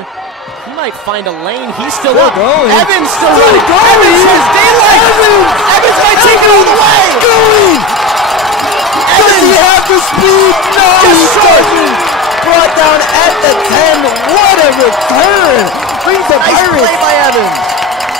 He might find a lane. He's still up. Going. Evans still running. Evans has daylight. Evans might take it all the way. Does he have the speed? No, he doesn't. Brought down at the 10. What a return. Brings the nice Pirates. Play by Evans.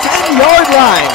10-yard line.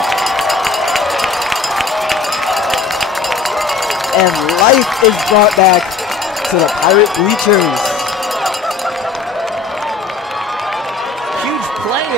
And life is brought back to the Pirate bleachers. Huge play.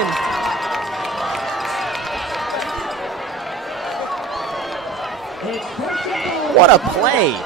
What a play.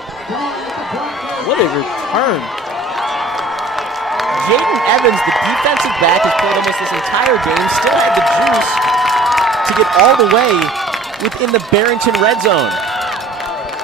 What a return. Jaden Evans, the defensive back, has played almost this entire game, still had the juice to get all the way within the Barrington red zone.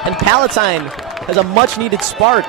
And Palatine has a much-needed spark.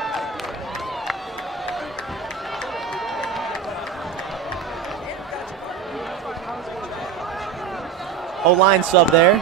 O-line sub there.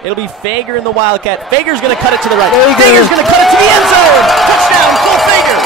It'll be Fager in the Wildcat. Fager's going to cut it to the right. Fager's going to cut it to the end zone. Touchdown, Cole Fager.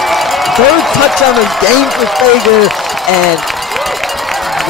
Third touchdown of the game for Fager. And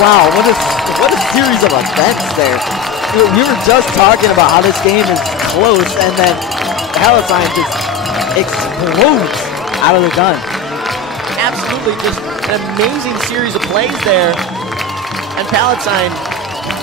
wow, what a series of events there. We were just talking about how this game is close, and then Palatine just explodes out of the gun. Absolutely, just an amazing series of plays there. And Palatine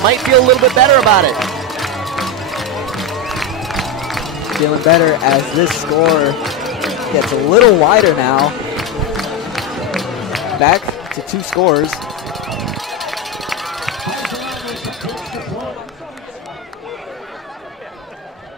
might feel a little bit better about it. feeling better as this score gets a little wider now. Back to 2 scores.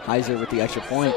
Heiser with the extra point.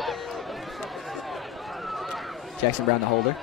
Jackson Brown the holder.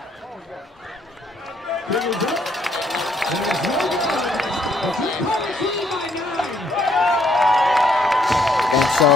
And so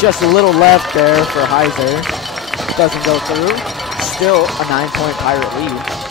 just a little left there for Heiser. Doesn't go through. Still a 9-point Pirate lead.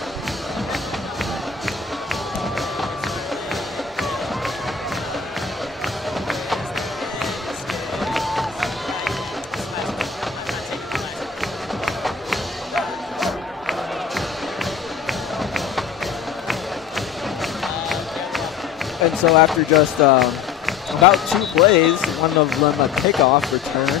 And so after just about 2 plays, one of them a kickoff return,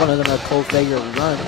one of them a Cole Fager run,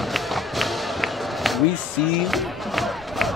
we see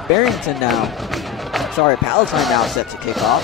Barrington now, sorry, Palatine now set to kick off.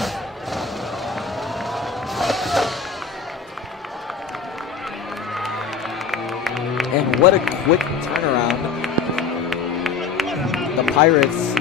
And what a quick turnaround. The Pirates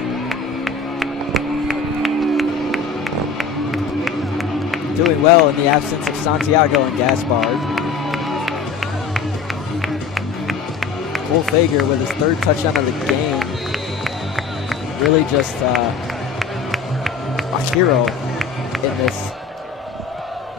doing well in the absence of Santiago and Gaspard. Cole Fager with his 3rd touchdown of the game. Really just a hero in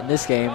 this game.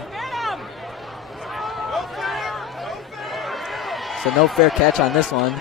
So no fair catch on this one.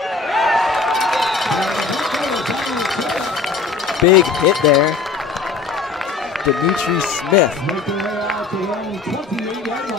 Big hit there. Dimitri Smith.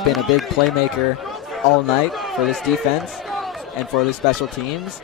Been a big playmaker all night for this defense and for the special teams.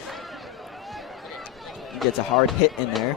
He gets a hard hit in there.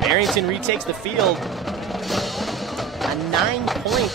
Barrington retakes the field. A 9-point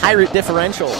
Pirate differential.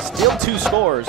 Still 2 scores.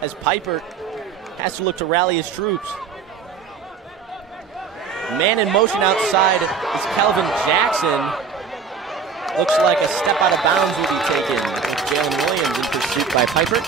As Piper has to look to rally his troops. Man in motion outside is Kelvin Jackson. Looks like a step out of bounds will be taken with Jalen Williams in pursuit by Piper.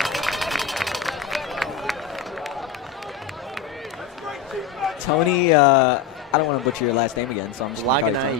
Tony, I don't want to butcher your last name again, so I'm just Laganai.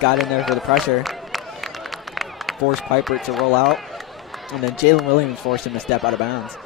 Got in there for the pressure. Forced Piper to roll out. And then Jalen Williams forced him to step out of bounds.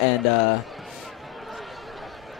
And a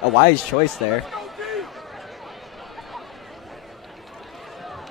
wise choice there.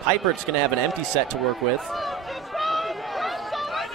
Piper's going to have an empty set to work with.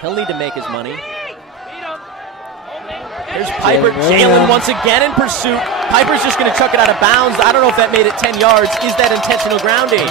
He'll need to make his money. Here's Piper. Jalen once again in pursuit. Piper's just going to chuck it out of bounds. I don't know if that made it 10 yards. Is that intentional grounding?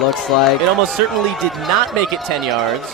Looks like it almost certainly did not make it 10 yards.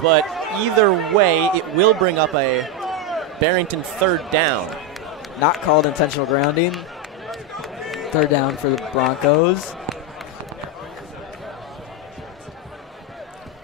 But either way, it will bring up a Barrington 3rd down. Not called intentional grounding. 3rd down for the Broncos.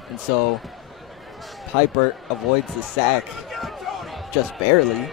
And so Piper avoids the sack just barely.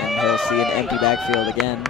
And he'll see an empty backfield again.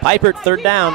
Piper 3rd down.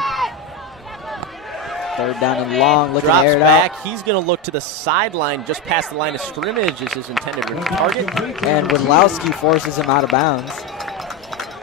3rd down and long, looking Drops to air it back. out. He's going to look to the sideline, just past the line of scrimmage is his intended target. And Wendlowski forces him out of bounds.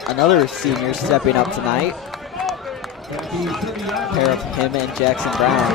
Another senior stepping up tonight. Pair of him and Jackson Brown.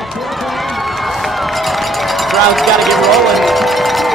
Crowd's got to get rolling.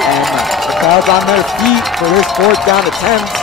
And the crowd's on their feet for this 4th down attempt.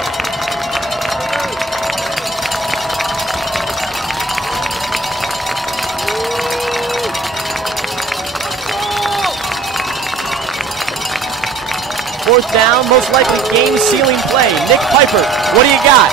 Fourth down, most likely game-sealing play. Nick Piper, what do you got?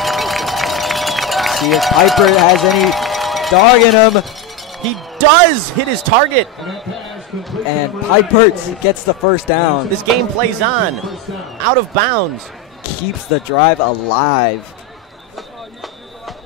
See if Piper has any dogging him. He does hit his target. And Piperts gets the first down. This game plays on. Out of bounds. Keeps the drive alive.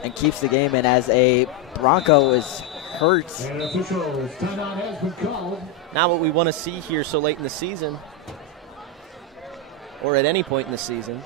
And keeps the game in as a Bronco is hurt. Not what we want to see here so late in the season. Or at any point in the season.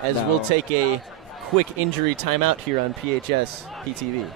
As we'll take a quick injury timeout here on PHS PTV.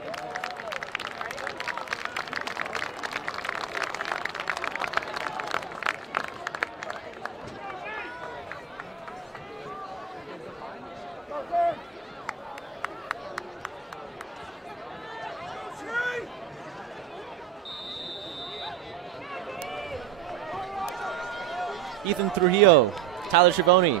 Ethan Trujillo, Tyler Schiavone,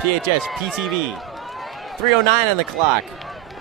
PHS, PTV. 3:09 on the clock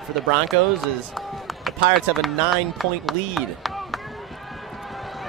for the Broncos as the Pirates have a 9-point lead.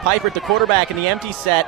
Piper, the quarterback in the empty set,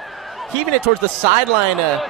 heaving it towards the sideline, a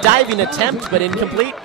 diving attempt, but incomplete.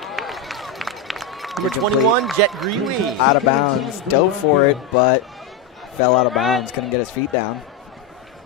Number 21, Jet Greeley. Out of bounds, dove for it, but fell out of bounds, couldn't get his feet down.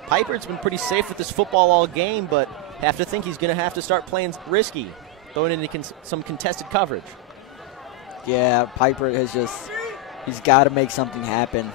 Piper's been pretty safe with this football all game, but have to think he's going to have to start playing risky, throwing into some contested coverage. Yeah, Piper has he's got to make something happen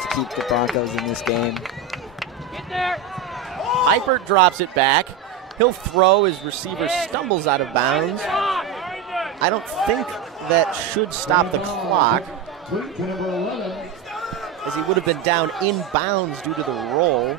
to keep the Broncos in this game. Get there. Piper drops it back. He'll throw. His receiver stumbles out of bounds. I don't think that should stop the clock, as he would have been down in bounds due to the roll.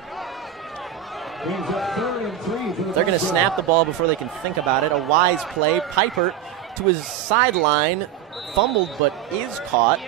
They're going to snap the ball before they can think about it. A wise play. Piper to his sideline, fumbled but is caught.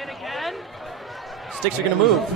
Sticks are going to move.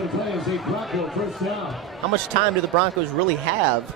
How much time do the Broncos really have?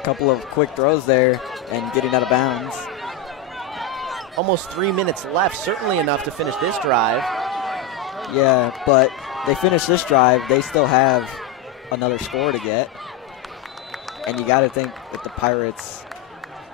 A couple of quick throws there and getting out of bounds. Almost 3 minutes left, certainly enough to finish this drive. Yeah, but they finish this drive, they still have another score to get. And you got to think that the Pirates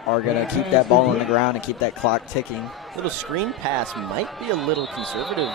are going to keep that ball on the ground and keep that clock ticking. Little screen pass might be a little conservative.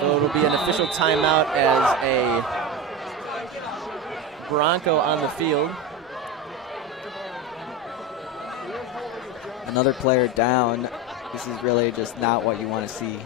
So it'll be an official timeout as a Bronco on the field. Another player down. This is really just not what you want to see.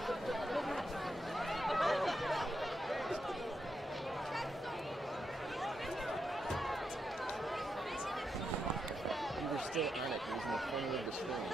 Still on it, there's no corner of the screen.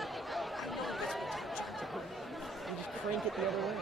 You just crank it the other way.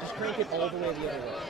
Just crank it all the way the other way.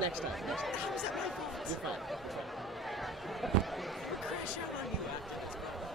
Next time. You're fine. Crash out on you after this.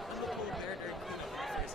I'm a little nerd or clean up my face.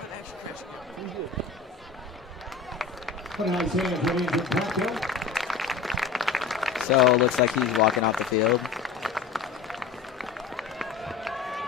I'm actually crashing out. So it looks like he's walking off the field.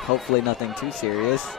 Hopefully nothing too serious.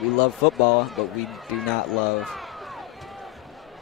We love football, but we do not love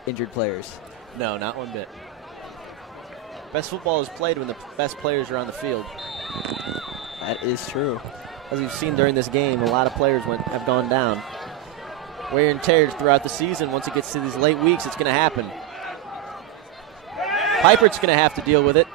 injured players. No, not one bit. Best football is played when the best players are on the field. That is true. As we've seen during this game, a lot of players have gone down. Wear and tear throughout the season. Once it gets to these late weeks, it's going to happen. Pipert's going to have to deal with it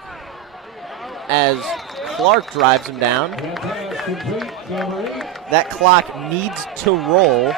as Clark drives him down. That clock needs to roll.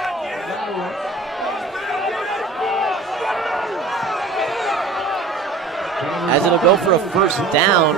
As it'll go for a first down.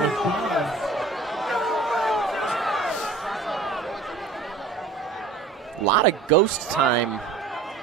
A lot of ghost time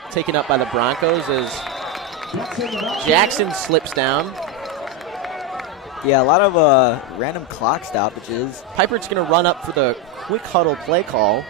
taken up by the Broncos as Jackson slips down. Yeah, a lot of random clock stoppages. Pipert's going to run up for the quick huddle play call.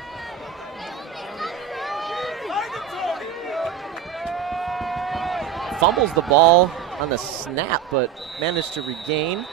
fumbles the ball on the snap, but managed to regain.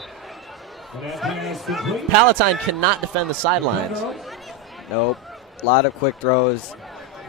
Palatine cannot defend the sidelines. Nope. A lot of quick throws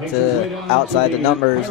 to outside the numbers,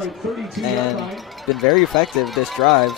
and been very effective this drive.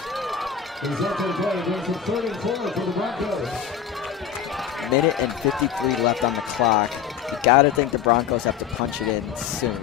Minute and 53 left on the clock. You gotta think the Broncos have to punch it in soon.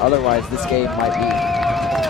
Otherwise, this game might be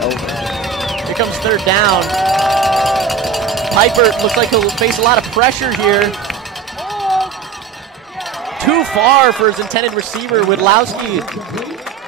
over. Here comes third down. Piper looks like he'll face a lot of pressure here. Too far for his intended receiver. Widlowski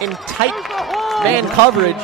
in tight man coverage.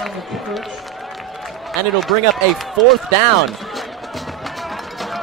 And it'll bring up a fourth down.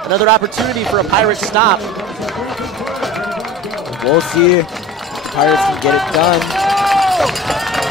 Another opportunity for a Pirate stop. We'll see if the Pirates can get it done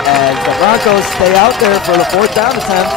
as the Broncos stay out there for the fourth down attempt.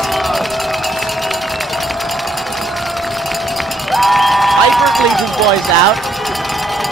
Piper leads his boys out.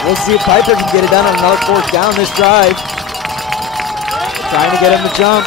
We'll see if Piper can get it done on another fourth down this drive. Trying to get him to jump.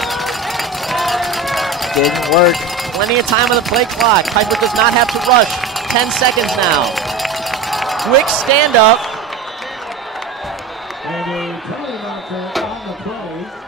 Didn't work. Plenty of time on the play clock. Piper does not have to rush. 10 seconds now. Quick stand up.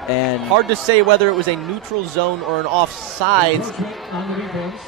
And hard to say whether it was a neutral zone or an offsides.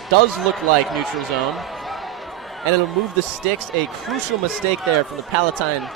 Does look like neutral zone. And it'll move the sticks. A crucial mistake there from the Palatine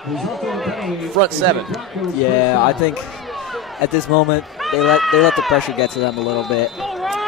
front seven. Yeah, I think at this moment they let the pressure get to them a little bit.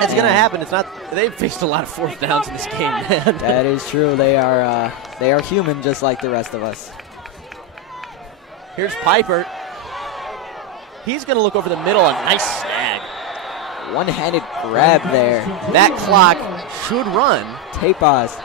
It's going to happen. It's not. They've faced a lot of fourth downs in this game, man. That is true. They are human just like the rest of us. Here's Piper. He's going to look over the middle. A nice snag. One-handed grab there. That clock should run. Tapaz,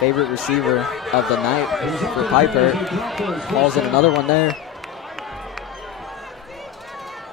favorite receiver of the night for Piper, calls in another one there.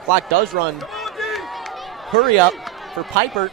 Clock does run. Hurry up for Piper.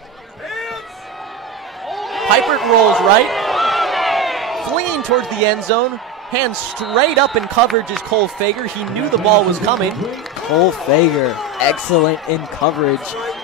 Piper rolls right. Flinging towards the end zone. Hands straight up in coverage is Cole Fager. He knew the ball was coming. Cole Fager, excellent in coverage.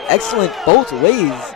Excellent both ways.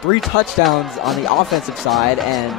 3 touchdowns on the offensive side and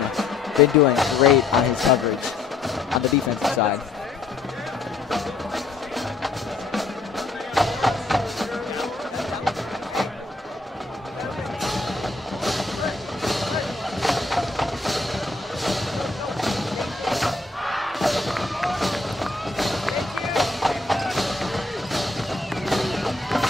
been doing great on his coverage on the defensive side.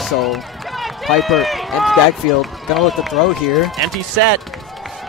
So Piper, empty backfield, gonna look to throw here. Empty set.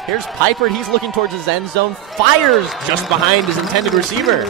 Here's Piper, he's looking towards his end zone, fires just behind his intended receiver.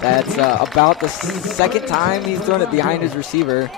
That's about the second time he's thrown it behind his receiver.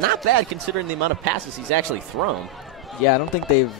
Not bad considering the amount of passes he's actually thrown. Yeah, I don't think they've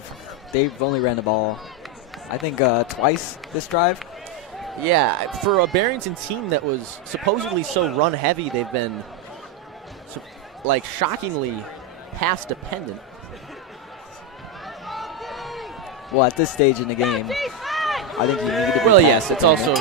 only ran the ball, I think twice this drive. Yeah, for a Barrington team that was supposedly so run heavy, they've been like shockingly pass dependent. Well, at this stage in the game, I think you need to be well, yes, it's also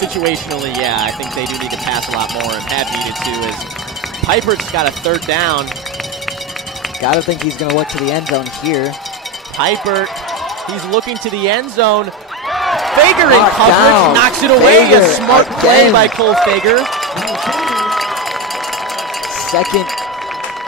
situationally, yeah, I think they do need to pass a lot more and have needed to as Piper's got a third down. Gotta think he's gonna look to the end zone here. Piper, he's looking to the end zone. Fager in coverage, knocks it away. A smart play by Cole Fager. Second.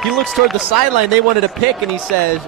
He looks toward the sideline. They wanted a pick, and he says,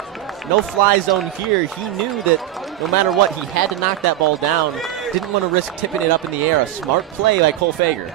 no fly zone here. He knew that no matter what, he had to knock that ball down. Didn't want to risk tipping it up in the air. A smart play by Cole Fager.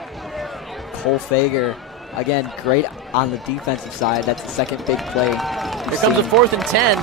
Cole Fager, again, great on the defensive side. That's the second big play. Here comes a 4th and 10.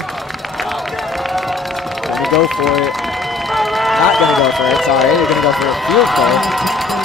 Gonna go for it. Not gonna go for it, sorry. They're gonna go for a field goal.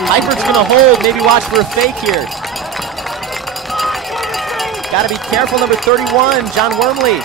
Piper's gonna hold, maybe watch for a fake here. Gotta be careful, number 31, John Wormley.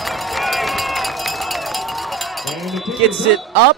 Gets it up,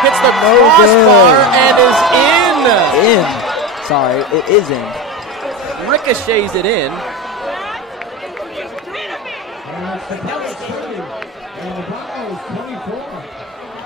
hits the crossbar, and is in. In. Sorry, it is in. Ricochets it in.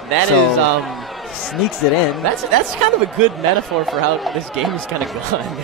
That is sneaks it in. That's kind of a good metaphor for how this game is kind of gone.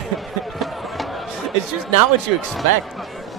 It's just not what you expect.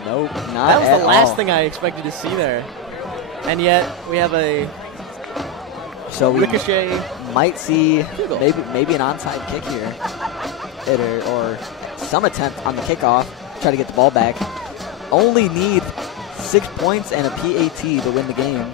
Nope, not That was at the last all. thing I expected to see there. And yet we have a ricochet. Might see maybe an onside kick here, or some attempt on the kickoff, try to get the ball back. Only need 6 points and a PAT to win the game.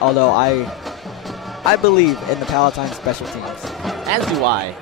Although I believe in the Palatine special teams. As do I.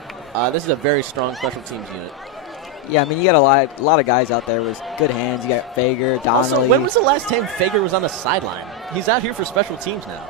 This is a very strong special teams unit. Yeah, I mean, you got a lot of guys out there with good hands. You got Fager, Donnelly. Also, when was the last time Fager was on the sideline? He's out here for special teams now.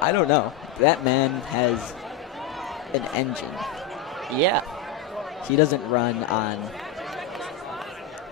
I don't know. That man has an engine. Yeah. He doesn't run on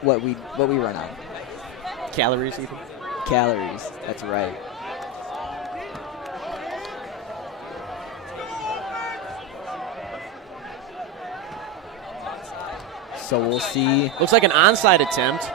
what we run on. Calories, even? Calories, that's right. So we'll see. Looks like an onside attempt.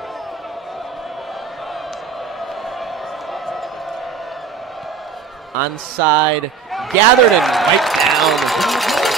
Onside, gathered and wiped down.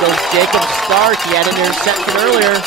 Goes Jacob Stark. He had an interception earlier.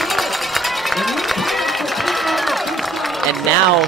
And now,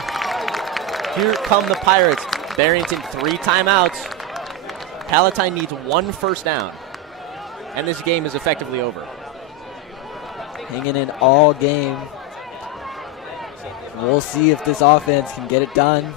here come the Pirates. Barrington, 3 timeouts. Palatine needs 1 first down. And this game is effectively over. Hanging in all game. We'll see if this offense can get it done.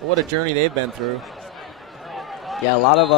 What a journey they've been through. Yeah, a lot of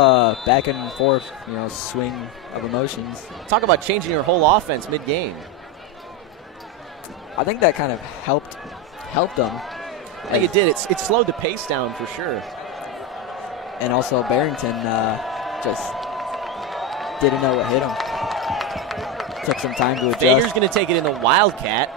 back and forth, swing of emotions. Talk about changing your whole offense mid-game. I think that kind of helped them. I think it did. It slowed the pace down for sure. And also Barrington just didn't know what hit him. Took some time to adjust. Fager's going to take it in the Wildcat.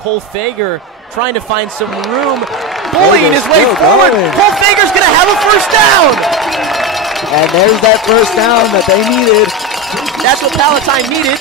Cole Fager trying to find some room, bullying his way forward. Cole Fager's going to have a first down. And there's that first down that they needed. That's what Palatine needed.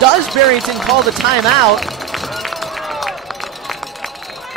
Does Barrington call the timeout?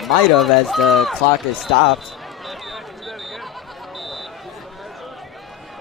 Might have, as the clock is stopped.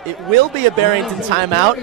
It will be a Barrington timeout,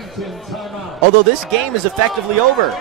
although this game is effectively over.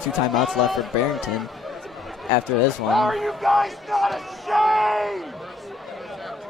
Two timeouts left for Barrington after this one. Are you guys not ashamed?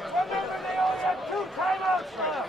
Remember, they only have 2 timeouts left.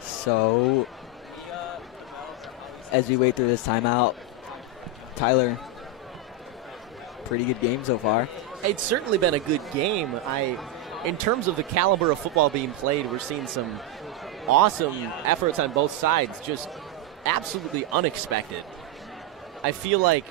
So, as we wait through this timeout, Tyler, pretty good game so far. It's certainly been a good game. In terms of the caliber of football being played, we're seeing some awesome efforts on both sides, just absolutely unexpected. I feel like,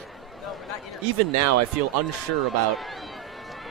even now, I feel unsure about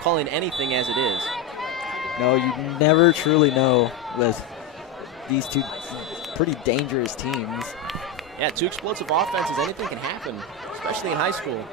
calling anything as it is. No, you never truly know with these two pretty dangerous teams. Yeah, 2 explosive offenses, anything can happen, especially in high school.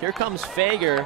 Here comes Fager.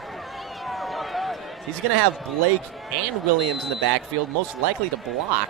He's going to have Blake and Williams in the backfield, most likely to block.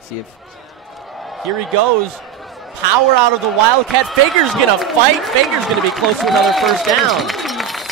See if here he goes. Power out of the Wildcat. Fager's going to fight. Fager's going to be close to another first down.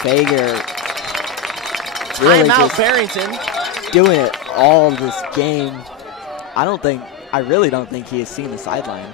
Fager really timeout Barrington. Doing it all this game. I really don't think he has seen the sideline.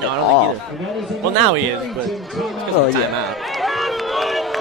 No, I don't think either. Well, now he is, but it's because of the timeout.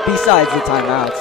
Besides the timeouts.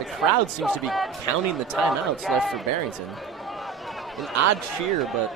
The crowd seems to be counting the timeouts left for Barrington. An odd cheer, but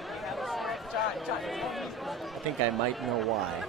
I think I might know why.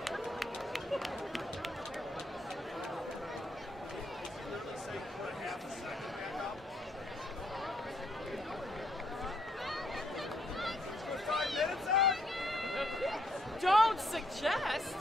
Don't suggest.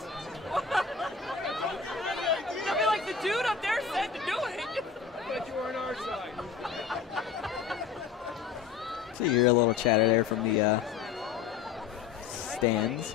I feel like the dude up there said to do it. I thought you were on our side. So you hear a little chatter there from the stands.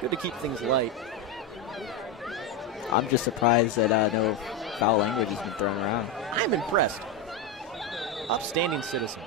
Good to keep things light. I'm just surprised that no foul language has been thrown around. I'm impressed. Upstanding citizens.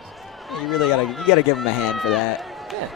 You really gotta give him a hand for that. Yeah.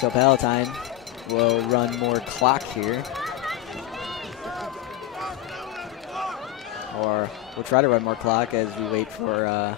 So Palatine will run more clock here. Or we'll try to run more clock as we wait for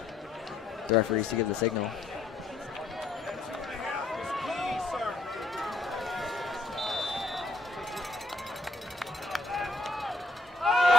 the referees to give the signal.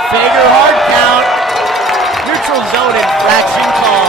Fager hard count. Neutral zone infraction call.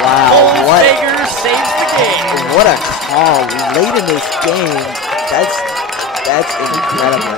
Wow, Cole what? Fager saves the game. What a call late in this game. That's incredible.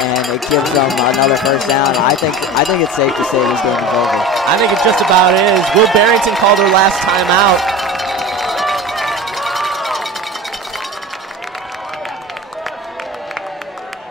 And it gives them another first down. I think it's safe to say this game is over. I think it just about is. Will Barrington call their last timeout?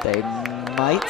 They might.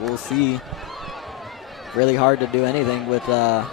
We'll see. Really hard to do anything with, what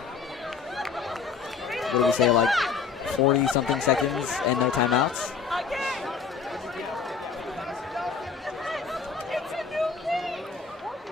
do we say, like 40-something seconds and no timeouts?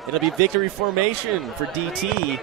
It'll be victory formation for DT.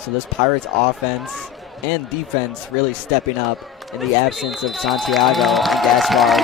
So this Pirates offense and defense really stepping up in the absence of Santiago and Gaspar.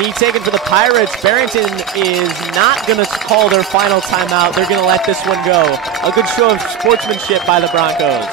Knee taken for the Pirates. Barrington is not going to call their final timeout. They're going to let this one go. A good show of sportsmanship by the Broncos.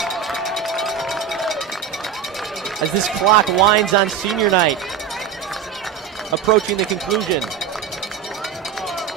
As this clock winds on senior night, approaching the conclusion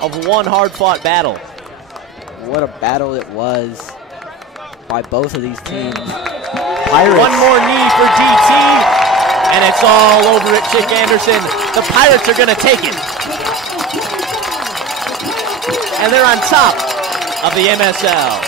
of one hard-fought battle. What a battle it was by both of these teams. Pirates. One more knee for DT, and it's all over at Chick Anderson. The Pirates are going to take it. And they're on top of the MSL.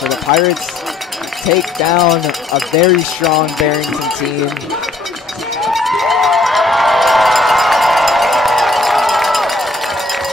So the Pirates take down a very strong Barrington team.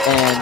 And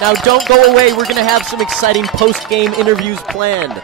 now don't go away. We're going to have some exciting post-game interviews planned.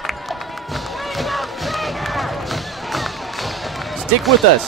Stick with us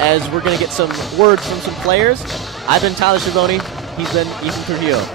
as we're going to get some words from some players. I've been Tyler Schiavone. He's been Ethan Trujillo.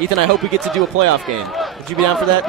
Ethan, I hope we get to do a playoff game. Would you be down for that?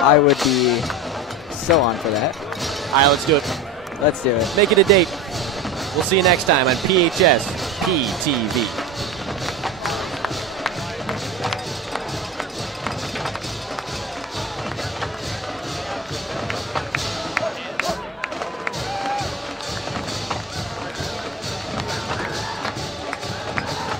I would be so on for that. All right, let's do it. Let's do it. Make it a date. We'll see you next time on PHS PTV.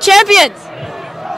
champions.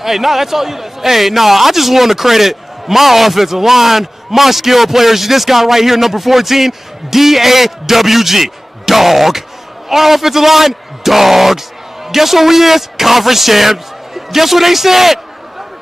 Hey, no, that's all you. Hey, no, I just want to credit my offensive line, my skill players. This guy right here, number 14, DAWG, dog. Our offensive line, dogs. Guess what we is? Conference champs. Guess what they said?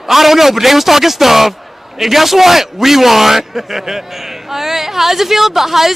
I don't know, but they was talking stuff. And guess what? We won. All right. How does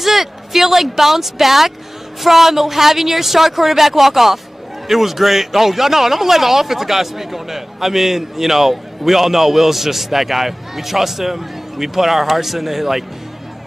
it feel like bounce back from having your star quarterback walk off? It was great. Oh, no, I'm going to let the offensive guy speak on that. I mean, you know, we all know Will's just that guy. We trust him. We put our hearts in it. Like,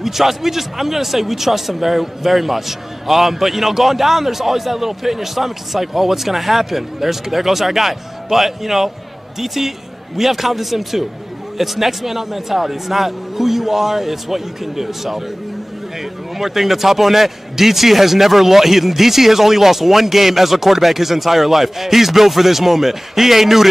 I'm going to say we trust him very, very much. But, you know, going down, there's always that little pit in your stomach. It's like, oh, what's going to happen? There goes our guy. But, you know, DT, we have confidence in him too. It's next man up mentality. It's not who you are, it's what you can do. So, hey, one more thing to top on that. DT has DT has only lost one game as a quarterback his entire life. Hey. He's built for this moment. He ain't new to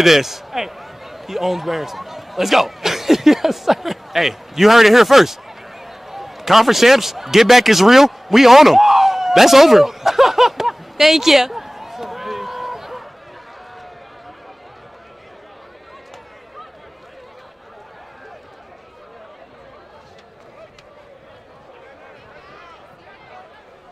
this. Hey, he owns Barrington. Let's go. Yes, sir. Hey, you heard it here first. Conference champs, get back is real. We own them. That's over. Thank you.